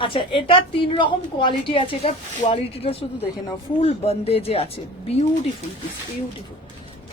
আচ্ছা এটা 3 রকম কোয়ালিটি আছে, এটা কোয়ালিটিটা শুধু দেখে নাও, ফুল বন্দেজে আছে, বিউটিফুল পিস, বিউটিফুল।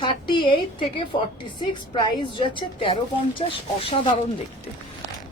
38 থেকে 46, প্রাইস যাচ্ছে 1350। অসাধারণ দেখতে,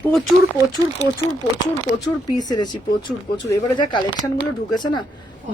প্রচুর প্রচুর প্রচুর প্রচুর প্রচুর পিস এনেছি, প্রচুর প্রচুর। এবারে যা কালেকশন গুলো ঢুকেছে না,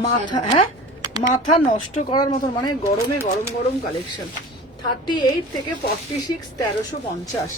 মাথা মাথা নষ্ট করার মতন, মানে গরমে গরম গরম কালেকশন। 38 থেকে 46, 1350।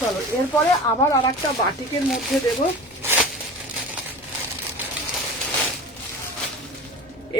চলো এরপরে আবার আর একটা বাটিকের মধ্যে দেব।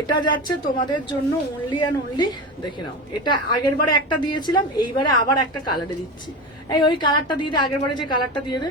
এটা যাচ্ছে তোমাদের জন্য অনলি অ্যান্ড অনলি, দেখে নাও। এটা আগের বারে একটা দিয়েছিলাম, এইবারে আবার একটা কালারে দিচ্ছি। এই ওই কালারটা দিয়ে দে, আগের বারে যে কালারটা দিয়ে দে,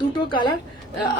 দুটো কালার।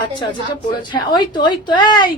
আচ্ছা যেটা পড়েছে, হ্যাঁ ওই তো এই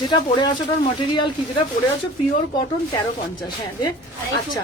যেটা পড়ে আছো ওটার ম্যাটেরিয়াল কি? যেটা পড়ে আছো পিওর কটন, 1350। হ্যাঁ যে আচ্ছা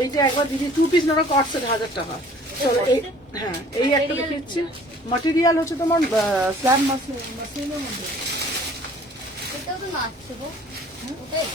এইটা একবার দিদি 2 পিস না কট সেট 1000 টাকা। চলো এই হ্যাঁ এই একটা দেখাচ্ছি। ম্যাটেরিয়াল হচ্ছে তোমার স্ল্যাব মাসলিনের মধ্যে। এটাও তো নাচছে গো, ওটাই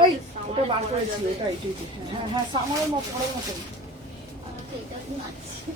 ওই ওটা বার করেছি, এটা এইটাই। হ্যাঁ হ্যাঁ সামারের মতো আমার তো এটা তো নাচছে।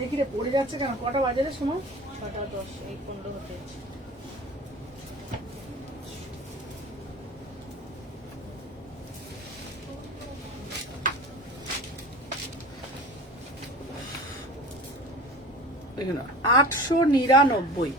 এই কি রে পড়ে যাচ্ছে কেন? কটা বাজে রে সময়? 6:10, এই 15 হতে যাচ্ছে। দেখে নাও 899।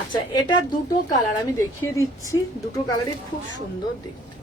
আচ্ছা এটা দুটো কালার আমি দেখিয়ে দিচ্ছি, দুটো কালারই খুব সুন্দর দেখতে।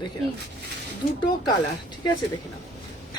দেখে নাও দুটো কালার, ঠিক আছে দেখে নাও।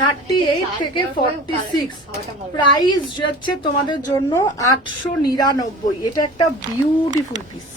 38 থেকে 46, প্রাইস যাচ্ছে তোমাদের জন্য 899। এটা একটা বিউটিফুল পিস,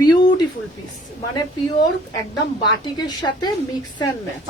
বিউটিফুল পিস, মানে পিওর একদম বাটিকের সাথে মিক্স অ্যান্ড ম্যাচ,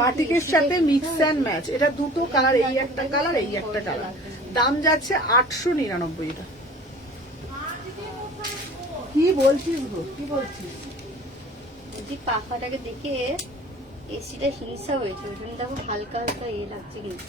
বাটিকের সাথে মিক্স অ্যান্ড ম্যাচ। এটা দুটো কালার, এই একটা কালার, এই একটা কালার। দাম যাচ্ছে 899। এটা কি বলছিস গো, কি বলছিস? বলছি পাখাটাকে দেখে এসিটা হিংসা হয়েছে, ওই জন্য দেখো হালকা হালকা লাগছে, কিন্তু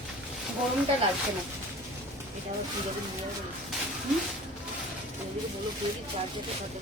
গরমটা লাগছে না। এটা আবার কি যাবে নিয়ে যাবে? ওদেরকে বলো যদি চার্জেতে থাকে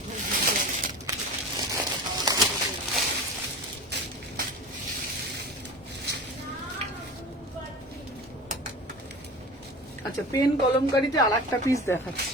আচ্ছা পেন কলমকারিতে আর একটা পিস দেখাচ্ছি।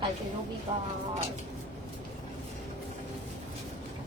কালকে রবিবার,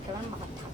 কেমন মাথা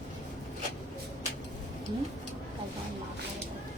কালকে আমার মা করে মায়ের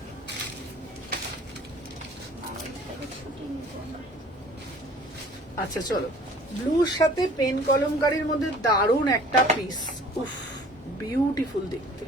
ছুটি নিতে হবে। আচ্ছা চলো, ব্লুর সাথে পেন কলমকারির মধ্যে দারুণ একটা পিস, উফ বিউটিফুল দেখতে।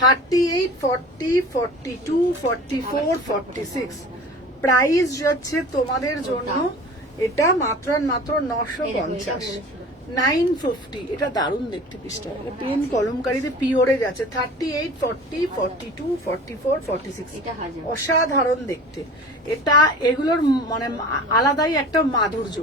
38, 40, 42, 44, 46 প্রাইস যাচ্ছে তোমাদের জন্য এটা মাত্র আর মাত্র 950, 950। এটা দারুণ দেখতে পিসটা, এটা পেন কলমকারিতে পিওরে যাচ্ছে। 38, 40, 42, 44, 46 এটা হাজার। অসাধারণ দেখতে। এটা এগুলোর মানে আলাদাই একটা মাধুর্য,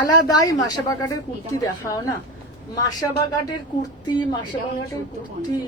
আলাদাই। মাসাবা কাটের কুর্তি দেখাও না, মাসাবা কাটের কুর্তি, মাসাবা কাটের কুর্তি,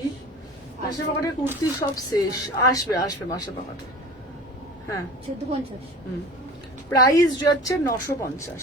মাসাবা কাটের কুর্তি সব শেষ। আসবে আসবে মাসাবা কাটের। হ্যাঁ 1450। প্রাইস যাচ্ছে 950।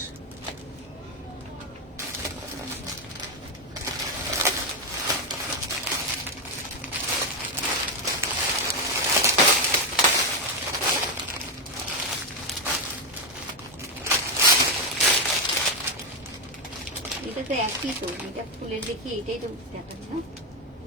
এটা তো একই তো, এটা ফুলের দেখি এটাই তো ব্যাপার না।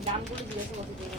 দামগুলো জিজ্ঞাসা করতে চাই।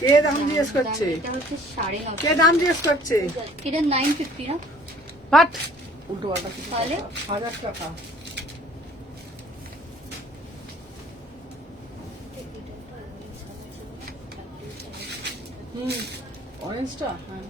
কে দাম জিজ্ঞেস করছে? এটা হচ্ছে 950। কে দাম জিজ্ঞেস করছে? এটা 950 না? বাট উল্টো পাল্টা কিছু তাহলে? কথা। 1000 টাকা। অরেঞ্জটা, হ্যাঁ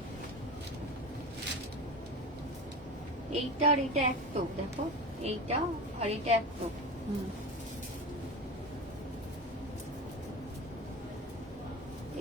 এইটা আর এটা এক তো, দেখো এইটা আর এটা এক তো।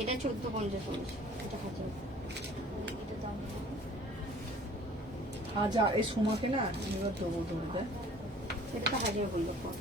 এটা 1450 পড়েছে, এটা 1000। এটা দাম 1000। এই সুমাকে না এবার দেবো ধরে, এটা তো 1000 বললো পর।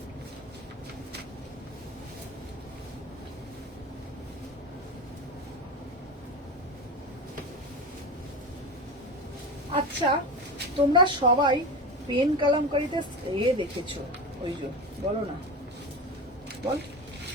আচ্ছা তোমরা সবাই পেন কলমকারিতে দেখেছো, ওই যে বলো না, বল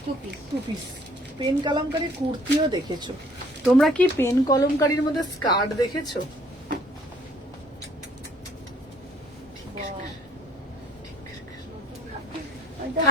2 পিস। 2 পিস পেন কলমকারি কুর্তিও দেখেছো। তোমরা কি পেন কলমকারির মধ্যে স্কার্ট দেখেছো?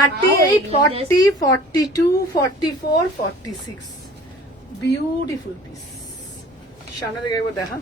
38, 40, 42, 44, 46 বিউটিফুল পিস। সামনে থেকে একবার দেখা।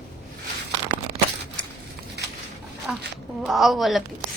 वाव वाला पीस।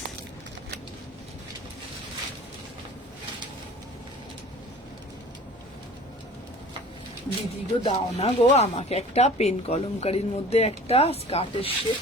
দিদি গো দাও না গো আমাকে একটা পেন কলমকারির মধ্যে একটা স্কার্টের শেপ,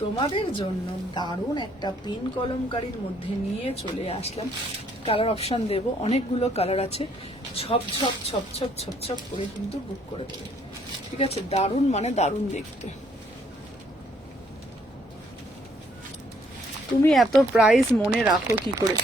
তোমাদের জন্য দারুণ একটা পেন কলমকারির মধ্যে নিয়ে চলে আসলাম। কালার অপশন দেব, অনেকগুলো কালার আছে। ছপ ছপ ছপ ছপ ছপ ছপ করে কিন্তু বুক করে দেবে, ঠিক আছে? দারুণ মানে দারুণ দেখতে। তুমি এত প্রাইস মনে রাখো কি করে?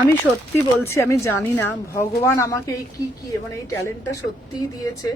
আমি সত্যি বলছি, আমি জানি না ভগবান আমাকে এই কি মানে এই ট্যালেন্টটা সত্যিই দিয়েছে।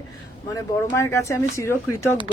মানে বড় মায়ের কাছে আমি চিরকৃতজ্ঞ।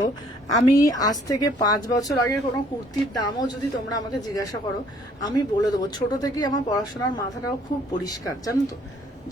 আমি আজ থেকে 5 বছর আগে কোনো কুর্তির দামও যদি তোমরা আমাকে জিজ্ঞাসা করো আমি বলে দেবো। ছোট থেকেই আমার পড়াশোনার মাথাটাও খুব পরিষ্কার, জানো তো।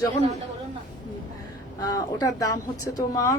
যখন ওটার দাম হচ্ছে তোমার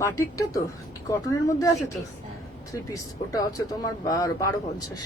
বাটিকটা তো কটনের মধ্যে আছে তো, 3 পিস, ওটা হচ্ছে তোমার 1250।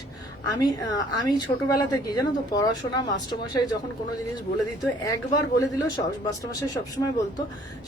আমি ছোটবেলা থেকে জানো তো পড়াশোনা, মাস্টারমশাই যখন কোনো জিনিস বলে দিত, একবার বলে দিল, মাস্টারমশাই সবসময় বলতো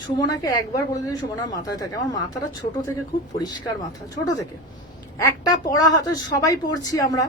সুমনাকে একবার বলে দিলে সুমনার মাথায় থাকে। আমার মাথাটা ছোট থেকে খুব পরিষ্কার মাথা, ছোট থেকে। একটা পড়া হয়তো সবাই পড়ছি, আমরা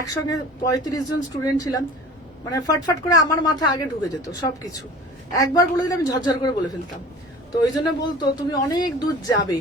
একসঙ্গে 35 জন স্টুডেন্ট ছিলাম, মানে ফটফট করে আমার মাথা আগে ঢুকে যেত সবকিছু। একবার বলে দিলে আমি ঝরঝর করে বলে ফেলতাম। তো ওই জন্য বলতো তুমি অনেক দূর যাবে।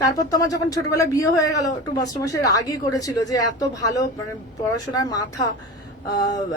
তারপর তো আমার যখন ছোটবেলা বিয়ে হয়ে গেল, একটু মাস্টারমশাই আগেই করেছিল যে এত ভালো মানে পড়াশোনার মাথা,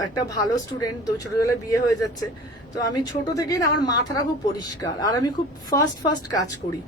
একটা ভালো স্টুডেন্ট, তো ছোটবেলায় বিয়ে হয়ে যাচ্ছে। তো আমি ছোট থেকেই না আমার মাথাটা খুব পরিষ্কার, আর আমি খুব ফাস্ট কাজ করি।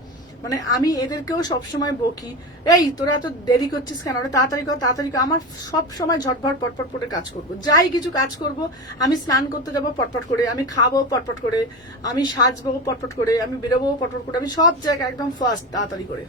মানে আমি এদেরকেও সবসময় বকি, এই তোরা এত দেরি করছিস কেন, ওরা তাড়াতাড়ি কর তাড়াতাড়ি কর। আমার সব সময় ঝটভট পটপট করে কাজ করব, যাই কিছু কাজ করব। আমি স্নান করতে যাবো পটপট করে, আমি খাবো পটপট করে, আমি সাজবো পটপট করে, আমি বেরোবো পটপট করে, আমি সব জায়গায় একদম ফার্স্ট তাড়াতাড়ি করে।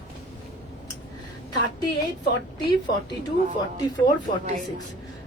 38, 40, 42, 44, 46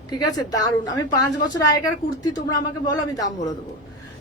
ঠিক আছে, দারুণ। আমি 5 বছর আগেকার কুর্তি তোমরা আমাকে বলো, আমি দাম বলে দেবো,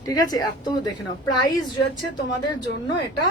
ঠিক আছে? এত দেখে নাও। প্রাইস যাচ্ছে তোমাদের জন্য এটা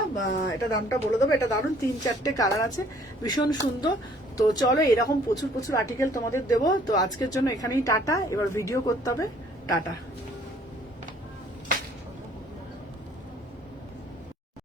দামটা বলে দেবো। এটা দারুণ, 3-4টে কালার আছে, ভীষণ সুন্দর। তো চলো, এরকম প্রচুর আর্টিকেল তোমাদের দেবো। তো আজকের জন্য এখানেই টাটা। এবার ভিডিও করতে হবে, টাটা।